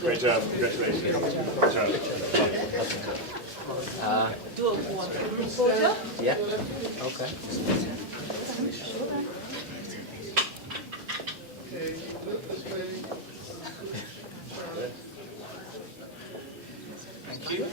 Great job. Congratulations. Great job. Yeah. Okay. Thank you.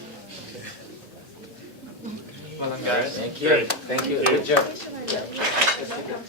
Well done, guys. Thank you. Great. Thank you. Good job.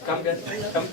Come, guys. Come.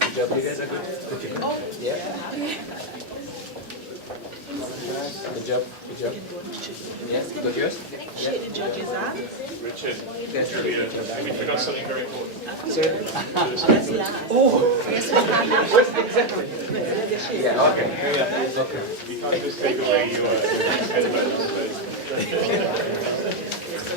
Good job. You guys are good. Good job. Yeah. Good job. Good job. Yeah. Good yours. Yeah. Richard, we forgot something very important. Oh. Exactly. Yeah. Okay. Yeah. Okay. You can't just take away your headphones.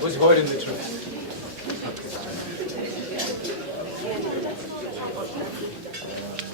Who's holding the truth?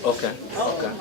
Okay. Okay.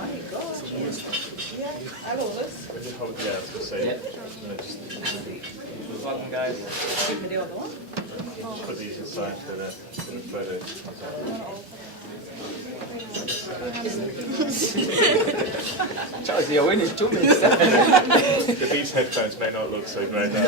Welcome, guys. Put these aside for the photo. Charles, you're winning 2 minutes. These headphones may not look so great now.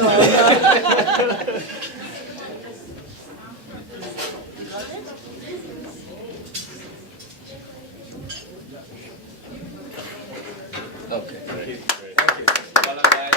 Okay. Thank you. Thank you. Well done, guys.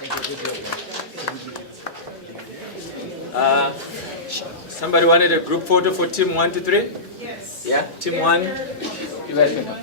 Thank you. Good job. Somebody wanted a group photo for team 1 to 3? Yes. Yeah, team 1. You guys can come.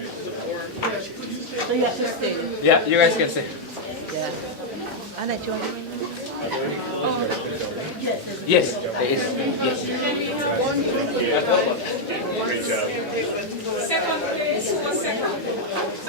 So you have to stay. Yeah, you guys can stay. Yeah. And I join you. Yes, there is. Yes. Great job.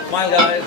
Smile, guys.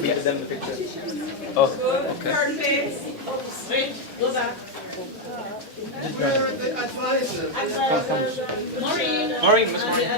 Meet them in the picture. Oh, okay. Wait, go back. Maureen, Miss Maureen.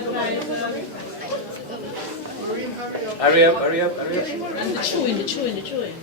Hurry up, hurry up, hurry up. And the chewing.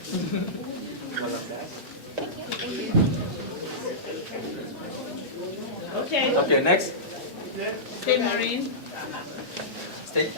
Okay. Okay, next. Stay, Maureen. Stay.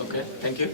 Okay, thank you.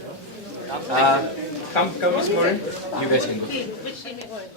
Come, Miss Maureen. You guys can go. Which team you going?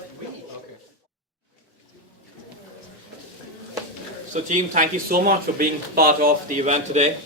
So team, thank you so much for being part of the event today.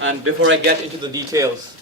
And before I get into the details,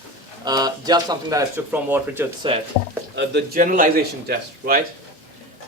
just something that I took from what Richard said. The generalization test, right?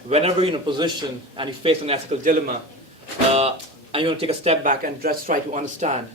whenever you're in a position and you face an ethical dilemma, and you want to take a step back and just try to understand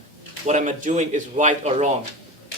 what am I doing is right or wrong.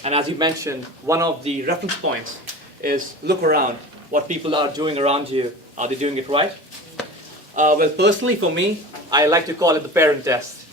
And as you mentioned, one of the reference points is look around. What people are doing around you, are they doing it right? Well, personally for me, I like to call it the parent test.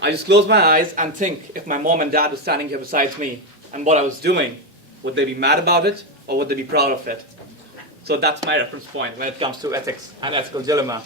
I just close my eyes and think if my mom and dad were standing here beside me and what I was doing, would they be mad about it or would they be proud of it? So that's my reference point when it comes to ethics and ethical dilemma.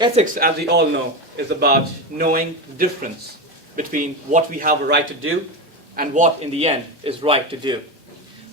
Ethics, as we all know, is about knowing the difference between what we have a right to do and what, in the end, is right to do.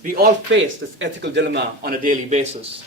We all face this ethical dilemma on a daily basis.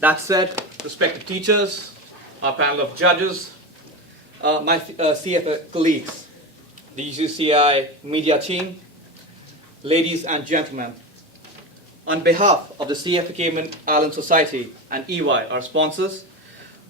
That said, respected teachers, our panel of judges, my CFA colleagues, the UCCI media team, ladies and gentlemen, on behalf of the CFA Cayman Island Society and EY, our sponsors,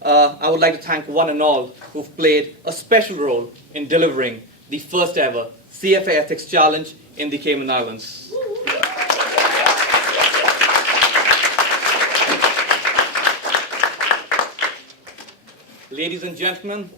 I would like to thank one and all who've played a special role in delivering the first ever CFA Ethics Challenge in the Cayman Islands. Ladies and gentlemen,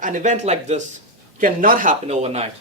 an event like this cannot happen overnight.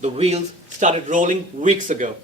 The wheels started rolling weeks ago.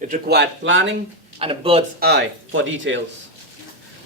It required planning and a bird's eye for details.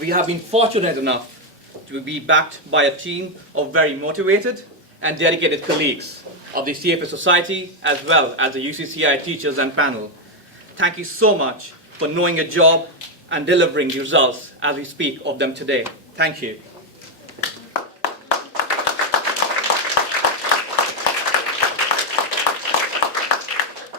We have been fortunate enough to be backed by a team of very motivated and dedicated colleagues of the CFA Society as well as the UCCI teachers and panel. Thank you so much for knowing your job and delivering the results as we speak of them today. Thank you.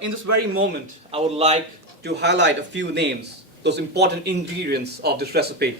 In this very moment, I would like to highlight a few names, those important ingredients of this recipe.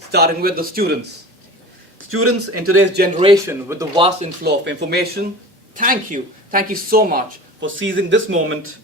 Starting with the students. Students in today's generation with the vast inflow of information, thank you so much for seizing this moment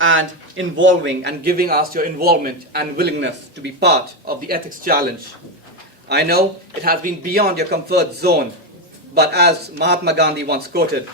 and involving and giving us your involvement and willingness to be part of the ethics challenge. I know it has been beyond your comfort zone, but as Mahatma Gandhi once quoted,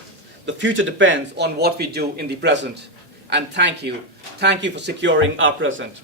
the future depends on what we do in the present. And thank you for securing our present.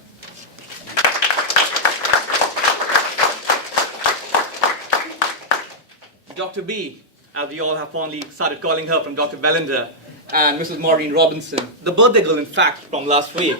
Dr. B, as we all have fondly started calling her from Dr. Belinda, and Mrs. Maureen Robinson, the birthday girl, in fact, from last week.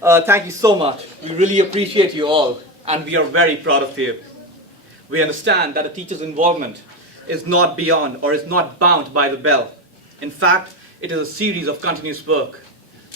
Thank you so much. We really appreciate you all, and we are very proud of you. We understand that a teacher's involvement is not beyond or is not bound by the bell. In fact, it is a series of continuous work.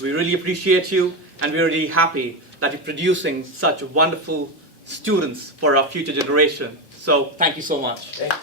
We really appreciate you, and we're really happy that you're producing such wonderful students for our future generation. So, thank you so much. Thank you.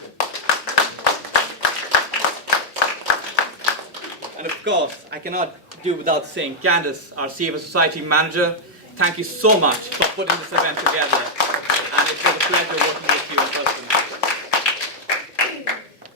And of course, I cannot do without saying Candace, our CFA Society manager, thank you so much for putting this event together. And it was a pleasure working with you in person.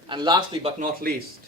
And lastly but not least,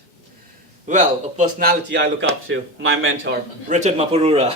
well, a personality I look up to, my mentor, Richard Mapurura.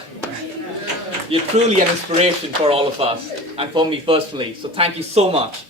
You're truly an inspiration for all of us, and for me personally, so thank you so much.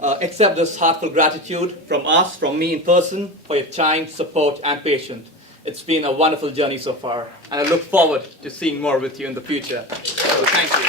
Accept this heartfelt gratitude from us, from me in person, for your time, support, and patience. It's been a wonderful journey so far, and I look forward to seeing more with you in the future. So thank you.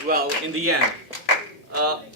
And, well, in the end,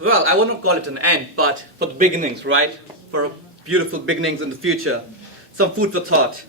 well, I wouldn't call it an end, but for the beginnings, right? For beautiful beginnings in the future. Some food for thought.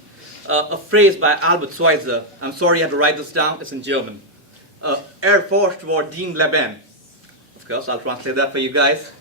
A phrase by Albert Schweitzer. I'm sorry I had to write this down. It's in German. Ehrfurcht vor dem Leben. Of course, I'll translate that for you guys.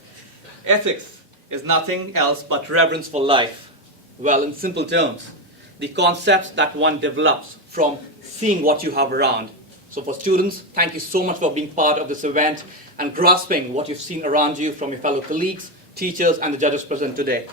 Ethics is nothing else but reverence for life. Well, in simple terms, the concepts that one develops from seeing what you have around. So for students, thank you so much for being part of this event and grasping what you've seen around you from your fellow colleagues, teachers, and the judges present today.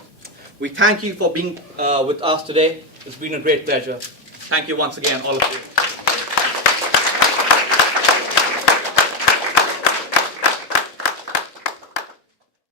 We thank you for being with us today. It's been a great pleasure. Thank you once again, all of you.